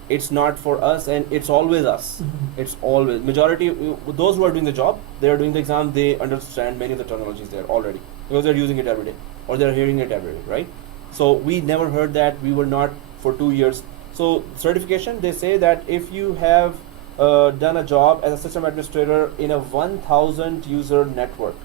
It's not for us, and it's always us. It's always majority. Those who are doing the job, they are doing the exam. They understand many of the terminologies there already because they're using it every day or they're hearing it every day, right? So we never heard that. We were not for 2 years. So certification, they say that if you have done a job as a system administrator in a 1,000 user network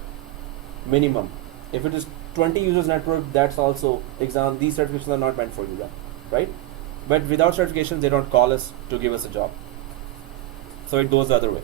minimum, if it is 20 users network, that's also exam. These certifications are not meant for you, right? But without certifications, they don't call us to give us a job. So it goes the other way.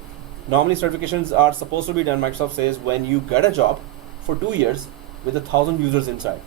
Normally certifications are supposed to be done, Microsoft says, when you get a job for 2 years with 1,000 users inside.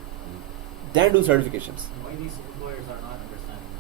Then do certifications. Why these employers are not understanding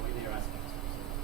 why they are asking us?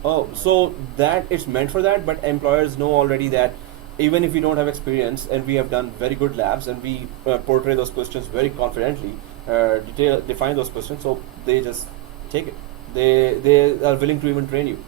Oh, so that it's meant for that, but employers know already that even if we don't have experience and we have done very good labs and we portray those questions very confidently, define those questions, so they just take it. They are willing to even train you.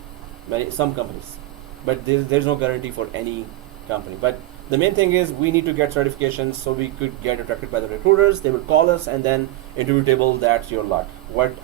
Some companies, but there's no guarantee for any company. But the main thing is we need to get certifications so we could get attracted by the recruiters. They would call us, and then interview table. That's your luck.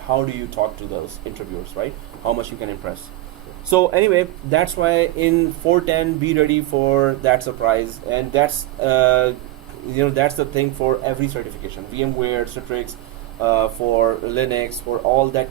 How do you talk to those interviewers, right? How much you can impress. So anyway, that's why in 410 be ready for that surprise, and that's that's the thing for every certification. VMware, Citrix, for Linux, for all that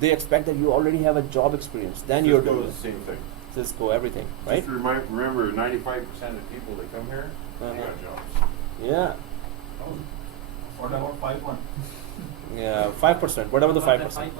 they expect that you already have a job experience. Then you're Cisco doing is the same thing. Cisco, everything, right? Just remember, 95% of people that come here, they Uh-huh. got jobs. Yeah, What about 5-1? yeah, 5%. Whatever the About that 5%.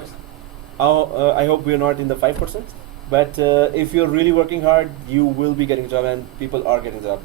5%. I hope we're not in the 5%. But if you're really working hard, you will be getting a job, and people are getting a job.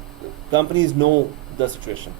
Companies know the situation;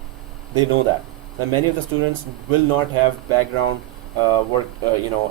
they know that. And many of the students will not have background work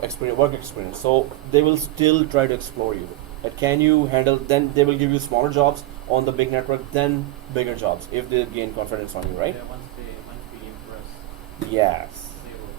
experience, so they will still try to explore you. But can you handle? Then they will give you smaller jobs on the big network, then bigger jobs if they gain confidence on you, right? Yeah, once we impress, Yes. they will.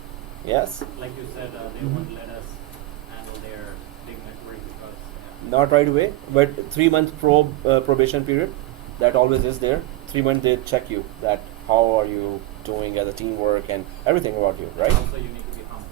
Yes. Like you said, they won't let us handle their big network because Not right away, but 3 month probation period, that always is there. 3 months they check you that how are you doing as a teamwork and everything about you, right? also you need to be humble.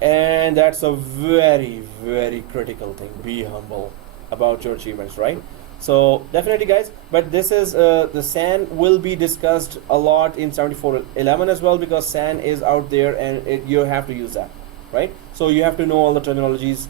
And that's a very, very critical thing. Be humble about your achievements, right? So definitely, guys. But this is the SAN will be discussed a lot in 7411 as well, because SAN is out there and you have to use that, right? So you have to know all the terminologies.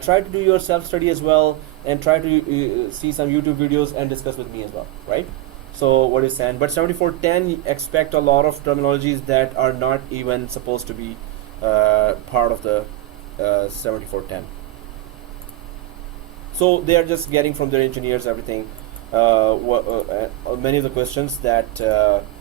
Try to do your self-study as well, and try to see some YouTube videos and discuss with me as well, right? So what is SAN? But 7410 expect a lot of terminologies that are not even supposed to be part of the 7410. So they are just getting from their engineers everything. Many of the questions that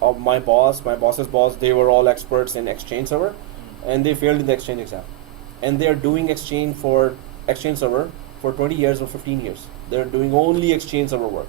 of my boss's boss, they were all experts in Exchange server, and they failed in the Exchange exam, and they are doing Exchange server for 20 years or 15 years. They're doing only Exchange server work.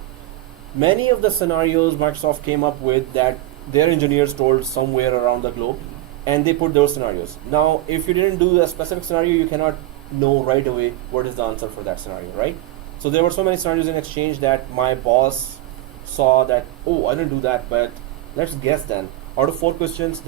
Many of the scenarios Microsoft came up with that their engineers told somewhere around the globe, and they put those scenarios. Now, if you didn't do a specific scenario, you cannot know right away what is the answer for that scenario, right? So there were so many scenarios in Exchange that my boss saw that, oh, I didn't do that, but let's guess then. Out of 4 questions,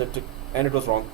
and it was wrong.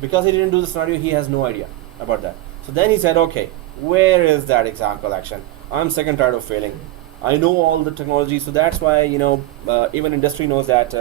Because he didn't do the scenario, he has no idea about that. So then he said, okay, where is that exam collection? I'm sick and tired of failing. I know all the technology, so that's why, even industry knows that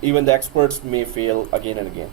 even the experts may fail again and again.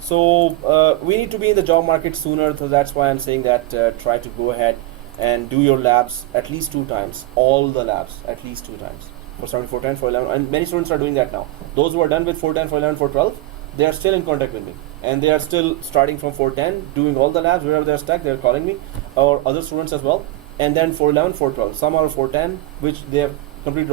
So we need to be in the job market sooner, so that's why I'm saying that try to go ahead and do your labs at least 2 times, all the labs at least 2 times for 7410, for 11, and many students are doing that now. Those who are done with 410, 411, 412, they are still in contact with me, and they are still starting from 410, doing all the labs. Wherever they're stuck, they're calling me, or other students as well. And then 411, 412, some are 410, which they have completed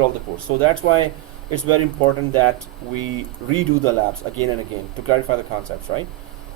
all the course. So that's why it's very important that we redo the labs again and again to clarify the concepts, right?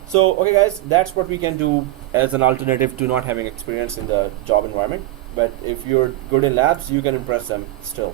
So, okay guys, that's what we can do as an alternative to not having experience in the job environment. But if you're good in labs, you can impress them still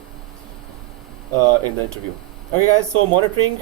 in the interview. Okay guys, so monitoring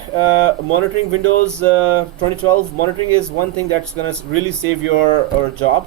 Windows 2012, monitoring is one thing that's going to really save your job.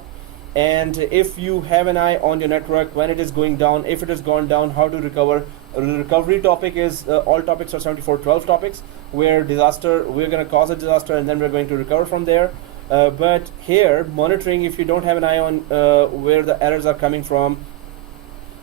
And if you have an eye on your network when it is going down, if it has gone down, how to recover. The recovery topic is all topics are 7412 topics, where we're going to cause a disaster and then we're going to recover from there. But here, monitoring, if you don't have an eye on where the errors are coming from,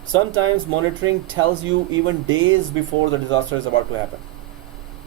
sometimes monitoring tells you even days before the disaster is about to happen.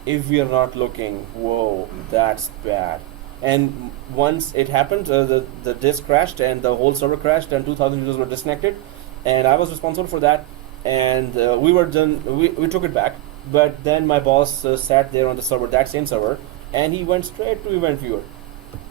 If we are not looking, whoa, that's bad. And once it happened, the disk crashed and the whole server crashed and 2,000 users were disconnected, and I was responsible for that. And we were done. We took it back, but then my boss sat there on the server, that same server, and he went straight to EventViewer,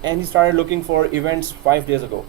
and he started looking for events 5 days ago,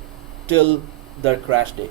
till the crash day,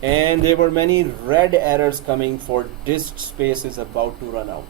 and there were many red errors coming for disk space is about to run out.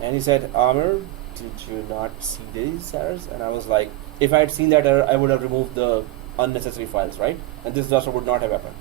And he said, Amir, did you not see these errors? And I was like, if I had seen that error, I would have removed the unnecessary files, right? And this disaster would not have happened.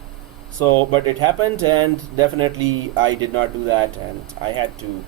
So, but it happened, and definitely I did not do that, and I had to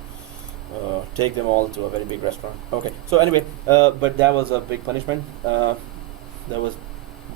take them all to a very big restaurant. Okay, so anyway, but that was a big punishment. That was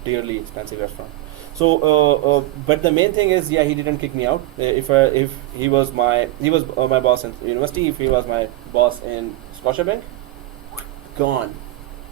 dearly expensive restaurant. So, but the main thing is, yeah, he didn't kick me out. If he was my boss in university, if he was my boss in Scotiabank, gone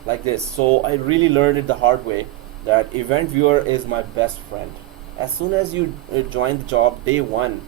like this. So I really learned it the hard way that EventViewer is my best friend. As soon as you join the job, day one,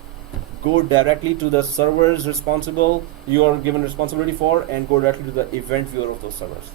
go directly to the servers responsible you are given responsibility for, and go directly to the EventViewer of those servers,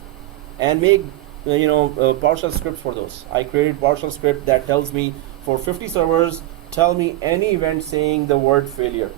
and make PowerShell script for those. I created PowerShell script that tells me for 50 servers, tell me any event saying the word failure.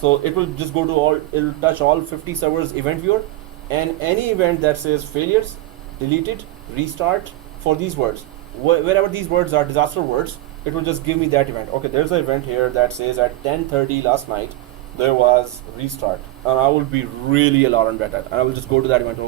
So it will just go to all, it'll touch all 50 servers EventViewer, and any event that says failures, delete it, restart for these words. Wherever these words are disaster words, it will just give me that event. Okay, there's an event here that says at 10:30 last night there was restart, and I will be really alarmed at that, and I will just go to that event.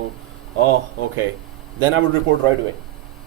Oh, okay. Then I would report right away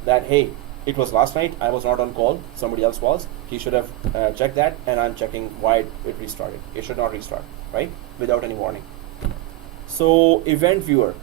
that, hey, it was last night, I was not on call, somebody else was, he should have checked that, and I'm checking why it restarted. It should not restart, right? Without any warning. So EventViewer,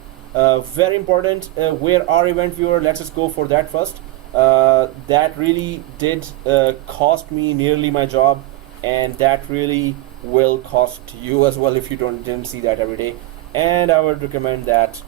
very important. Where are EventViewer? Let's just go for that first. That really did cost me nearly my job, and that really will cost you as well if you didn't see that every day. And I would recommend that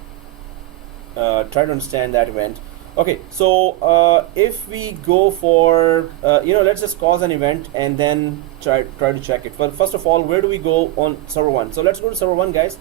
try to understand that event. Okay, so if we go for let's just cause an event and then try to check it. But first of all, where do we go on server 1? So let's go to server 1, guys.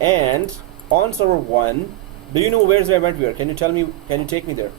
And on server 1, do you know where's the event viewer? Can you tell me, can you take me there?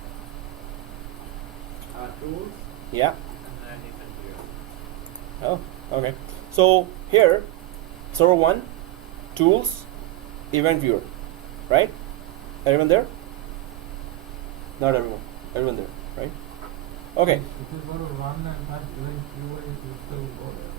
Tools, Yeah. and then EventViewer. Oh, okay. So here, server 1, tools, event viewer, right? Everyone there? Not everyone. Everyone there, right? Okay. If you go to run and type EventViewer, you still go there,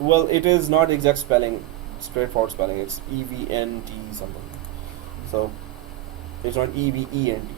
no? Well, it is not exact spelling, straightforward spelling. It's EVNT something. So it's not EVENT.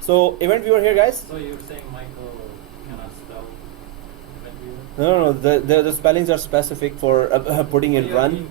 So event viewer here, guys. So you're saying Michael cannot spell EventViewer? No. The spellings are specific for putting in run.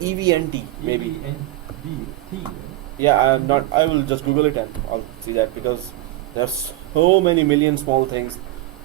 EVNT maybe. EVNT, right? Yeah, I'm not. I will just Google it and I'll see that, because there's so many million small things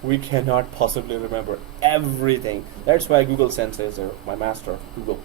we cannot possibly remember everything. That's why Google Sense is my master, Google.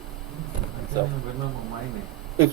I can't So. even remember my name.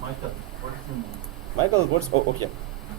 Michael, what's your name? Michael, what's okay?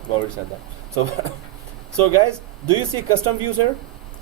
I've already said that. So, so guys, do you see custom views here?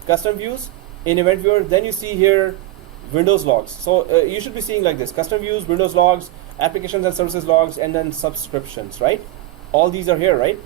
Custom views in Event Viewer. Then you see here Windows logs. So you should be seeing like this: custom views, Windows logs, applications and services logs, and then subscriptions. Right? All these are here, right?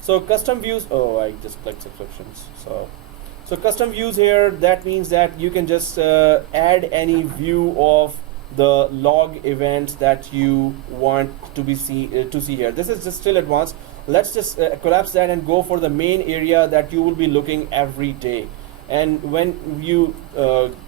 So custom views. Oh, I just clicked subscriptions. So custom views here. That means that you can just add any view of the log events that you want to be to see here. This is just still advanced. Let's just collapse that and go for the main area that you will be looking every day. And when you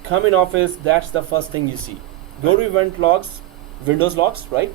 come in Office, that's the first thing you see. Go to event logs, Windows logs, right?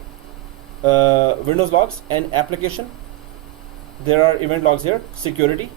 Windows logs and application. There are event logs here, security,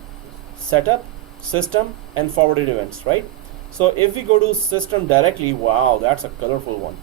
setup, system, and forwarded events, right? So if we go to system directly, wow, that's a colorful one.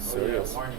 Serious. Warning.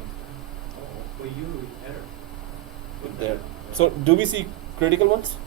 For you, error. There. So do we see critical ones?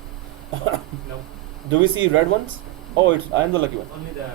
Nope. Do we see red ones? Oh, I'm the lucky one. Only the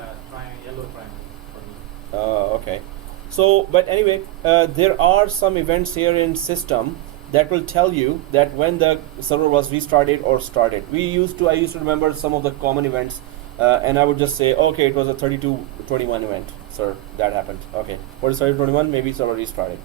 yellow triangle for me. Okay. So, but anyway, there are some events here in system that will tell you that when the server was restarted or started. I used to remember some of the common events, and I would just say, okay, it was a 32:21 event, sir, that happened. Okay, what is 32:21? Maybe server restarted.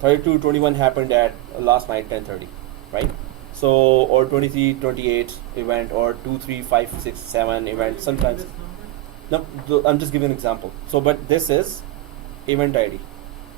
32:21 happened at last night 10:30, right? So, or 23:28 event, or 23567 event. Sometimes. No, I'm just giving an example. So, but this is event ID.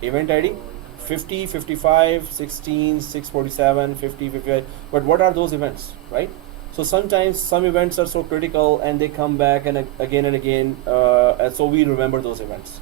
Event ID 50, 55, 16, 647, 50, 55. But what are those events, right? So sometimes some events are so critical and they come back and again and again, and so we remember those events.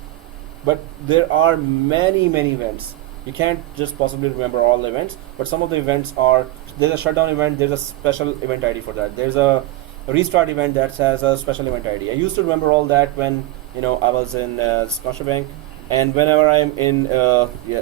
But there are many events. You can't just possibly remember all the events, but some of the events are, there's a shutdown event, there's a special event ID for that. There's a restart event that has a special event ID. I used to remember all that when I was in Scotiabank, and whenever I'm in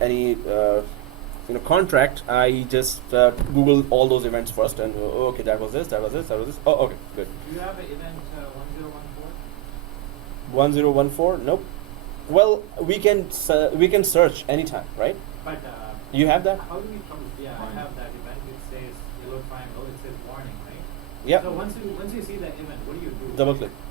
any contract, I just Google all those events first, and okay, that was this. Oh, okay, good. Do you have an event 1014? 1014? Nope. Well, we can search anytime, right? But You have that? how do we troubleshoot? Yeah, I have that event. It says yellow triangle. It says warning, right? Yeah. So once you see that event, what do you do? Double click.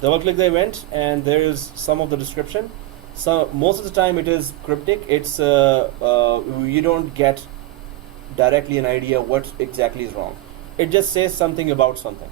Double click. The event, and there is some of the description. So most of the time it is cryptic. It's you don't get directly an idea what exactly is wrong. It just says something about something.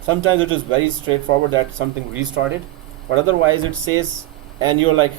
Sometimes it is very straightforward that something restarted, but otherwise it says, and you're like,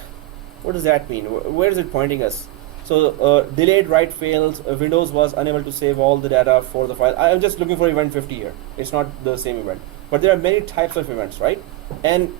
what does that mean? Where is it pointing us? So delayed write fails. Windows was unable to save all the data for the file. I'm just looking for event 50 here. It's not the same event, but there are many types of events, right? And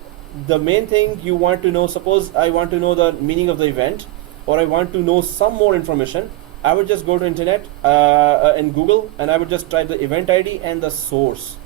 the main thing you want to know, suppose I want to know the meaning of the event, or I want to know some more information, I would just go to internet and Google, and I would just type the event ID and the source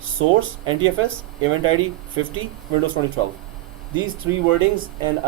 NTFS event ID 50 Windows 2012. These three wordings, and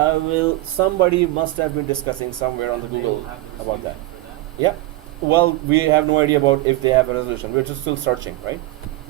somebody must have been discussing somewhere on the And they Google will have the about that. resolution for that. Yeah. Well, we have no idea about if they have a resolution. We're just still searching, right?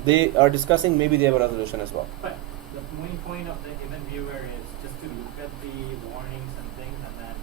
They are discussing, maybe they have a resolution as well. But the main point of the event viewer is just to look at the warnings and things, and then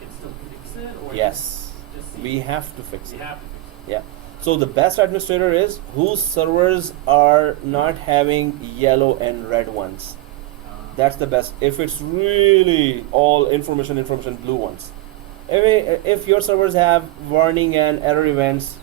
you can still fix it, or Yes. just see. We have to fix We it. have to fix it. Yeah. So the best administrator is whose servers are not having yellow and red ones. That's the best. If it's really all information, blue ones. If your servers have warning and error events,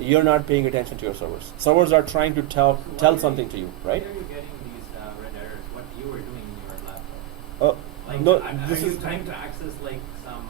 you're not paying attention to your servers. Servers are trying to tell something to you, right? Where are you getting these red errors? What you were doing in your laptop? Like, No, are this you is trying to access like some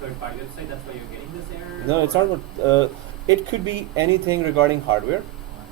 third-party website? That's why you're getting this error? no, it's not. It could be anything regarding hardware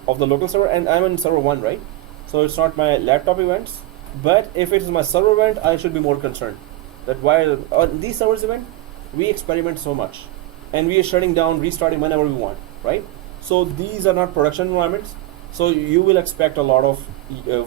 of the local server, and I'm on server 1, right? So it's not my laptop events. But if it is my server event, I should be more concerned. That while on these servers event, we experiment so much, and we are shutting down, restarting whenever we want, right? So these are not production environments. So you will expect a lot of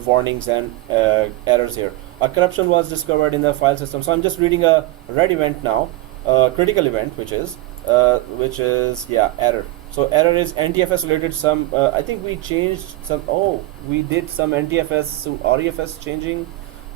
warnings and errors here. A corruption was discovered in the file system. So I'm just reading a red event now, critical event, which is error. So error is NTFS related. I think we changed some. Oh, we did some NTFS to REFS changing.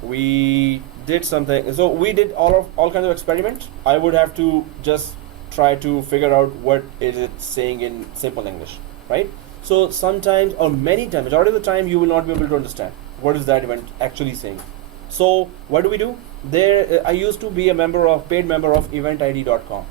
We did something. So we did all kinds of experiment. I would have to just try to figure out what is it saying in simple English, right? So sometimes, or many times, majority of the time, you will not be able to understand what is that event actually saying. So what do? There, I used to be a paid member of EventID.com,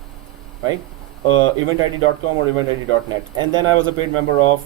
right? EventID.com or EventID.net, and then I was a paid member of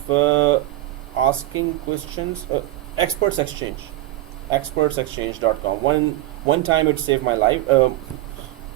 Asking Questions, ExpertsExchange.com. One time it saved my life.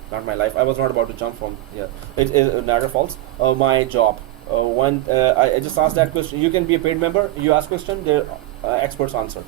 Not my life. I was not about to jump from here. It is Niagara Falls. My job. I just asked that question. You can be a paid member. You ask question, the experts answer.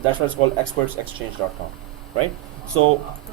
That's why it's called ExpertsExchange.com, right? So after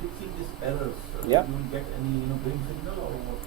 fixing these errors, yeah. you will get any green signal or what,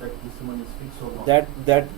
that this one is fixed or not? that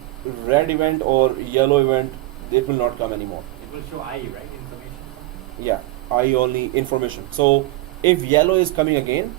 red event or yellow event, it will not come anymore. It will show IE, right? Information. Yeah, I only information. So if yellow is coming again,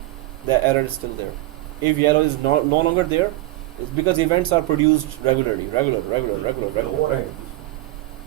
the error is still there. If yellow is no longer there, it's because events are produced regularly, regular.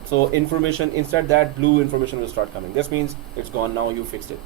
So information, instead that blue information will start coming. This means it's gone now, you fixed it.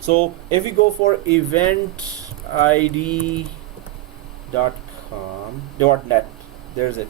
So if we go for eventid.com.net, there's it.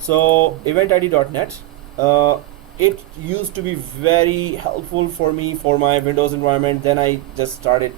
So eventid.net, it used to be very helpful for me for my Windows environment. Then I just started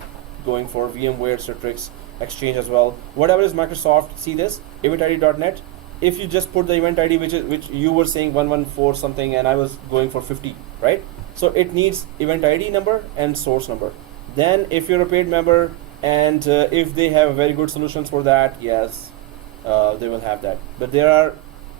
going for VMware, Citrix, Exchange as well. Whatever is Microsoft, see this, eventid.net. If you just put the event ID, which you were saying 114 something, and I was going for 50, right? So it needs event ID number and source number. Then if you're a paid member, and if they have very good solutions for that, yes, they will have that. But there are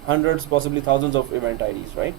hundreds, possibly thousands of event IDs, right?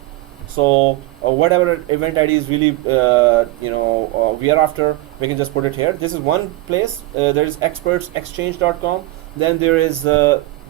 So whatever event ID is really, we are after, we can just put it here. This is one place. There is expertsexchange.com. Then there is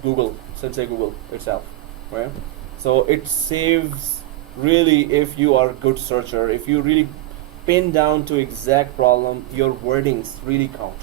Google, Sensei Google itself, right? So it saves really, if you are a good searcher, if you really pin down to exact problem, your wordings really count.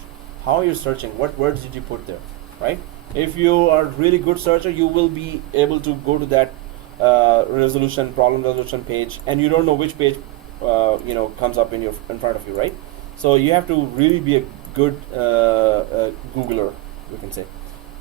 how you're searching, what words did you put there, right? If you are really good searcher, you will be able to go to that problem resolution page, and you don't know which page comes up in front of you, right? So you have to really be a good Googler, you can say.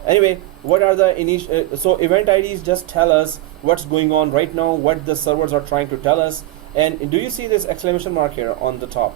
Anyway, what are the initial? So event IDs just tell us what's going on right now, what the servers are trying to tell us. And do you see this exclamation mark here on the top?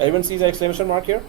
Everyone sees the exclamation mark here?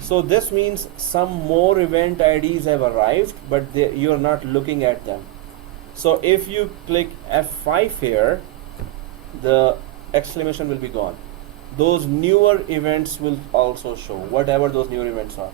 So this means some more event IDs have arrived, but you're not looking at them. So if you click F5 here, the exclamation will be gone. Those newer events will also show, whatever those newer events are.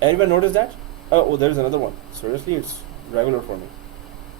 Anyone notice that? Oh, there's another one. Seriously, it's regular for me.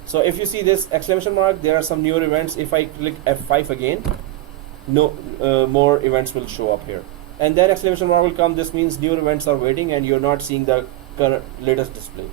So if you see this exclamation mark, there are some newer events. If I click F5 again, no more events will show up here. And then exclamation mark will come. This means newer events are waiting, and you're not seeing the current latest display,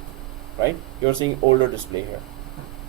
right? You're seeing older display here.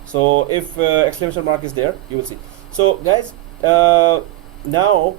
So if exclamation mark is there, you will see. So guys, now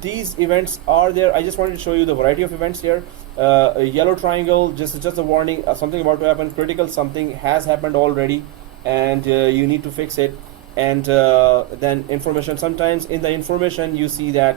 these events are there. I just wanted to show you the variety of events here. A yellow triangle, just a warning, something about to happen, critical, something has happened already, and you need to fix it. And then information, sometimes in the information you see that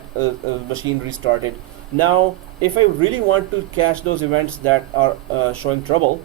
machine restarted. Now if I really want to cache those events that are showing trouble,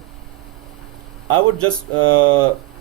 I would just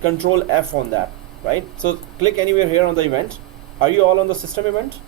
control F on that, right? So click anywhere here on the event. Are you all on the system event?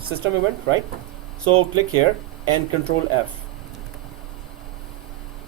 System event, right? So click here and control F.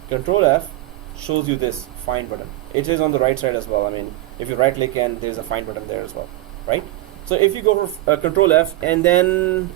Control F shows you this find button. It is on the right side as well. I mean, if you right click, and there's a find button there as well, right? So if you go for control F and then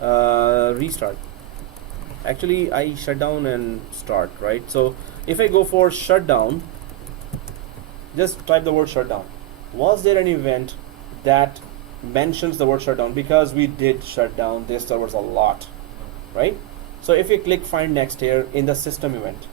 restart. Actually, I shut down and start, right? So if I go for shutdown, just type the word shutdown. Was there an event that mentions the word shutdown? Because we did shut down this servers a lot, right? So if you click find next here in the system event,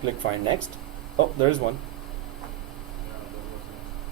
click find next. Oh, there is one.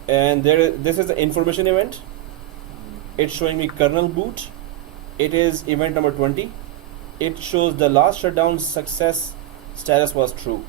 And this is the information event. It's showing me kernel boot. It is event number 20. It shows the last shutdown success status was true.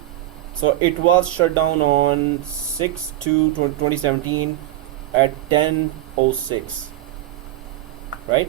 So it was shut down on 6/2/2017 at 10:06, right?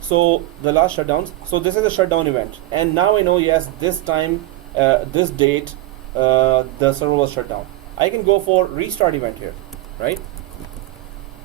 So the last shutdowns. So this is a shutdown event, and now I know, yes, this time, this date, the server was shut down. I can go for restart event here, right?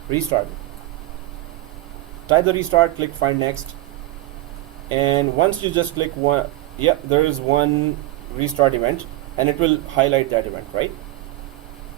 Restart. Type the restart, click find next, and once you just click one, yeah, there is one restart event, and it will highlight that event, right?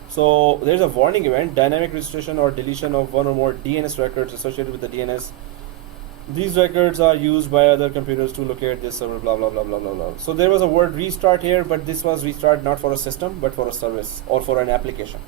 So there's a warning event, dynamic registration or deletion of one or more DNS records associated with the DNS. These records are used by other computers to locate this server, blah, blah, blah, blah, blah, blah. So there was a word restart here, but this was restart not for a system, but for a service or for an application.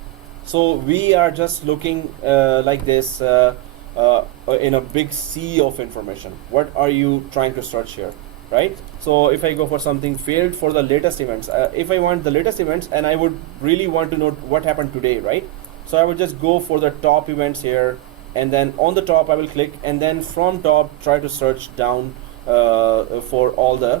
So we are just looking like this in a big sea of information. What are you trying to search here, right? So if I go for something failed for the latest events, if I want the latest events and I would really want to know what happened today, right? So I would just go for the top events here, and then on the top I will click, and then from top try to search down for all the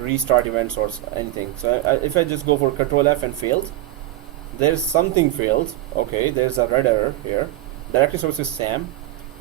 restart events or anything. So if I just go for control F and failed, there's something failed. Okay, there's a red error here. Directory services SAM.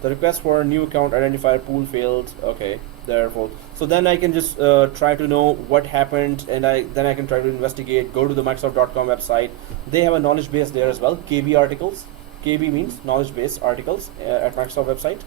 The request for a new account identifier pool failed. Okay, therefore. So then I can just try to know what happened, and then I can try to investigate. Go to the Microsoft.com website. They have a knowledge base there as well. KB articles. KB means knowledge base articles at Microsoft website.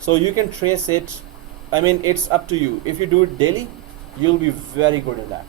So you can trace it. I mean, it's up to you. If you do it daily, you'll be very good in that.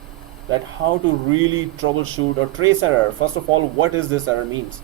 That how to really troubleshoot or trace error. First of all, what is this error means?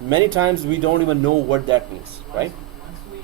Many times we don't even know what that means, right? Once we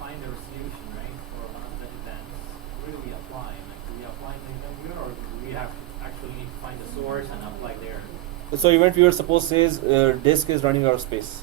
find a solution, right, for one of the events, where do we apply? Like, do we apply to EventViewer, or do we have to actually find the source and apply there? So EventViewer suppose says disk is running out of space.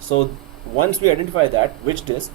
So once we identify that, which disk,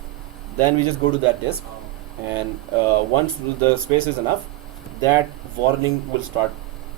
then we just go to that disk, and once the space is enough, that warning will start.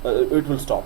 It will stop.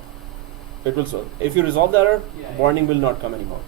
It will stop. If you resolve the error, warning will not come anymore,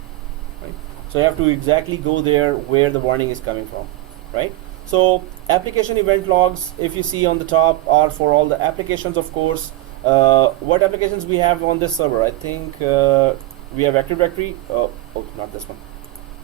right? So you have to exactly go there where the warning is coming from, right? So application event logs, if you see on the top, are for all the applications, of course. What applications we have on this server? I think we have Active Directory. Oh, not this one.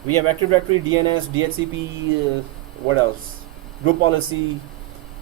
We have Active Directory, DNS, DHCP. What else? Group policy.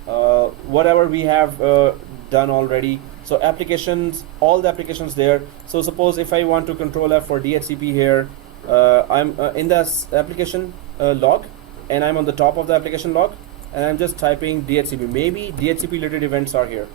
Whatever we have done already. So applications, all the applications there. So suppose if I want to control F for DHCP here, I'm in this application log, and I'm on the top of the application log, and I'm just typing DHCP. Maybe DHCP related events are here.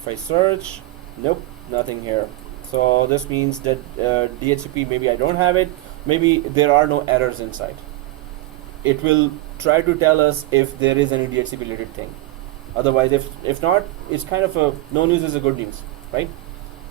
If I search, nope, nothing here. So this means that DHCP, maybe I don't have it. Maybe there are no errors inside. It will try to tell us if there is any DHCP related thing. Otherwise, if not, it's kind of a no news is a good news, right?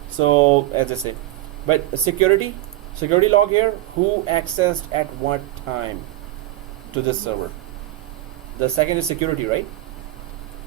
So as I say, but security log here, who accessed at what time to this server? The second is security, right?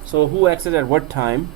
So who accessed at what time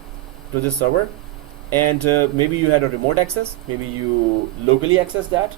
to this server? And maybe you had a remote access, maybe you locally accessed that.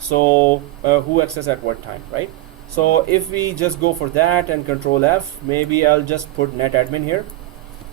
So who accessed at what time, right? So if we just go for that and control F, maybe I'll just put netadmin here.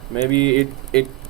Maybe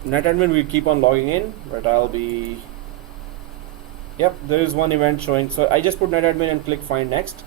netadmin will keep on logging in, but I'll be, yep, there is one event showing. So I just put netadmin and click find next.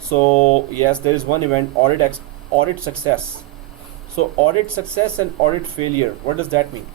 So yes, there is one event, audit success. So audit success and audit failure, what does that mean?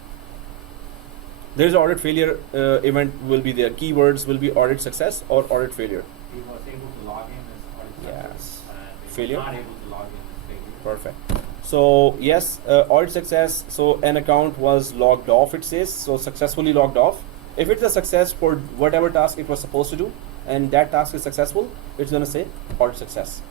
There is audit failure event will be there. Keywords will be audit success or audit failure. He was able to log in as audit Yes. success, and he was Failure? not able to log in as failure. Perfect. So yes, audit success. So an account was logged off, it says. So successfully logged off. If it's a success for whatever task it was supposed to do, and that task is successful, it's gonna say audit success.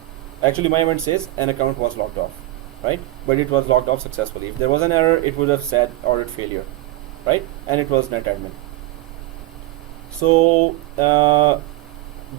Actually, my event says an account was logged off, right? But it was logged off successfully. If there was an error, it would have said audit failure, right? And it was netadmin. So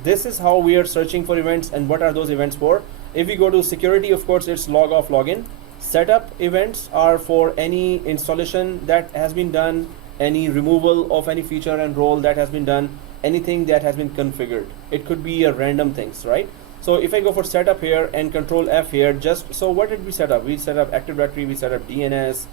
this is how we are searching for events, and what are those events for? If we go to security, of course, it's log off, login. Setup events are for any installation that has been done, any removal of any feature and role that has been done, anything that has been configured. It could be a random things, right? So if I go for setup here and control F here, just so what did we set up? We set up Active Directory, we set up DNS,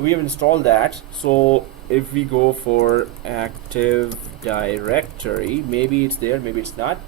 we have installed that. So if we go for Active Directory, maybe it's there, maybe it's not.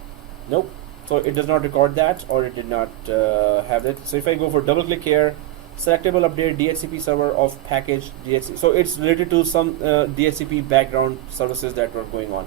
Nope. So it does not record that, or it did not have it. So if I go for double click here, selectable update DHCP server of package DHCP. So it's related to some DHCP background services that were going on.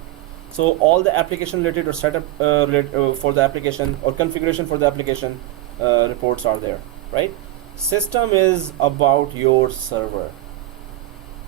So all the application related or setup for the application or configuration for the application reports are there, right? System is about your server,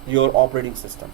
your operating system,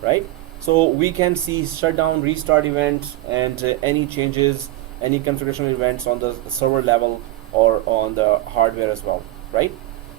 right? So we can see shutdown, restart event, and any changes, any configuration events on the server level or on the hardware as well, right?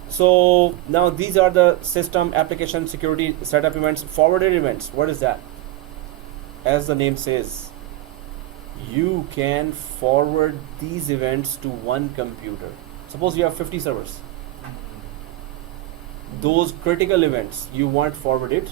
So now these are the system application security setup events. Forwarded events, what is that? As the name says, you can forward these events to one computer. Suppose you have 50 servers. Those critical events you want forwarded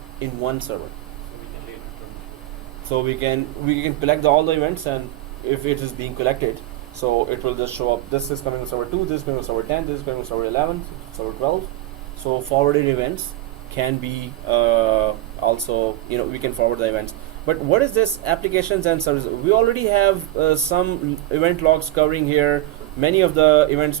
in one server. So we can later troubleshoot. So we can collect all the events, and if it is being collected, so it will just show up, this is coming to server 2, this is going to server 10, this is going to server 11, server 12. So forwarded events can be also, we can forward the events. But what is this applications and services? We already have some event logs covering here, many of the events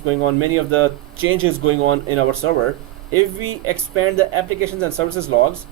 going on, many of the changes going on in our server. If we expand the applications and services logs,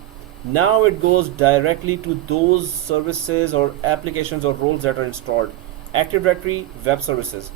now it goes directly to those services or applications or roles that are installed. Active Directory web services,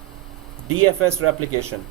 DFS replication,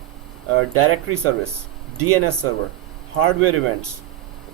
directory service, DNS server, hardware events,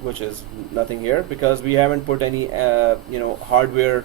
which is nothing here because we haven't put any hardware.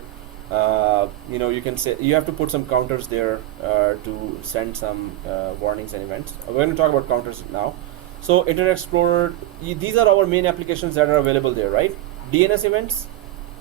You can say you have to put some counters there to send some warnings and events. We're going to talk about counters now. So Internet Explorer, these are our main applications that are available there, right? DNS events,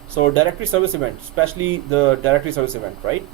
so directory service event, especially the directory service event, right?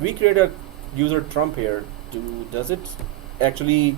We create a user trump here. Does it actually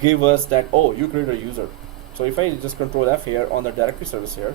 give us that, oh, you create a user? So if I just control F here on the directory service here,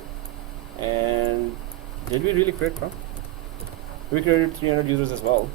and did we really create trump? We created 300 users as well.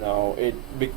No,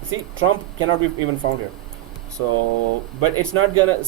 see, Trump cannot be even found here. So, but it's not gonna.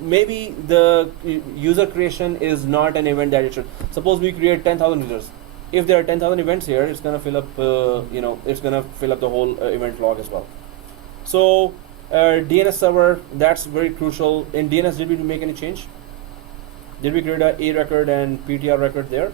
Maybe the user creation is not an event that it should. Suppose we create 10,000 users. If there are 10,000 events here, it's gonna fill up. It's gonna fill up the whole event log as well. So, DNS server, that's very crucial. In DNS, did we make any change? Did we create a record and PTR record there?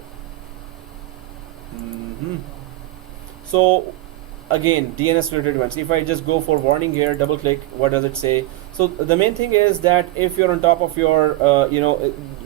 So again, DNS related events. If I just go for warning here, double click, what does it say? So the main thing is that if you're on top of your,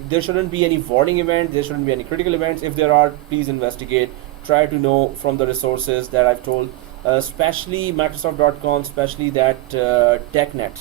there shouldn't be any warning event, there shouldn't be any critical events. If there are, please investigate. Try to know from the resources that I've told, especially Microsoft.com, especially that TechNet.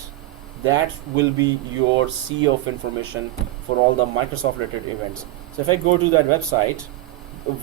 That will be your sea of information for all the Microsoft related events. So if I go to that website,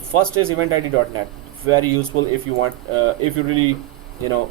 first is eventid.net. Very useful if you want, if you really,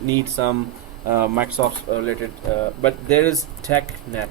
need some Microsoft related. But there is TechNet.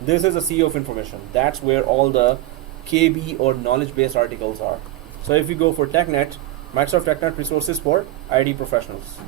This is a sea of information. That's where all the KB or knowledge-based articles are. So if you go for TechNet, Microsoft TechNet resources for IT professionals.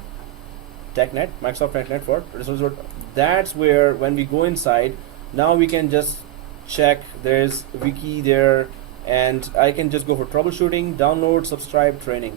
TechNet, Microsoft TechNet for resources. That's where when we go inside, now we can just check. There's wiki there. And I can just go for troubleshooting, download, subscribe, training.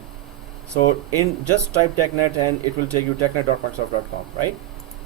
So just type TechNet and it will take you technet.microsoft.com, right?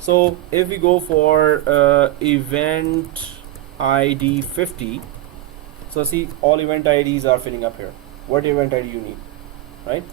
So if we go for event ID 50, so see all event IDs are filling up here. What event ID you need, right?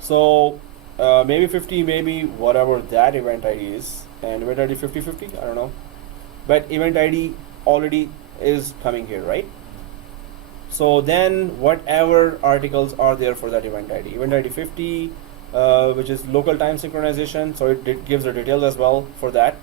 So maybe 50, maybe whatever that event ID is, and event ID 5050, I don't know. But event ID already is coming here, right? So then whatever articles are there for that event ID. Event ID 50, which is local time synchronization. So it gives the details as well for that.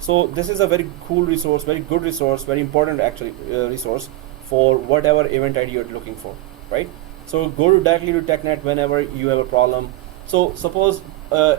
So this is a very cool resource, very good resource, very important actually resource for whatever event ID you're looking for, right? So go directly to TechNet whenever you have a problem. So suppose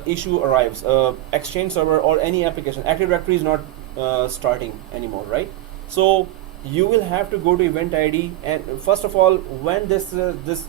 issue arrives, Exchange server or any application, Active Directory is not starting anymore, right? So you will have to go to event ID, and first of all, when this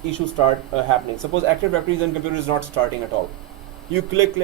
issue start happening, suppose Active Directory user computer is not starting at all, you click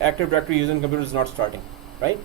Active Directory user computer is not starting, right?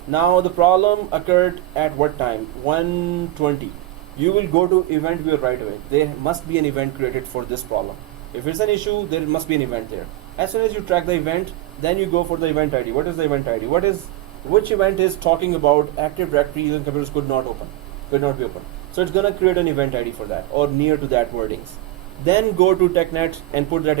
Now the problem occurred at what time? 1:20. You will go to EventViewer right away. There must be an event created for this problem. If it's an issue, there must be an event there. As soon as you track the event, then you go for the event ID. What is the event ID? Which event is talking about Active Directory user computers could not be open. So it's gonna create an event ID for that or near to that wordings. Then go to TechNet and put that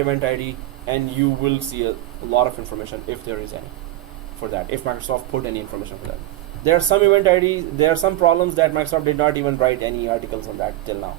event ID, and you will see a lot of information if there is any for that. If Microsoft put any information for that, there are some event IDs. There are some problems that Microsoft did not even write any articles on that till now.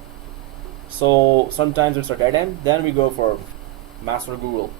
So sometimes it's a dead end. Then we go for Master Google.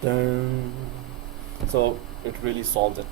Dun. So it really solves it.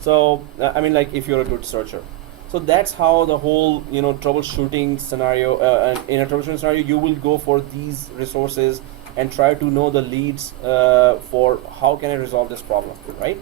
So I mean, like if you're a good searcher. So that's how the whole troubleshooting scenario. And in a troubleshooting scenario, you will go for these resources and try to know the leads for how can I resolve this problem, right?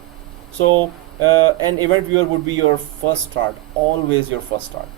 So an event viewer would be your first start, always your first start,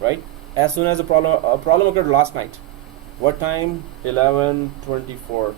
right? As soon as a problem occurred last night, what time? 11:24.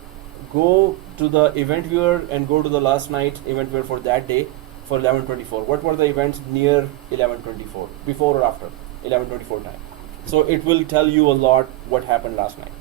Go to the event viewer and go to the last night event viewer for that day. For 11:24, what were the events near 11:24, before or after 11:24 time? So it will tell you a lot what happened last night,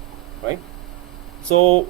right? So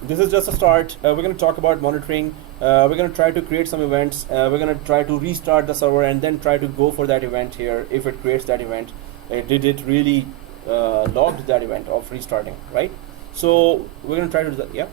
this is just a start. We're going to talk about monitoring. We're going to try to create some events. We're going to try to restart the server and then try to go for that event here. If it creates that event, did it really logged that event of restarting, right? So we're going to try to do that. Yeah.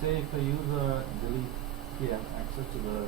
Say if a user access to the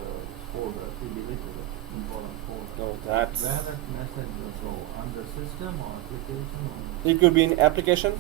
folder, he deleted it, important folder. No, that's. Where that message will go? Under system or application? Or It could be in application.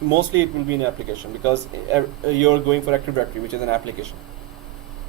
Mostly it will be in application because you're going for Active Directory, which is an application.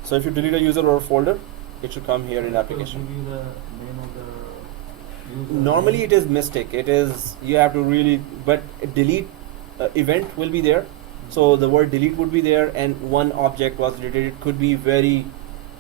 So if you delete a user or a folder, it should come here in it will application. give you the name of the user. Normally it is mystic. It is, you have to really, but delete event will be there. So the word delete would be there, and one object was deleted. It could be very,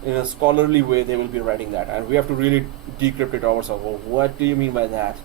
in a scholarly way, they will be writing that, and we have to really decrypt it ourselves. Oh, what do you mean by that?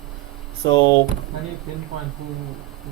So Can you pinpoint who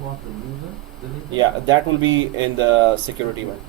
was the user? Deleted? yeah, that will be in the security one.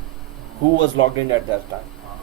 who was logged in at that time, Uh,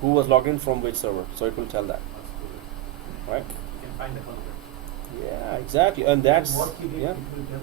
who was logged in from which server. So it will tell that, that's cool. right? You can find the culprit. Yeah, exactly. And that's What he did, yeah. it will tell.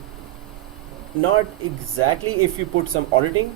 Not exactly if you put some auditing,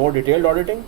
more detailed auditing,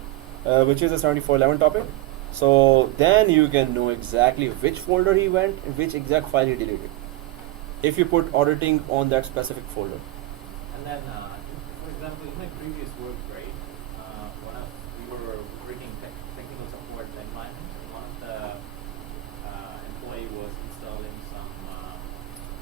which is a 7411 topic. So then you can know exactly which folder he went and which exact file he deleted. If you put auditing on that specific folder. And then, for example, in my previous work, right, we were bringing technical support environment. One of the employee was installing some,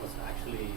was actually,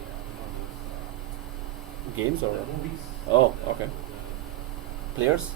Games or the movies. Oh, the- okay. the Players?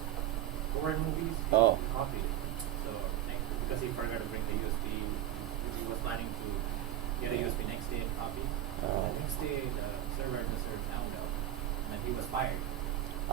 foreign movies. Oh. He copied it. So, because he forgot to bring the USB, he was planning to get a USB next day and copy. Oh. The next day, the server administrator found out, and then he was fired.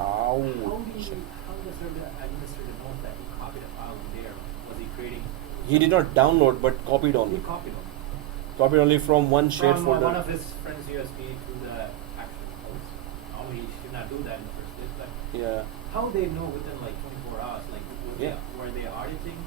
Ow. How the server administrator knows that he copied a file there? Was he creating? He did not download but copied He only. copied it Copied only from one shared from folder. one of his friend's USB to the actual host. Normally, he should not do that in the first place. But Yeah. how they know within like 24 hours? Like, Yeah. were they auditing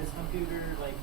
his computer? Like,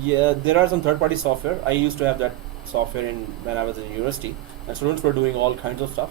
Yeah, there are some third-party software. I used to have that software in when I was in university, and students were doing all kinds of stuff.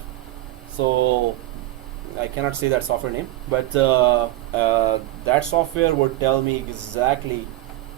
So I cannot say that software name, but that software would tell me exactly.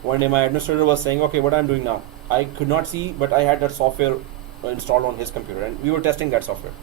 One day, my administrator was saying, "Okay, what I'm doing now." I could not see, but I had that software installed on his computer, and we were testing that software.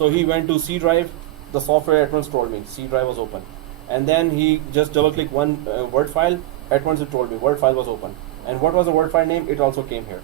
So he went to C drive. The software at once told me C drive was open, and then he just double-clicked one Word file. At once it told me Word file was open, and what was the Word file name? It also came here.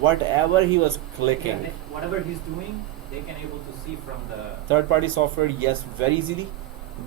Whatever he was clicking. yeah, whatever he's doing, they can able to see from the. Third-party software, yes, very easily.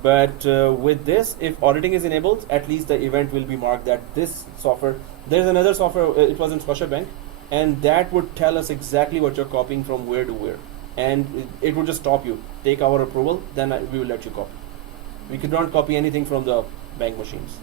But with this, if auditing is enabled, at least the event will be marked that this software. There's another software. It was in Scotiabank, and that would tell us exactly what you're copying from where to where, and it would just stop you. Take our approval, then we will let you copy. We could not copy anything from the bank machines,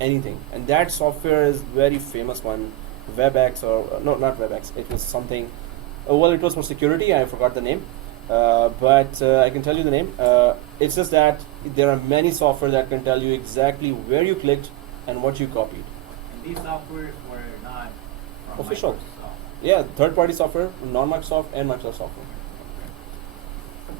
anything. And that software is very famous one, WebEx or no, not WebEx. It was something. Well, it was for security. I forgot the name. But I can tell you the name. It's just that there are many software that can tell you exactly where you clicked and what you copied. And these softwares were not from Official. Microsoft. Yeah, third-party software, non-Microsoft and Microsoft software.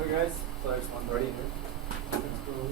Okay, guys. So it's 1:30 here. Let's go.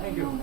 Thank you.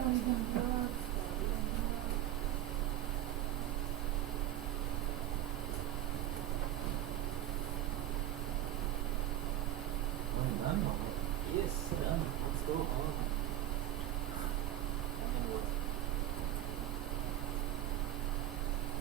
Oh, done now. Yes, done. Let's go on. And then what?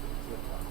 It's your turn.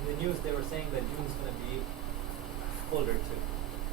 In the news, they were saying that June's gonna be colder too.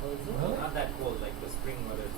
Oh, is it? Really? Not that cold, like the spring weather.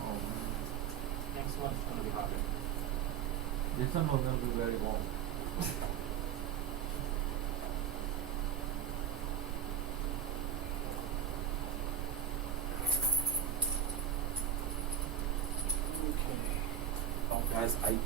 Oh, man. Next month's gonna be hotter. December will be very warm. Oh, guys, I Did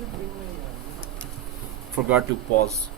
you bring my forgot to pause.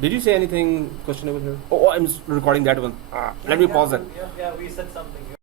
Did you say anything questionable here? Oh, I'm recording that one. Let me pause it. Yeah, we said something.